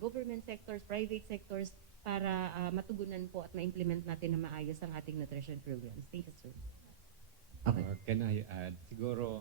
government sectors, private sectors, para matugunan po at ma-implement natin na maayos ang ating nutrition programs. Thank you, sir. Okay. Can I add? Siguro,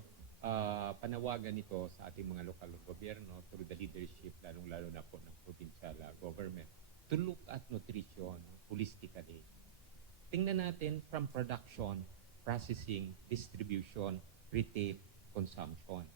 panawagan ito sa ating mga lokal gobyerno through the leadership, lalong-lalo na po ng provincial government, to look at nutrition holistically. Tingnan natin from production, processing, distribution, retail, consumption.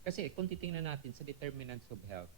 Kasi kung titingnan natin sa determinants of health,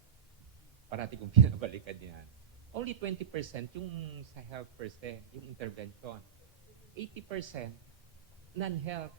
parati kong pinabalikan yan, only 20% yung sa health per se, yung intervention. 80% non-health,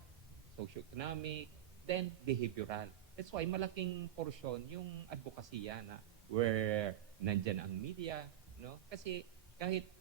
socio-economic, then behavioral. That's why malaking portion yung advokasya na where nandyan ang media, no? Kasi kahit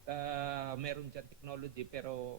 meron dyan technology pero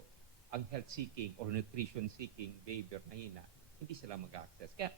ang health seeking or nutrition seeking behavior na hina, hindi sila mag-access. Kaya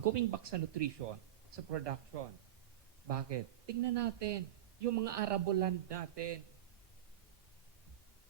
going back sa nutrition, sa production, bakit? Tingnan natin yung mga arable land natin.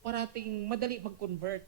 Parating madali mag-convert.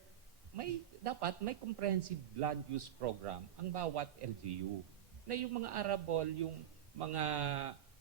Dapat may comprehensive land use program ang bawat LGU. Na yung mga arable, yung mga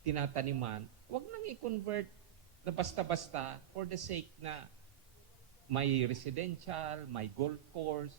tinataniman, wag nang i-convert na basta-basta for the sake na may residential, may golf course,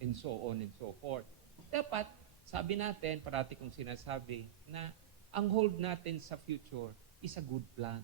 and so on and so forth. Dapat, sabi natin, parati kong sinasabi, na ang hold natin sa future is a good plan.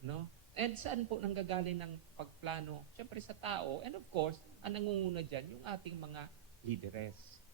No? And saan po nanggagaling ng pagplano? Siyempre sa tao, and of course, ang nangunguna dyan, yung ating mga leaderess.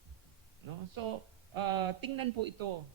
No? So, tingnan po ito,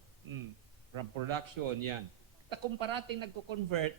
from production, yan. Kung parating nagko-convert,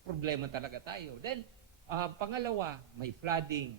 problema talaga tayo. Then, pangalawa, may flooding.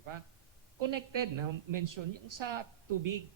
Diba? Connected na mention yung sa tubig.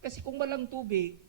Kasi kung walang tubig,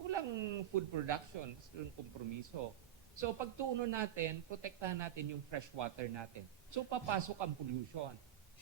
walang food production, walang kompromiso. So pagtuunan natin, protektahan natin yung fresh water natin. So papasok ang pollution.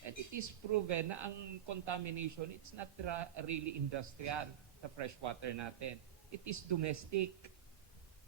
And it is proven na ang contamination, it's not really industrial sa fresh water natin. It is domestic.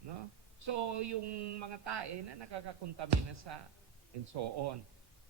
No? So yung mga tae na nakakakontamina sa and so on.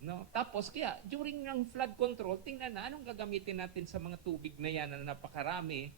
No? Tapos kaya during ng flood control, tingnan na anong gagamitin natin sa mga tubig na yan na napakarami,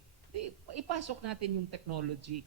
ipasok natin yung technology.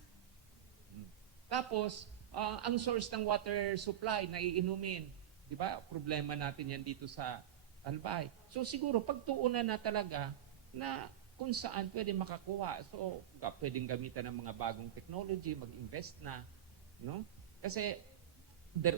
Tapos ang source ng water supply na iinumin, di ba? Problema natin yan dito sa Albay. So siguro pagtuunan na talaga na kung saan pwede makakuha. So pwedeng gamitan ng mga bagong technology, mag-invest na, no? Kasi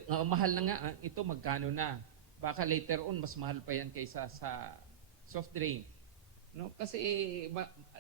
mahal na nga ito, magkano na. Baka later on mas mahal pa yan kaysa sa soft drink. No? Kasi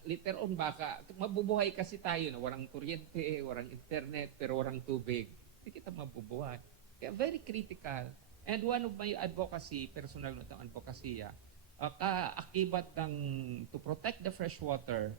later on baka mabubuhay kasi tayo na walang kuryente, walang internet, pero walang tubig. Hindi kita mabubuhay. Kaya very critical. And one of my advocacy, personal na itong advocacy, kaakibat ng to protect the fresh water,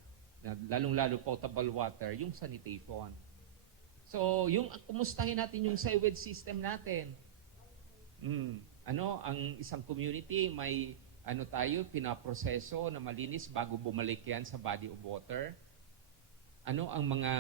lalong-lalo potable water, yung sanitation. So, yung kumustahin natin yung sewage system natin. Ang isang community may pinaproseso na malinis bago bumalik yan sa body of water. Ang mga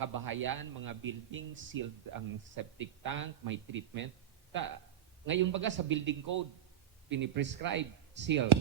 kabahayan, mga building, sealed ang septic tank, may treatment. Ngayon baga sa building code, piniprescribe, sealed.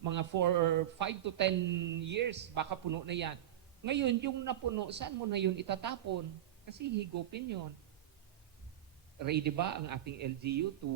Mga 4 or 5 to 10 years, baka puno na yan. Ngayon, yung napuno, saan mo na yun itatapon? Kasi higupin yun. Ready ba ang ating LGU to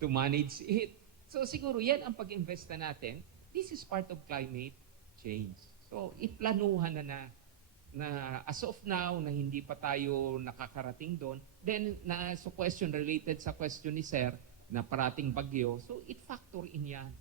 to manage it? So siguro yan ang pag-investa natin. This is part of climate change. So iplanuhan na as of now na hindi pa tayo nakakarating doon. Then so question related sa question ni Sir na parating bagyo. So it factor in yan.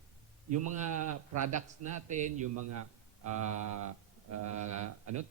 Yung mga products natin, yung mga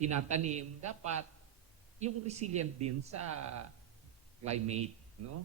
tinatanim, dapat yung resilient din sa climate, no?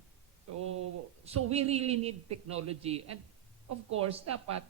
So we really need technology, and of course dapat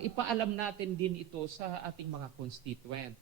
ipaalam natin din ito sa ating mga constituent.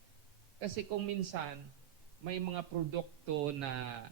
Kasi kung minsan may mga produkto na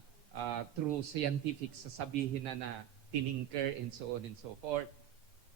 through scientific sasabihin na tiningker and so on and so forth,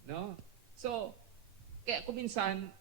no? So kaya kung minsan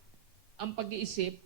ang pag-iisip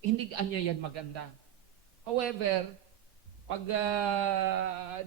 hindi anya yan maganda. However, pag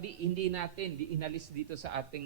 hindi inalis dito sa ating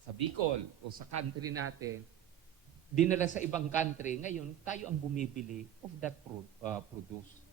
sa Bicol o sa country natin, dinala sa ibang country, ngayon tayo ang bumibili of that produce.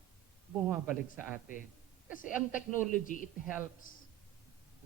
Bumabalik sa atin. Kasi ang technology, it helps.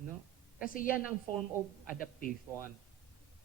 No? Kasi yan ang form of adaptation.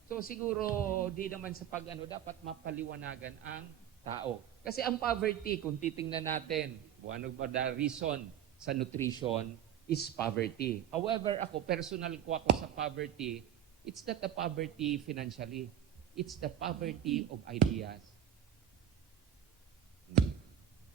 So siguro di naman sa dapat mapaliwanagan ang tao. Kasi ang poverty, kung titingnan natin, one of the reason sa nutrition is poverty. However, personal ko sa poverty, it's not the poverty financially. It's the poverty of ideas.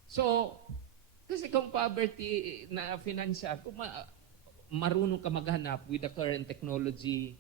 So, kasi kung poverty na financial, kung marunong ka maghanap with the current technology,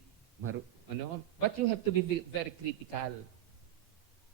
but you have to be very critical.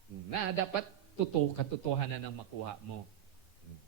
Na dapat katotohanan ng makuha mo.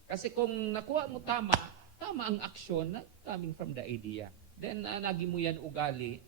Kasi kung nakuha mo tama ang aksyon na coming from the idea. Then, naging mo yan ugali.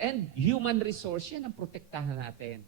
And human resource, yan ang protektahan natin.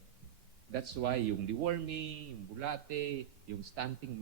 That's why yung deworming, yung bulate, yung stunting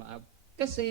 Kasi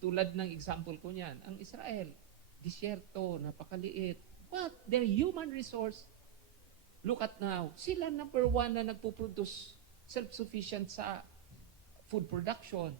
tulad ng example ko niyan, ang Israel, disyerto, napakaliit. But their human resource, look at now, sila number 1 na nagpuproduce self-sufficient sa food production.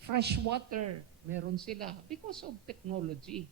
Fresh water, meron sila because of technology.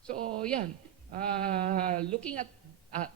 So, yan. Looking at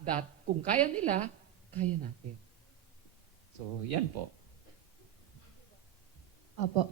that, kung kaya nila, kaya natin. So, yan po. Opo.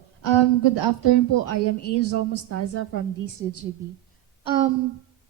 Good afternoon po. I am Angel Mustaza from DCGB.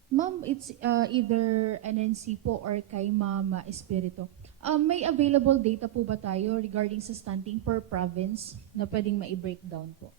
Ma'am, it's either NNC po or kay Ma'am Espiritu. May available data po ba tayo regarding sa stunting per province na pwedeng ma-breakdown po?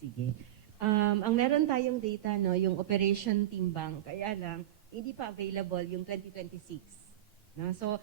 Sige. Ang meron tayong data, no, yung Operation Timbang, kaya lang, hindi pa available yung 2026. No? So,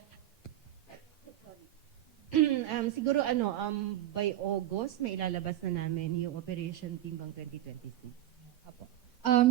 siguro by August, may ilalabas na namin yung Operation Timbang 2026.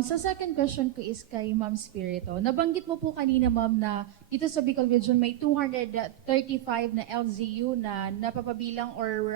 Sa second question ko is kay Ma'am Spirito. Nabanggit mo po kanina, Ma'am, na dito sa Bicol Region may 235 na LGU na napapabilang or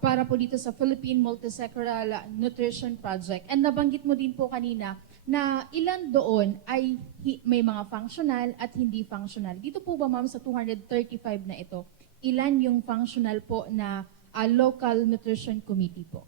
para po dito sa Philippine Multisectoral Nutrition Project. And nabanggit mo din po kanina na ilan doon ay may mga functional at hindi functional. Dito po ba, Ma'am, sa 235 na ito, ilan yung functional po na local nutrition committee po?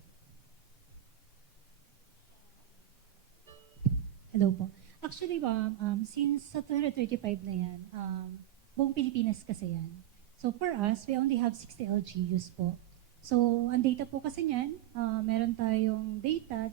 Hello po. Actually, ma'am, since sa 235 na yan, buong Pilipinas kasi yan. So for us, we only have 60 LGUs po. So ang data po kasi niyan, meron tayong data.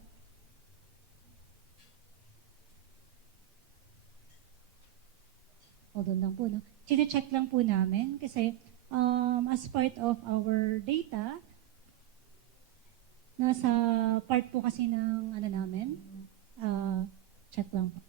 Hold on lang po, no? Chine-check lang po namin kasi as part of our data, nasa part po kasi ng ano namin, check lang po.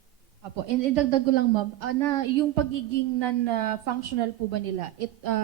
Apo, and idagdag ko lang, Ma'am, na yung pagiging non-functional po ba nila,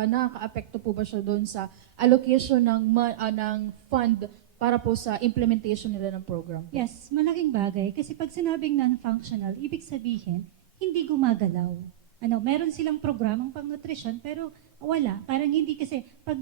nakaka-apekto po ba siya doon sa allocation ng fund para po sa implementation nila ng program? Yes, malaking bagay. Kasi pag sinabing non-functional, ibig sabihin, hindi gumagalaw. Meron silang programang pang-nutrition, pero wala. Parang hindi kasi, pag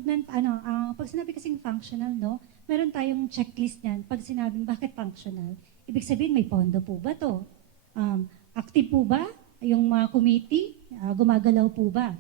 sinabi kasing functional, no, meron tayong checklist niyan. Pag sinabing bakit functional, ibig sabihin may pondo po ba to? Active po ba yung mga committee? Gumagalaw po ba?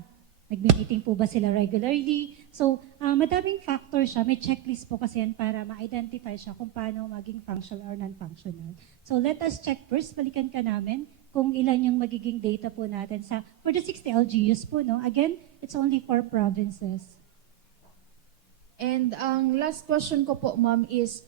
Nag-meeting po ba sila regularly? So, madaming factor siya. May checklist po kasi yan para ma-identify siya kung paano maging functional or non-functional. So, let us check first. Balikan ka namin kung ilan yung magiging data po natin for the 60 LGUs po, no? Again, it's only 4 provinces. And ang last question ko po, Ma'am, is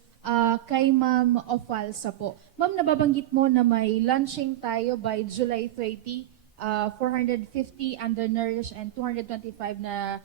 kay Ma'am Ofalsa po. Ma'am, nababanggit mo na may launching tayo by July 30, 450 undernourished and 225 na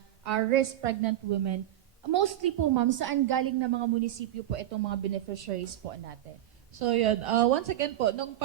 risk pregnant women. Mostly po, Ma'am, saan galing na mga munisipyo po itong mga beneficiaries po natin? So yun, once again po, nung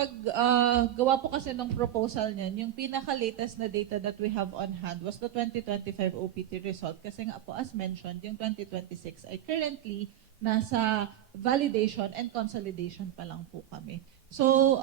gawa po kasi ng proposal niyan, yung pinaka-latest na data that we have on hand was the 2025 OPT result. Kasi nga po, as mentioned, yung 2026 ay currently nasa validation and consolidation pa lang po kami. So,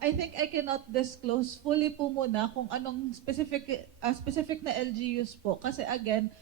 I think I cannot disclose fully po muna kung anong specific na LGUs po. Kasi again,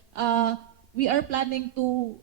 we are planning to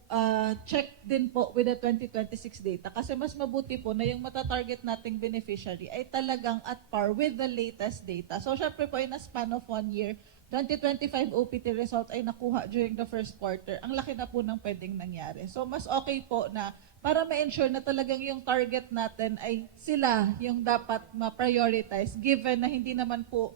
check din po with the 2026 data. Kasi mas mabuti po na yung matatarget nating beneficiary ay talagang at par with the latest data. So, syempre po, in a span of 1 year, 2025 OPT result ay nakuha during the first quarter. Ang laki na po ng pwedeng nangyari. So, mas okay po na para ma-ensure na talagang yung target natin ay sila yung dapat ma-prioritize given na hindi naman po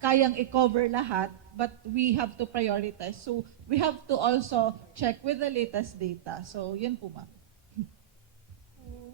kayang i-cover lahat, but we have to prioritize. So, we have to also check with the latest data. So, yun po, ma'am.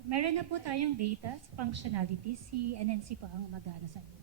Meron na po tayong data sa functionality. Si NNC po ang mag-aano sa inyo.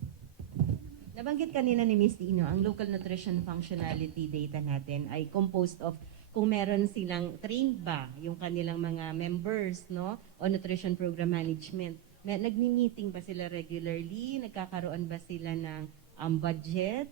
Nabanggit kanina ni Ms. Dino, ang local nutrition functionality data natin ay composed of kung meron silang trained ba yung kanilang mga members, no, o nutrition program management. Nagmi-meeting ba sila regularly? Nagkakaroon ba sila ng budget?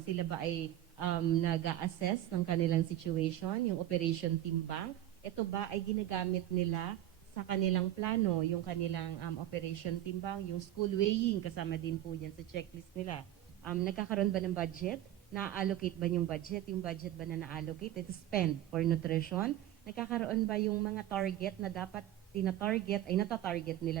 Sila ba ay nag-a-assess ng kanilang situation, yung operation timbang? Ito ba ay ginagamit nila sa kanilang plano, yung kanilang operation timbang, yung school weighing, kasama din po yan sa checklist nila. Nagkakaroon ba ng budget? Na-allocate ba yung budget? Yung budget ba na na-allocate? Ito spend for nutrition? Nagkakaroon ba yung mga target na dapat tina-target, ay nata-target nila,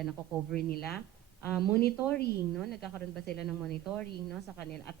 nako-cover nila? Monitoring, no? Nagkakaroon ba sila ng monitoring, no, sa kanila? At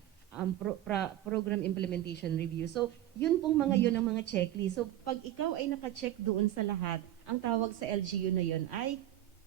program implementation review. So, yun pong yun ang mga checklist. So, pag ikaw ay naka-check doon sa lahat, ang tawag sa LGU na yun ay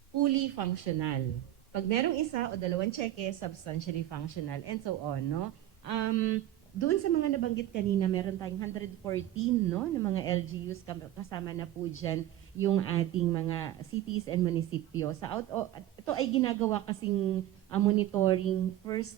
fully functional. Pag merong isa o dalawang cheque, substantially functional, and so on, no? Doon sa mga nabanggit kanina, meron tayong 114, no, na mga LGUs, kasama na po dyan yung ating mga cities and munisipyo. Ito ay ginagawa kasing monitoring first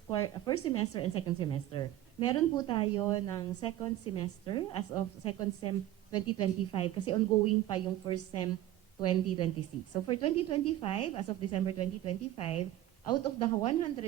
semester and second semester. Meron po tayo ng second semester as of second sem 2025 kasi ongoing pa yung first sem 2026. So for 2025, as of December 2025, out of the 114,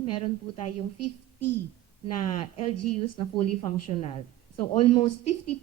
meron po tayong 50 na LGUs na fully functional. So almost 50%,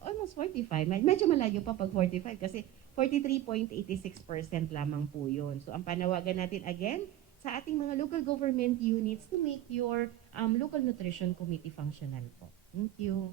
almost 45, medyo malayo pa pag 45 kasi 43.86% lamang po yun. So ang panawagan natin again sa ating mga local government units to make your local nutrition committee functional po. Thank you.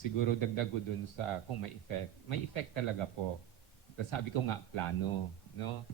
Siguro dagdag ko dun sa kung may effect. May effect talaga po. Sabi ko nga, plano. No?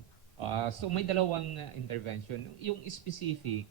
So may dalawang intervention. Yung specific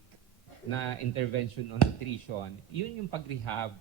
na intervention on nutrition, yun yung pag-rehab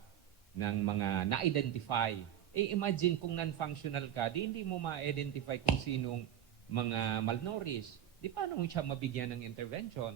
ng mga na-identify. Imagine kung non-functional ka, di hindi mo ma-identify kung sinong mga malnourished. Di paano mo siya mabigyan ng intervention?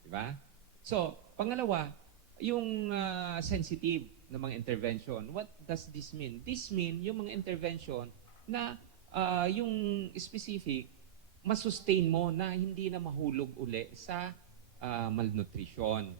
Di ba? So, pangalawa, yung sensitive na mga intervention. What does this mean? This mean yung mga intervention na yung specific, masustain mo na hindi na mahulog uli sa malnutrition.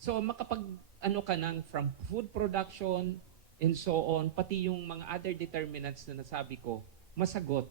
So makapag-ano ka nang from food production and so on, pati yung mga other determinants na nasabi ko, masagot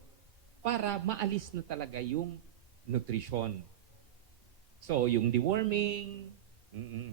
para maalis na talaga yung nutrition. So yung deworming,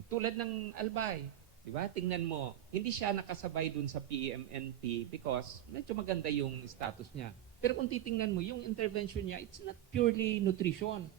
tulad ng albay, di ba? Tingnan mo, hindi siya nakasabay dun sa PEMNP because medyo maganda yung status niya. Pero kung titingnan mo, yung intervention niya, it's not purely nutrition.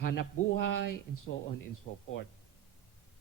Hanap buhay, and so on and so forth.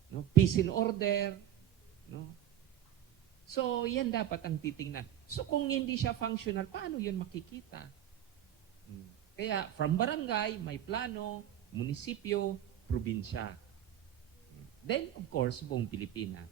No? Peace in order. No? So, yan dapat ang titingnan. So, kung hindi siya functional, paano yun makikita? Kaya, from barangay, may plano, munisipyo, probinsya. Then, of course, buong Pilipinas.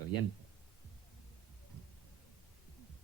So, yan po.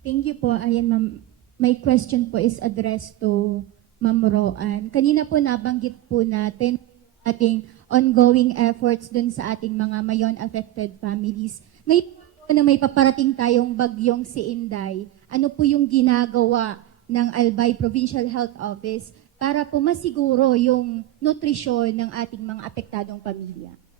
Thank you po. Ayan, ma'am. My question po is addressed to Ma'am Roan. Kanina po nabanggit po natin ating ongoing efforts dun sa ating mga mayon-affected families. May may paparating tayong bagyong si Inday. Ano po yung ginagawa ng Albay Provincial Health Office para po masiguro yung nutrisyon ng ating mga apektadong pamilya?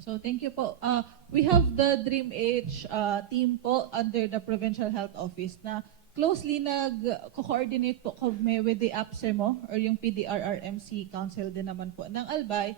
So thank you po. We have the DreamH team po under the Provincial Health Office na closely nag-coordinate po kami with the APSEMO or yung PDRRMC Council din naman po ng Albay.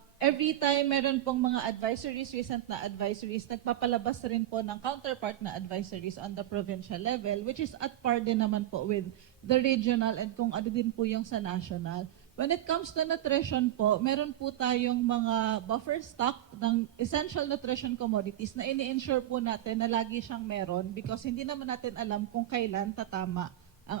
Every time meron pong mga advisories, recent na advisories, nagpapalabas rin po ng counterpart na advisories on the provincial level, which is at par din naman po with the regional and kung ano din po yung sa national. When it comes to nutrition po, meron po tayong mga buffer stock ng essential nutrition commodities na ini-ensure po natin na lagi siyang meron because hindi naman natin alam kung kailan tatama ang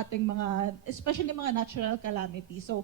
ating mga, especially mga natural calamities. So,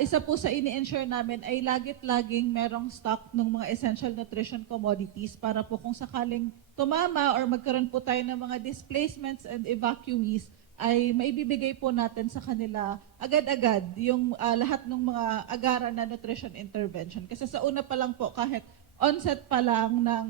isa po sa ini-ensure namin ay laging merong stock ng mga essential nutrition commodities para po kung sakaling tumama or magkaroon po tayo ng mga displacements and evacuees, ay maibibigay po natin sa kanila agad-agad yung lahat ng mga agaran na nutrition intervention. Kasi sa una pa lang po, kahit onset pa lang ng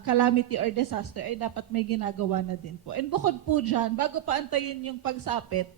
calamity or disaster, ay dapat may ginagawa na din po. And bukod po dyan, bago pa antayin yung pagsapit,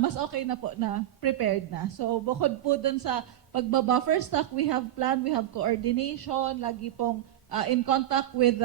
mas okay na po na prepared na. So bukod po dun sa pagbabuffer stock, we have plan, we have coordination, lagi pong in contact with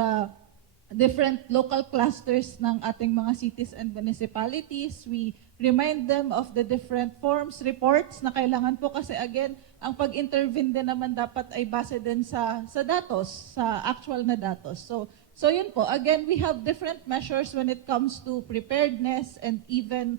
different local clusters ng ating mga cities and municipalities. We remind them of the different forms, reports na kailangan po kasi again, ang pag-intervene din naman dapat ay base din sa datos, sa actual na datos. So yun po, again, we have different measures when it comes to preparedness and even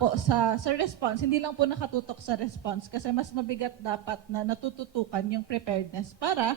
po sa response. Hindi lang po nakatutok sa response kasi mas mabigat dapat na natututukan yung preparedness para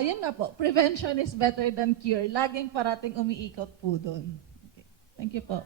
yun nga po, prevention is better than cure. Laging parating umiikot po doon. Okay. Thank you po.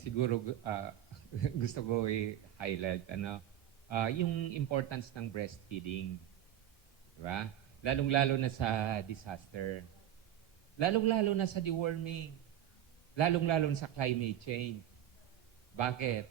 Siguro gusto ko i-highlight yung importance ng breastfeeding. Diba? Lalong-lalo na sa disaster. Lalong-lalo na sa deworming. Lalong-lalo na sa climate change. Bakit?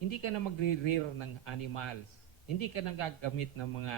Hindi ka na magre-rear ng animals. Hindi ka nang gagamit ng mga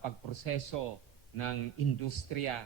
pagproseso ng industriya.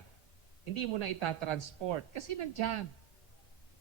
Hindi mo na itatransport kasi nandyan.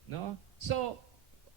No? So,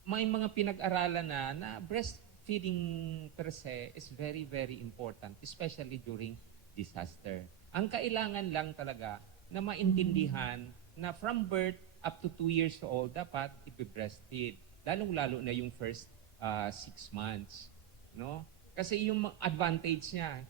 may mga pinag-aralan na breastfeeding per se is very, very important, especially during disaster. Ang kailangan lang talaga na maintindihan na from birth up to 2 years old, dapat i-breastfeed. lalong-lalo na yung first 6 months, no? Kasi yung advantage niya,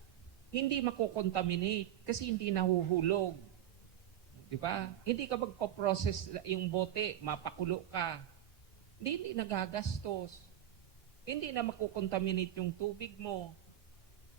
hindi mako-contaminate kasi hindi nahuhulog. 'Di ba? Hindi ka magpo-process yung bote, mapakulo ka. Hindi nagagastos. Hindi na mako-contaminate yung tubig mo.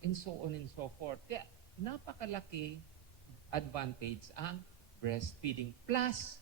And so on and so forth. Kaya napakalaki advantage ang breastfeeding. Plus,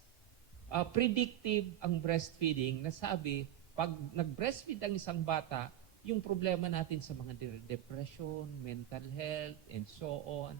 predictive ang breastfeeding. Nasabi, pag nag-breastfeed ang isang bata, yung problema natin sa mga depression, mental health, and so on,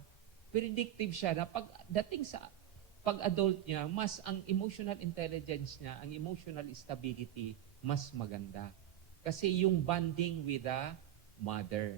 predictive siya na pagdating sa pag-adult niya, mas ang emotional intelligence niya, ang emotional stability, mas maganda. Kasi yung bonding with the mother.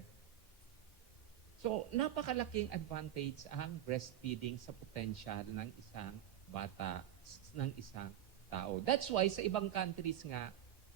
So, napakalaking advantage ang breastfeeding sa potential ng isang bata, ng isang tao. That's why sa ibang countries nga,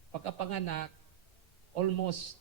pagkapanganak, almost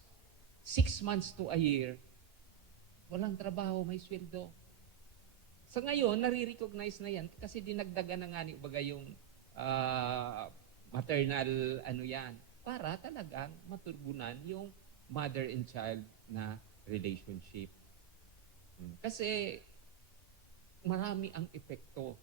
6 months to a year, walang trabaho, may sweldo. Sa ngayon, nare-recognize na yan kasi dinagdagan na nga ni baga yung maternal yan para talagang maturbunan yung mother and child na relationship. Kasi marami ang epekto.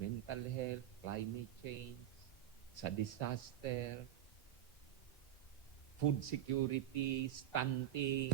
Mental health, climate change, sa disaster, food security, stunting,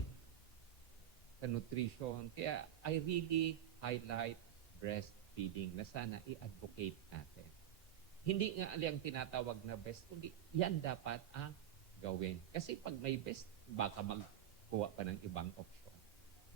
sa nutrition. Kaya I really highlight breastfeeding na sana i-advocate natin. Hindi nga lang tinatawag na best, kundi yan dapat ang gawin. Kasi pag may best, baka magkuha pa ng ibang option.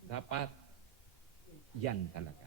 Dapat yan talaga.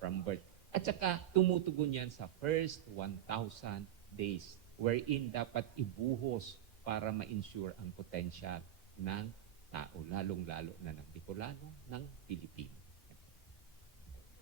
From birth. At saka tumutugon yan sa first 1,000 days wherein dapat ibuhos para ma-ensure ang potential ng tao, lalong-lalo na ng Bicolano, ng Pilipino.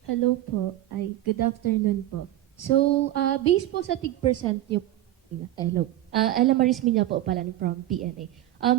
Hello po. Good afternoon po. So, based po sa tig% nyo, hello, Ella Maris Minya po pala from PNA.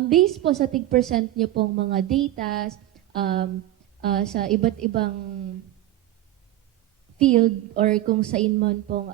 Based po sa tig% nyo pong mga data sa iba't ibang field or kung saan man pong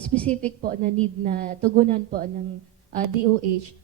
specific po na need na tugunan po ng DOH,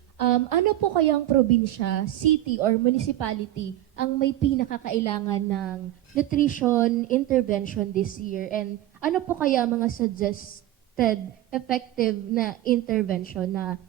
ano po kayang probinsya, city, or municipality ang may pinakakailangan ng nutrition intervention this year? And ano po kaya mga suggested effective na intervention na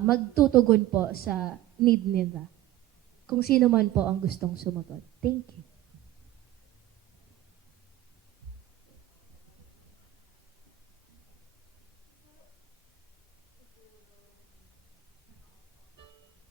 magtutugon po sa need nila? Kung sino man po ang gustong sumagot. Thank you.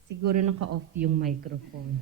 Siguro naka-off yung microphone.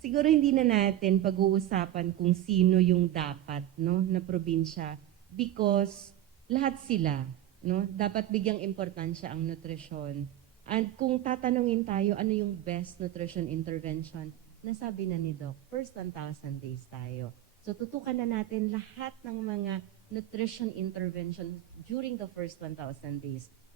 Siguro hindi na natin pag-uusapan kung sino yung dapat, no, na probinsya because lahat sila, no, dapat bigyang importansya ang nutrisyon. And kung tatanungin tayo ano yung best nutrition intervention, nasabi na ni Doc, first 1,000 days tayo. So tutukan na natin lahat ng mga nutrition intervention during the first 1,000 days.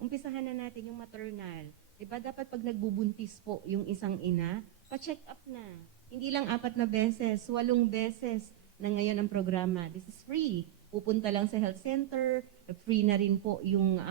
Umpisahan na natin yung maternal. Diba dapat pag nagbubuntis po yung isang ina, pa-check up na. Hindi lang 4 na beses, 8 beses na ngayon ang programa. This is free. Pupunta lang sa health center, free na rin po yung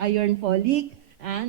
iron folic,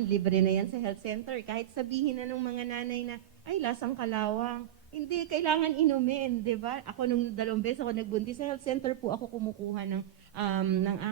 libre na yan sa health center. Kahit sabihin na ng mga nanay na, ay lasang kalawang, hindi, kailangan inumin, di ba? Ako nung 2 beses ako nagbuntis sa health center po, ako kumukuha ng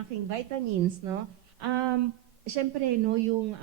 aking vitamins, no? Siyempre, no, yung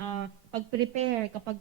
pag-prepare kapag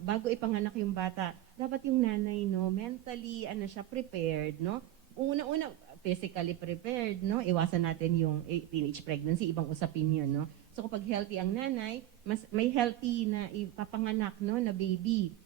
bago ipanganak yung bata, dapat yung nanay, no, mentally, prepared, no? Una-una, physically prepared, no? Iwasan natin yung teenage pregnancy, ibang usapin yun, no? So kapag healthy ang nanay, may healthy na ipapanganak, no, na baby.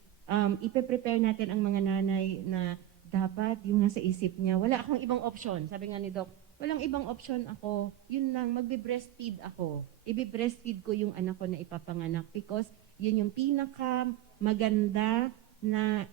Ipe-prepare natin ang mga nanay na dapat yung nasa isip niya, wala akong ibang option. Sabi nga ni Doc, walang ibang option ako. Yun lang, magbe-breastfeed ako. Ibe-breastfeed ko yung anak ko na ipapanganak because yun yung pinaka maganda na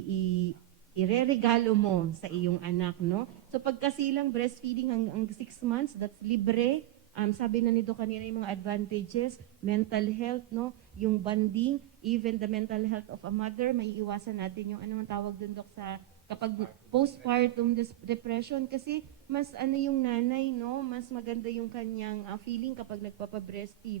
ireregalo mo sa iyong anak, no? So pagkasilang breastfeeding ang 6 months, that's libre. Sabi na nito kanina yung mga advantages, mental health, no? Yung bonding, even the mental health of a mother, may iwasan natin yung anong tawag dun, Dok, sa kapag postpartum depression, kasi mas ano yung nanay, no, mas maganda yung kanyang feeling kapag nagpapa-breastfeed.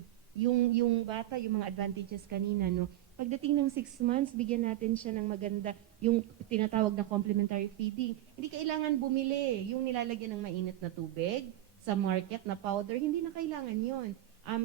Yung bata, yung mga advantages kanina, no. Pagdating ng 6 months, bigyan natin siya ng maganda, yung tinatawag na complementary feeding. Hindi kailangan bumili yung nilalagyan ng mainit na tubig sa market na powder, hindi na kailangan yon.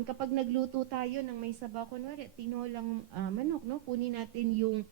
Kapag nagluto tayo ng may sabaw, kunwari, tinolang manok, no, kunin natin yung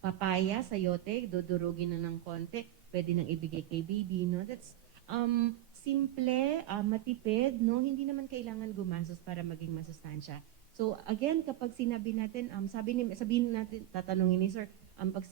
papaya, sayote, dudurugin na ng konti, pwede nang ibigay kay baby, no? That's simple, matipid, no? Hindi naman kailangan gumastos para maging masustansya. So again, kapag sinabi natin, sabihin natin, tatanungin ni sir, pag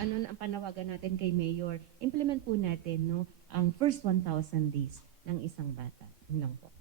ang panawagan natin kay Mayor, implement po natin, no, ang first 1,000 days ng isang bata. Yun lang po.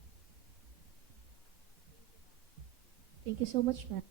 Thank you so much, ma'am.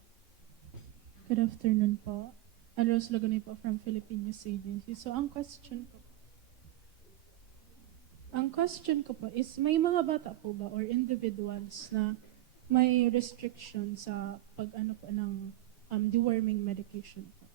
Good afternoon po. Rose Lagunay po from Philippine News Agency. So, ang question ko po is, may mga bata po ba or individuals na may restriction sa pag-ano po ng deworming medication po?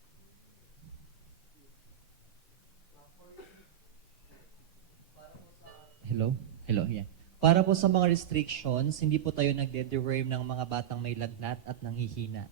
Hello? Hello, yeah. Para po sa mga restrictions, hindi po tayo nagde-deworm ng mga batang may lagnat at nanghihina.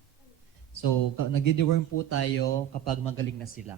So, nagde-deworm po tayo kapag magaling na sila.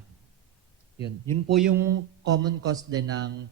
Yun po yung common cause din ng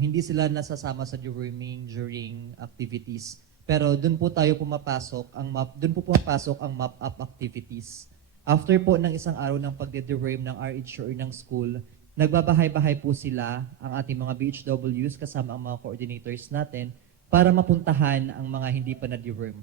hindi sila nasasama sa deworming during activities. Pero doon po tayo pumapasok ang map-up activities. After po ng isang araw ng pagde-deworm ng RH or ng school, nagbabahay-bahay po sila, ang ating mga BHWs kasama ang mga coordinators natin, para mapuntahan ang mga hindi pa na-deworm.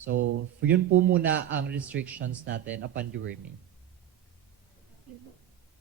So, yun po muna ang restrictions natin upon deworming.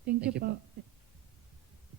Thank you Thank you po.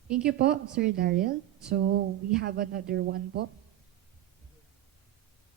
Thank you po, Sir Daryl. So, we have another one po.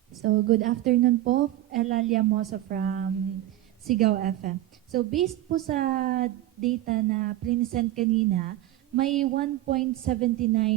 So, good afternoon po, Elalia Mosa from Sigaw FM. So, based po sa data na present kanina, may 1.79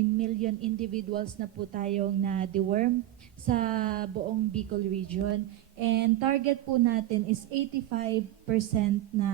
million individuals na po tayong na-deworm sa buong Bicol region. And target po natin is 85% na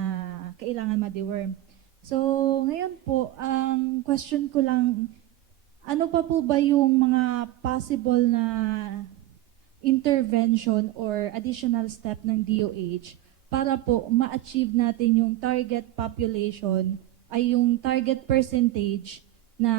kailangan ma-deworm. So, ngayon po, ang question ko lang, ano pa po ba yung mga possible na intervention or additional step ng DOH para po ma-achieve natin yung target population ay yung target percentage na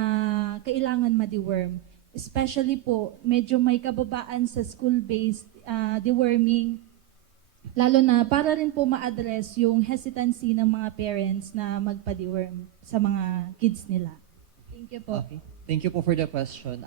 kailangan ma-deworm. Especially po, medyo may kababaan sa school-based deworming, lalo na para rin po ma-address yung hesitancy ng mga parents na magpa-deworm sa mga kids nila. Thank you po. Okay. Thank you po for the question.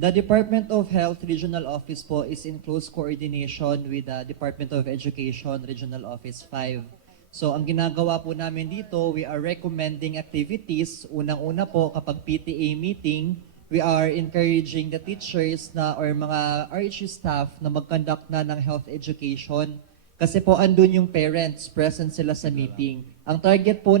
The Department of Health Regional Office po is in close coordination with the Department of Education Regional Office 5. So, ang ginagawa po namin dito, we are recommending activities. Unang-una po, kapag PTA meeting, we are encouraging the teachers na or mga RHU staff na mag-conduct na ng health education. Kasi po, andun yung parents, present sila sa meeting. Ang target po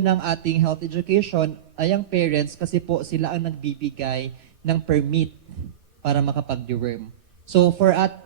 ng ating health education ay ang parents kasi po sila ang nagbibigay ng permit para makapag-deworm. So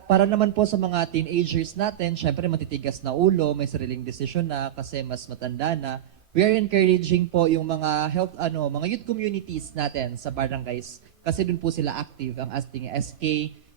para naman po sa mga teenagers natin, syempre matitigas na ulo, may sariling desisyon na kasi mas matanda na. We are encouraging po yung mga mga youth communities natin sa barangays kasi dun po sila active ang ating SK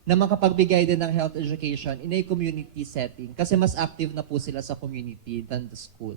na makapagbigay din ng health education in a community setting kasi mas active na po sila sa community than the school.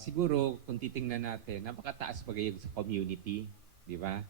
Siguro kung titingnan natin, napakataas bagay sa community, di ba?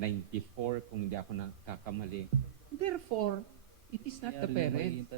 94 kung hindi ako nakakamali. Therefore, it is not the parents.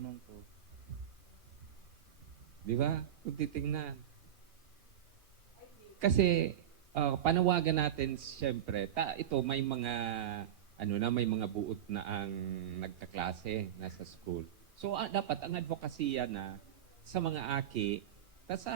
Di ba? Kung titingnan. Kasi panawagan natin siyempre, ito may mga may mga buot na ang nagkaklase nasa school. So dapat ang advokasya na sa mga aki, sa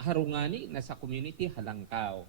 harungani, nasa community, halangkaw.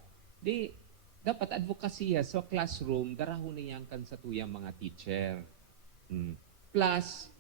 Dapat advokasya sa classroom, darahon niyan kan sa tuyang mga teacher. Plus,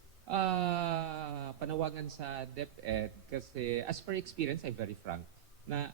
panawagan sa DepEd kasi as per experience, ay very frank, na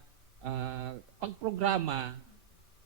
pagprograma,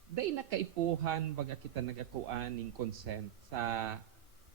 dahil nakaipuhan, baga kita nagakuan ng consent sa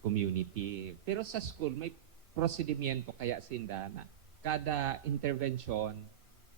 community. Pero sa school, may prosedimiento kaya sinda na kada intervention,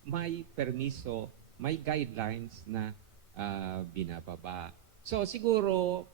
may permiso, may guidelines na binababa. So siguro,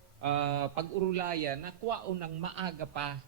pag-urulayan, nakuha ng maaga pa,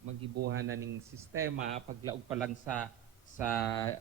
magibuhan na ng sistema, paglaog pa lang sa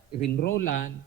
enrollan,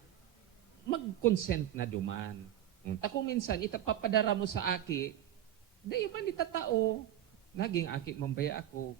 mag-consent na duman. Kung minsan, itapapadara mo sa aki, di man itatao, naging aki mambaya ako.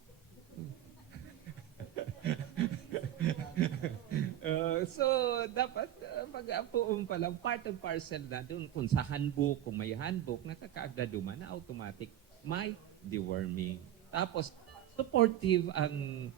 So, dapat pag-apuon pa lang, part and parcel na doon. Kung sa handbook, kung may handbook, nakakaagda duman na automatic, may deworming. Tapos, supportive ang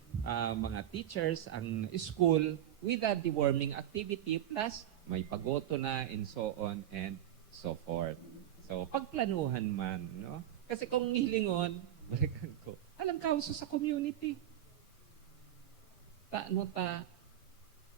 mga teachers, ang school, with a deworming activity, plus may pagoto na, and so on and so forth. So, pagplanuhan man, no? Kasi kung hilingon, balikan ko, alam kauso sa community.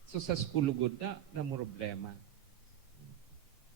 So sa school good na problema.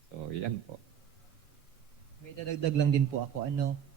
So, yan po. May dadagdag lang din po ako.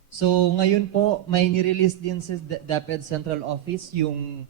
So, ngayon po, may nirelease din sa DepEd Central Office yung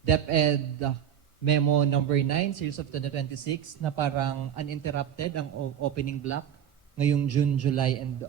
DepEd Memo number 9, Series of 2026, na parang uninterrupted ang opening block ngayong June, July, and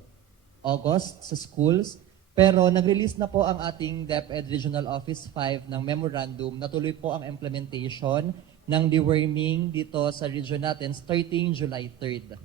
August sa schools. Pero nag-release na po ang ating DepEd Regional Office 5 ng memorandum. Natuloy po ang implementation ng deworming dito sa region natin starting July 3rd.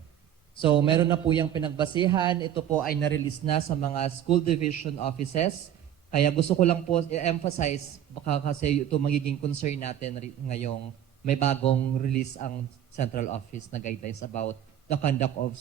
So meron na po yung pinagbasihan. Ito po ay na-release na sa mga school division offices. Kaya gusto ko lang po i-emphasize, baka kasi ito magiging concern natin ngayong may bagong release ang central office na guidelines about the conduct of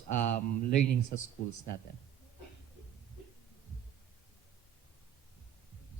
learning sa schools natin.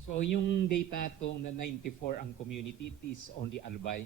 So yung data to na 94 ang community, it is only Albay,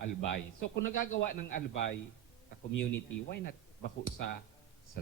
Albay. So kung nagagawa ng Albay sa community, why not bako sa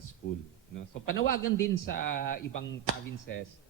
school, no? So panawagan din sa ibang provinces,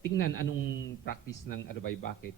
tingnan anong practice ng Albay, bakit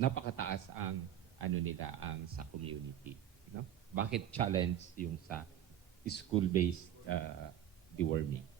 napakataas ang nila ang sa community, no? Bakit challenge yung sa school-based deworming?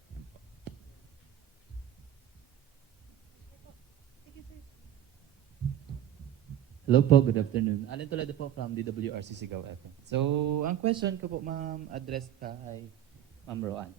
Hello po, good afternoon. Alin Toledo po from DWRC Sigaw FM. So, ang question ko po, ma'am, address kay Ma'am Roan.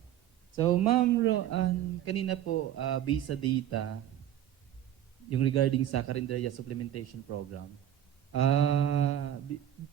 So, Ma'am Roan, kanina po, based sa data, yung regarding sa Carinderia Supplementation Program,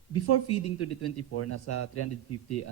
before feeding to the 24, nasa 350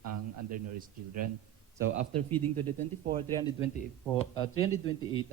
ang undernourished children. So, after feeding to the 24, 328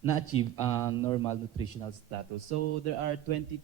na-achieve ang normal nutritional status. So, there are 22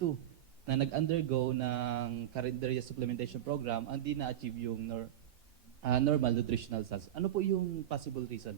na nag-undergo ng Carinderia Supplementation Program ang di na-achieve yung normal nutritional status. Ano po yung possible reason?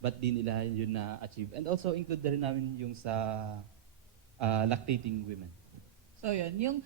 Ba't di nila yun na-achieve? And also, include na rin namin yung sa lactating women. So yun, yung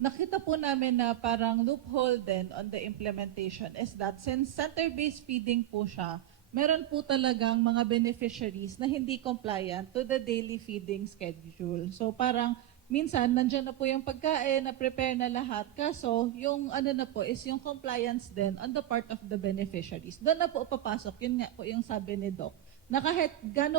nakita po namin na parang loophole din on the implementation is that since center-based feeding po siya, meron po talagang mga beneficiaries na hindi compliant to the daily feeding schedule. So parang minsan nandiyan na po yung pagkain, na prepare na lahat, kaso yung na po is yung compliance din on the part of the beneficiaries. Doon na po papasok, yun nga po yung sabi ni Doc, na kahit gaano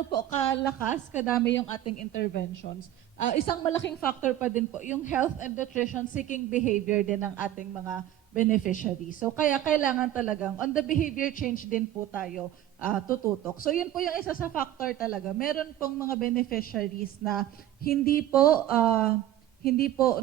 po kalakas, kadami yung ating interventions, isang malaking factor pa din po yung health and nutrition seeking behavior din ng ating mga beneficiaries. So kaya kailangan talagang on the behavior change din po tayo tututok. So yun po yung isa sa factor talaga. Meron pong mga beneficiaries na hindi po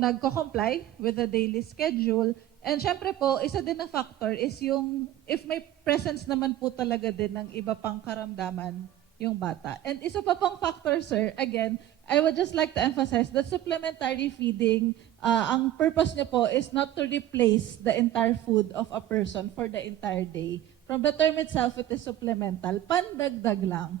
nagko-comply with the daily schedule. And syempre po, isa din na factor is yung if may presence naman po talaga din ng iba pang karamdaman yung bata. And isa pa pong factor, sir, again, I would just like to emphasize that supplementary feeding, ang purpose niya po is not to replace the entire food of a person for the entire day. From the term itself, it is supplemental, pandagdag lang.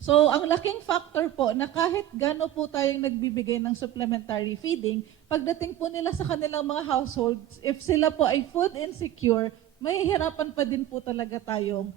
So, ang laking factor po na kahit gano po tayong nagbibigay ng supplementary feeding, pagdating po nila sa kanilang mga households, if sila po ay food insecure, may hirapan pa din po talaga tayong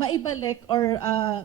maibalik or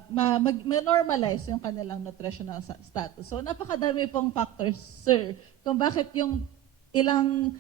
ma-normalize yung kanilang nutritional status. So, napakadami pong factors, sir, kung bakit yung ilang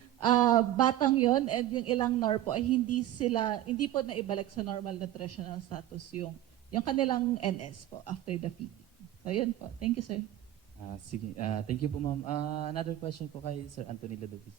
batang yon and yung ilang NOR po ay hindi po naibalik sa normal nutritional status yung kanilang NS po after the feeding. So, yun po. Thank you, sir. Sige, thank you po ma'am. Another question po kay Sir Anthony Ladubis.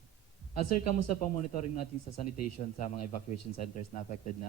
Sir, kamusta po ang monitoring natin sa sanitation sa mga evacuation centers na affected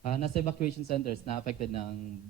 nasa evacuation centers na affected ng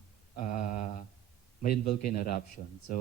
Mayon volcano eruption? So,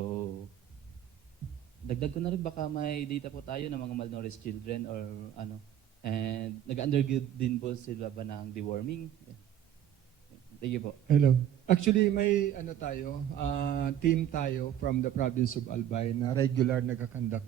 dagdag ko na rin, baka may data po tayo ng mga malnourished children or ano, and nag-undergo din po sila ba ng deworming? Thank you po. Hello. Actually, may team tayo from the province of Albay na regular nagkakandak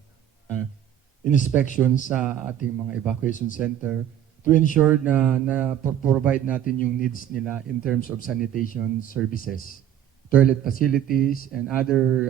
inspection sa ating mga evacuation center to ensure na provide natin yung needs nila in terms of sanitation services, toilet facilities, and other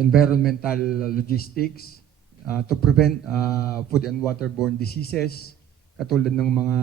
environmental logistics to prevent food and waterborne diseases, katulad ng mga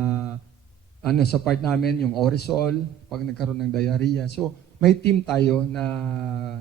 sa part namin, yung orisol, pag nagkaroon ng diarrhea. So, may team tayo na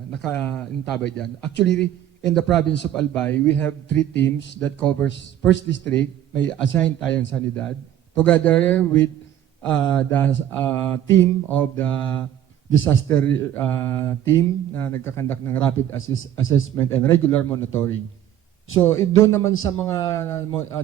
naka-intabay dyan. Actually, in the province of Albay, we have 3 teams that covers first district. May assigned tayong sanidad. Together with the team of the disaster team na nagkakandak ng rapid assessment and regular monitoring. So, doon naman sa mga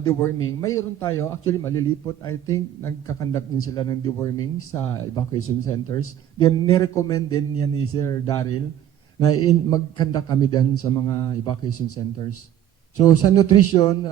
deworming, mayroon tayo, actually malilipot, I think, nagkakandak din sila ng deworming sa evacuation centers. Then, nirecommend din yan ni Sir Daryl na magkandak kami din sa mga evacuation centers. So, sa nutrition,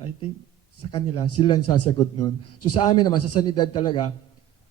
I think, sa kanila, sila ang sasagot nun. So, sa amin naman, sa sanidad talaga,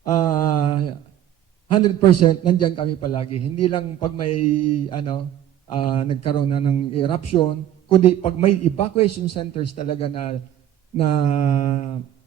100% nandyan kami palagi. Hindi lang pag may, nagkaroon na ng eruption, kundi pag may evacuation centers talaga na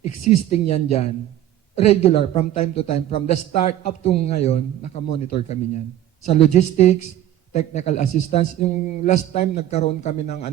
existing yan dyan, regular, from time to time, from the start up to ngayon, nakamonitor kami yan. Sa logistics, technical assistance, yung last time nagkaroon kami ng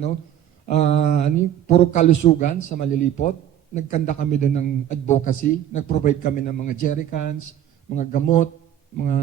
puro kalusugan sa Malilipot, nagkanda kami doon ng advocacy, nag-provide kami ng mga jerrycans, mga gamot, mga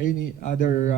any other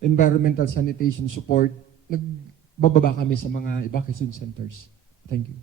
environmental sanitation support. Bababa kami sa mga evacuation centers. Thank you.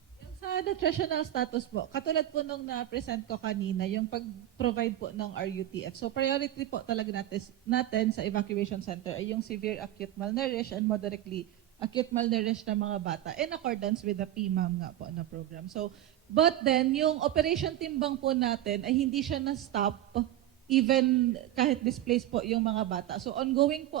Yung sa nutritional status po, katulad po nung na-present ko kanina, yung pag-provide po ng RUTF. So priority po talaga natin sa evacuation center ay yung severe acute malnourished and moderately acute malnourished na mga bata in accordance with the PMAM nga po na program. So, but then, yung operation team bang po natin ay hindi siya na-stop even kahit displaced po yung mga bata. So ongoing po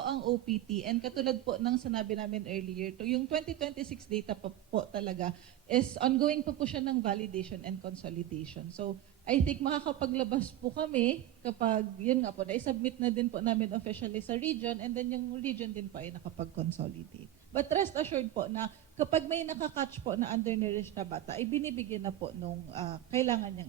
ang OPT and katulad po ng sinabi namin earlier, to yung 2026 data po talaga is ongoing po siya ng validation and consolidation. So I think makakapaglabas po kami kapag yun nga po, na-submit na din po namin officially sa region and then yung region din po ay nakapag-consolidate. But rest assured po na kapag may nakakatch po na undernourished na bata, ay binibigyan na po nung kailangan niyang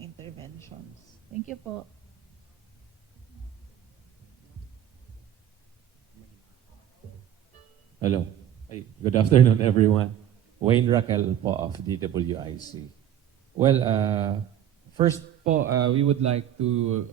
interventions. Thank you po. Hello. Good afternoon, everyone. Wayne Raquel po of DWIC. Well, first po, we would like to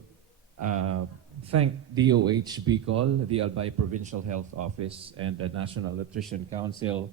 thank DOH Bicol, the Albay Provincial Health Office, and the National Nutrition Council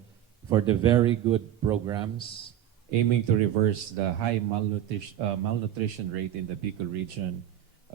for the very good programs aiming to reverse the high malnutrition rate in the Bicol region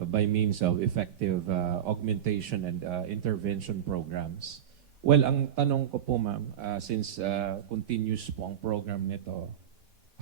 by means of effective augmentation and intervention programs. Well, ang tanong ko po ma'am, since continuous po ang program nito,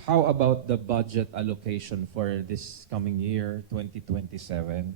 how about the budget allocation for this coming year, 2027?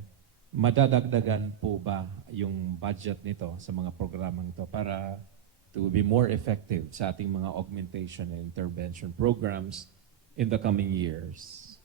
Madadagdagan po ba yung budget nito sa mga programang ito para to be more effective sa ating mga augmentation and intervention programs in the coming years?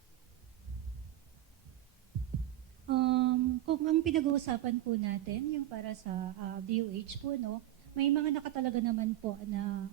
Kung ang pinag-uusapan po natin, yung para sa DOH po, no, may mga nakatalaga naman po na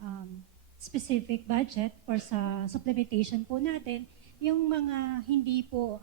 specific budget for sa supplementation po natin. Yung mga hindi po,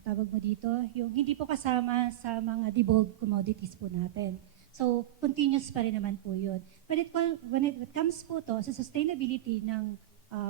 tawag mo dito, yung hindi po kasama sa mga devolved commodities po natin. So, continuous pa rin naman po yun. When it comes po to sa sustainability ng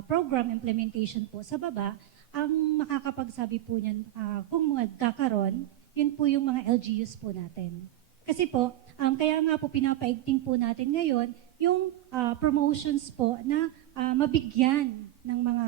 program implementation po sa baba, ang makakapagsabi po niyan kung magkakaroon, yun po yung mga LGUs po natin. Kasi po, kaya nga po pinapaigting po natin ngayon yung promotions po na mabigyan ng mga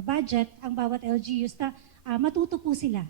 budget ang bawat LGUs na matuto po sila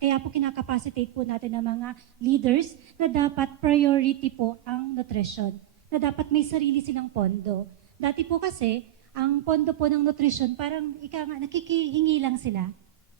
Kaya po kinakapacitate po natin ng mga leaders na dapat priority po ang nutrition, na dapat may sarili silang pondo. Dati po kasi, ang pondo po ng nutrition, parang nakikihingi lang sila.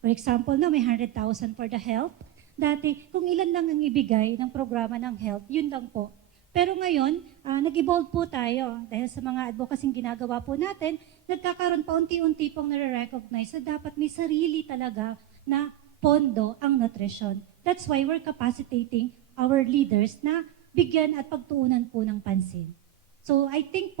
For example, may 100,000 for the health. Dati, kung ilan lang ang ibigay ng programa ng health, yun lang po. Pero ngayon, nag-evolve po tayo dahil sa mga advocacy ginagawa po natin, nagkakaroon pa unti-unti pong nare-recognize na dapat may sarili talaga na pondo ang nutrition. That's why we're capacitating our leaders na bigyan at pagtuunan po ng pansin. So I think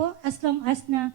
po, as long as na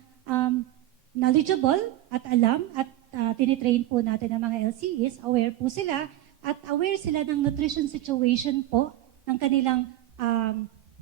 knowledgeable at alam at tinitrain po natin ng mga LCEs, aware po sila at aware sila ng nutrition situation po ng kanilang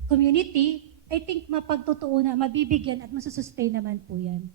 community, I think mapagtutuunan, mabibigyan at masusustain naman po yan.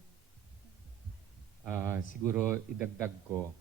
Siguro idagdag ko,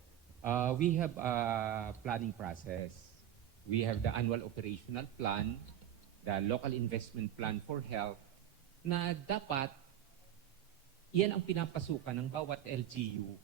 we have a planning process. We have the annual operational plan, the local investment plan for health, na dapat yan ang pinapasukan ng bawat LGU,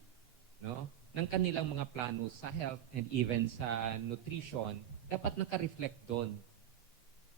no? Ng kanilang mga plano sa health and even sa nutrition, dapat naka-reflect doon.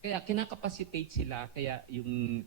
Kaya kinakapacitate sila, kaya yung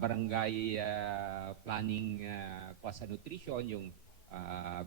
barangay planning sa nutrition, yung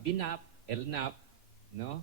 BNAP, LNAP, no?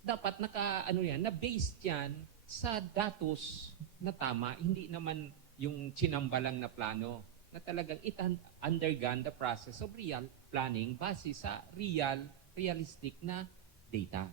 Dapat na-based yan sa datos na tama, hindi naman yung chinamba lang na plano, na talagang undergone the process of real planning base sa realistic na data.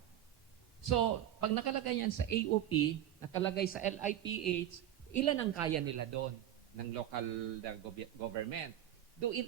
So, pag nakalagay yan sa AOP, nakalagay sa LIPH, ilan ang kaya nila doon ng local government?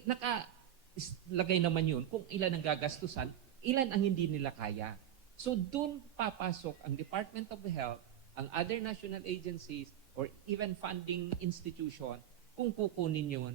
Nakalagay naman yun kung ilan ang gagastusan, ilan ang hindi nila kaya. So, doon papasok ang Department of Health, ang other national agencies, or even funding institution, kung kukunin yun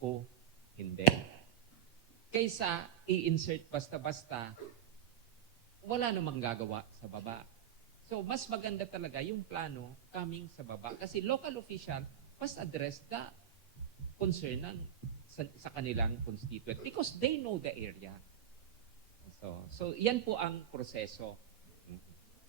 o hindi. Kaysa i-insert basta-basta, wala namang gagawa sa baba. So, mas maganda talaga yung plano coming sa baba. Kasi local official must address the concern sa kanilang constituent because they know the area. So yan po ang proseso.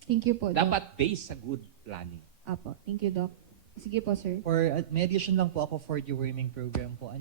Thank you po, Doc. Dapat based sa good planning. Apo. Thank you, Doc. Sige po, sir. May addition lang po ako for the deworming program po.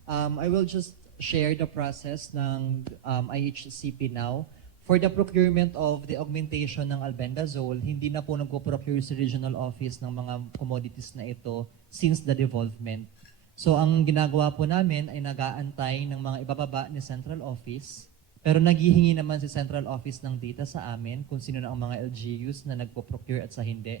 I will just share the process ng IHCP now. For the procurement of the augmentation ng albendazole, hindi na po nagpo-procure sa regional office ng mga commodities na ito since the devolvement. So ang ginagawa po namin ay nag-aantay ng mga ibababa ni central office, pero naghihingi naman si central office ng data sa amin kung sino na ang mga LGUs na nagpo-procure at sa hindi,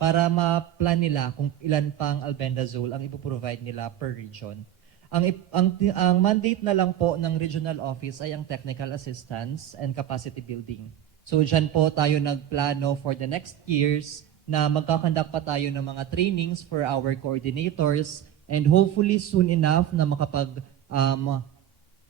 para ma-plan nila kung ilan pang albendazole ang ipoprovide nila per region. Ang mandate na lang po ng regional office ay ang technical assistance and capacity building. So dyan po tayo nagplano for the next years na magkakandak pa tayo ng mga trainings for our coordinators and hopefully soon enough na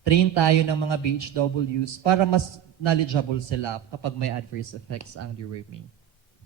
train tayo ng mga BHWs para mas knowledgeable sila kapag may adverse effects ang deworming.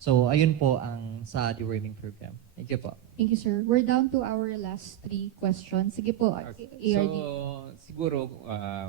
So, ayun po ang sa deworming program. Thank you po. Thank you, sir. We're down to our last 3 questions. Sige po, Okay. ARD. So, siguro,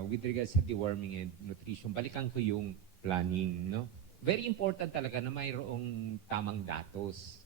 with regards sa deworming and nutrition, balikan ko yung planning, no? Very important talaga na mayroong tamang datos.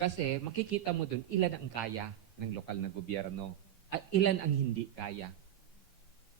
Kasi makikita mo dun ilan ang kaya ng lokal na gobyerno at ilan ang hindi kaya.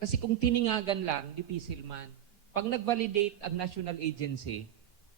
Kasi kung tiningagan lang, difficile man. Pag nag-validate ang national agency,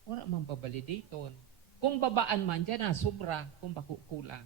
wala mang pabalidate doon. Kung babaan man, dyan na, sobra, kung kulang.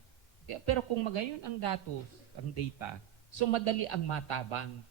Pero kung magayon ang datos, ang data, so madali ang matabang.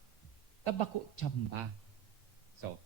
Tabako, tsamba. So,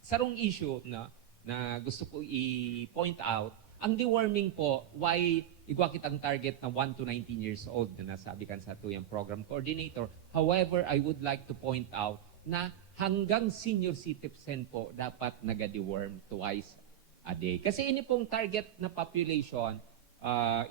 sarong issue na gusto ko i-point out, ang deworming po, why igwa kitang target na 1 to 19 years old na nasabi kan sa tuyang program coordinator. However, I would like to point out na hanggang senior citizen po dapat nag-deworm twice a day. Kasi ini pong target na population,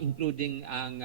including ang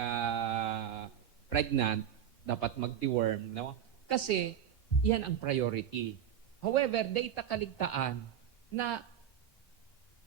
pregnant, dapat mag-deworm, no? Kasi yan ang priority. However, data kaligtaan na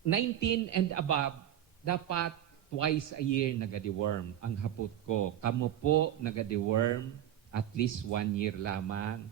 19 and above, dapat twice a year nag-deworm. Ang hapot ko, kamo po nag-deworm at least 1 year lamang.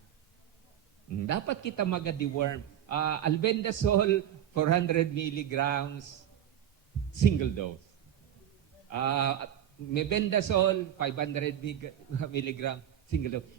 Dapat kita mag-deworm. Albendazole 400 milligrams single dose. Mebendazole, 500 milligram single dose.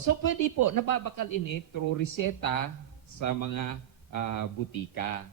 So pwede po, nababakal ini through reseta sa mga butika.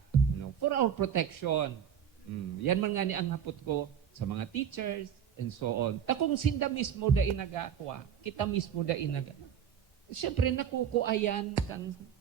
For our protection. Yan man nga ni ang hapot ko sa mga teachers and so on. Kung sinda mismo da inagawa, kita mismo da inagawa. Siyempre, nakukuayan.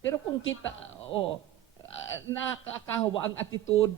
Pero kung kita, nakakahawa ang attitude.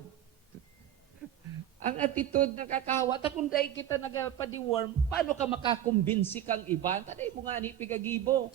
Ang attitude nakakahawa. Kung dahil kita nagpadiworm, paano ka makakumbinsi kang iba? Taday mo nga ni pigagibo.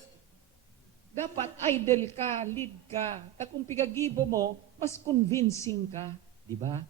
Dapat idle ka, lead ka. Kung pigagibo mo, mas convincing ka. Di ba?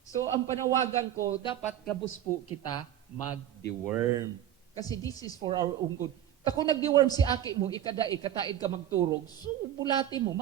So, ang panawagan ko, dapat gabos po kita mag-deworm. Kasi this is for our own good. Kung nag-deworm si aki mo, ikataid ka magturog, so bulati mo,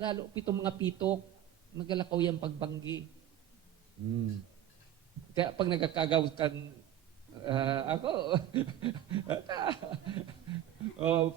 lalo pitong mga pitok, nagalakaw yung pagbanggi. Kaya pag nagkakagaw ka, ako,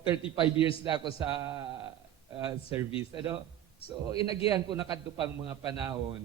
35 years na ako sa service. So, inagihan ko na kadupang mga panahon.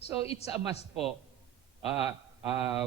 So, it's a must po.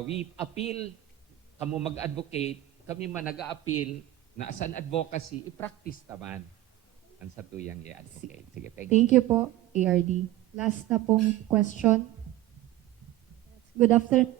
We appeal, kamo mag-advocate, kami man nag-a-appeal, na as an advocacy, i-practice naman ang satuyang i-advocate. Sige, thank you. Thank you po, ARD. Last na pong question. Good afternoon.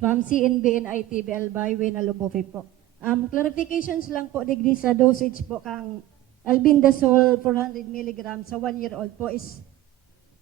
From CNB and ITB Albay, Wena Lubofe po. Clarifications lang po digdi sa dosage po kang albendazole 400 mg sa 1-year-old po is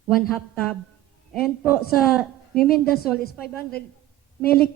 1/2 tab. And po sa mimendazole is 500 mg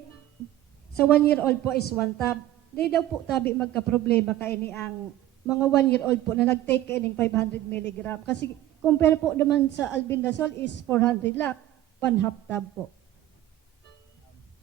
sa 1-year-old po is 1 tab. Di daw po tabi magka-problema kaini ang mga 1-year-old po na nag-take kaining 500 mg. Kasi compare po naman sa albendazole is 400 lang, 1/2 tab po.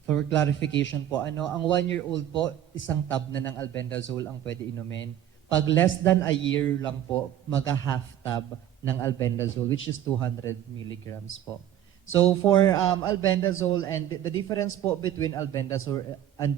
For clarification po, ang 1-year-old po, isang tab na ng albendazole ang pwede inumin. Pag less than a year lang po, mag-half tab ng albendazole, which is 200 milligrams po. So for albendazole, and the difference po between albendazole and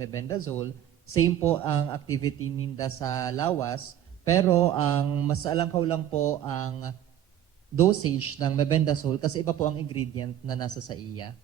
mebendazole, same po ang activity ninda sa lawas, pero ang mas alangkaw lang po ang dosage ng mebendazole kasi iba po ang ingredient na nasa sa iya.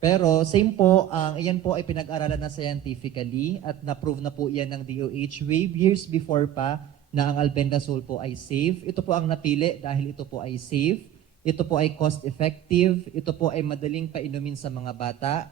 Pero same po, iyan po ay pinag-aralan na scientifically at na-prove na po iyan ng DOH way years before pa na ang albendazole po ay safe. Ito po ang napili dahil ito po ay safe. Ito po ay cost-effective. Ito po ay madaling painumin sa mga bata.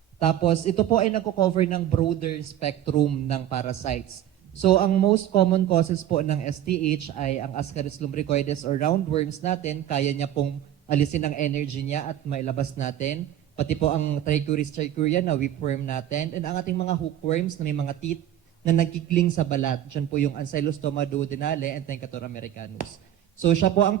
Tapos ito po ay nagko-cover ng broader spectrum ng parasites. So ang most common causes po ng STH ay ang Ascaris lumbricoides or roundworms natin. Kaya niya pong alisin ang energy niya at mailabas natin. Pati po ang Trichuris trichuria na whipworm natin. And ang ating mga hookworms na may mga teeth na nagkikling sa balat. Diyan po yung Ancylostoma duodenale and Tencator americanus. So siya po ang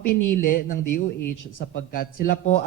pinili ng DOH sapagkat sila po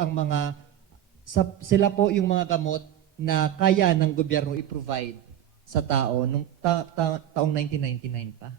yung mga gamot na kaya ng gobyerno i-provide sa tao nung taong 1999 pa.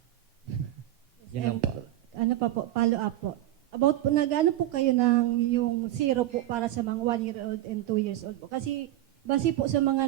Yan lang po. Ano pa po, follow up po. About po, nag-ano po kayo ng yung zero po para sa mga 1-year-old and 2 years old po? Kasi base po sa mga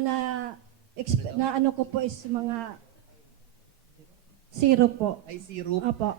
na ano ko po is mga zero po. Ay, zero? Opo.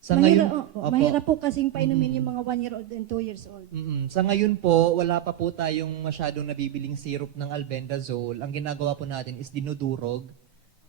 Sa ngayon, mahirap po kasing painumin yung mga 1-year-old and 2 years old. Sa ngayon po, wala pa po tayong masyadong nabibiling syrup ng albendazole. Ang ginagawa po natin is dinudurog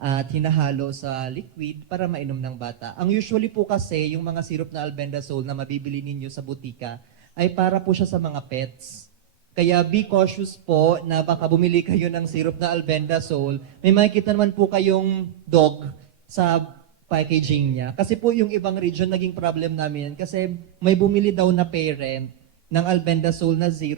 at hinahalo sa liquid para mainom ng bata. Ang usually po kasi, yung mga syrup na albendazole na mabibili ninyo sa butika ay para po siya sa mga pets. Kaya be cautious po na baka bumili kayo ng syrup na albendazole. May makikita naman po kayong dog sa packaging niya. Kasi po yung ibang region naging problem namin kasi may bumili daw na parent ng albendazole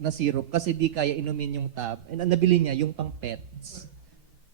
na syrup kasi di kaya inumin yung tab. And ang nabili niya yung pang pets.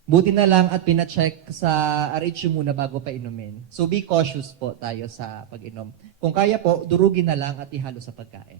Buti na lang at pina-check sa RHU muna bago pa inumin. So be cautious po tayo sa pag-inom. Kung kaya po, durugin na lang at ihalo sa pagkain.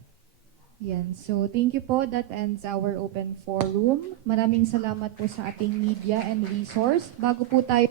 Yan. So, thank you po. That ends our open forum. Maraming salamat po sa ating media and resource. Bago po tayo,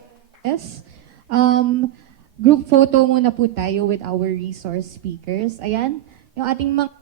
group photo muna po tayo with our resource speakers. Ayan. Yung ating mga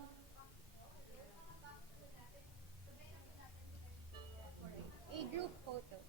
group photo.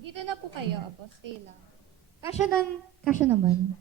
Dito na po kayo, Apo. Stay lang. Kasya naman.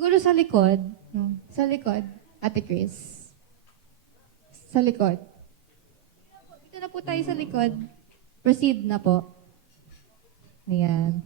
Siguro sa likod. No? Sa likod, Ate Chris. Sa likod. Dito na po tayo sa likod. Proceed na po. Ayan.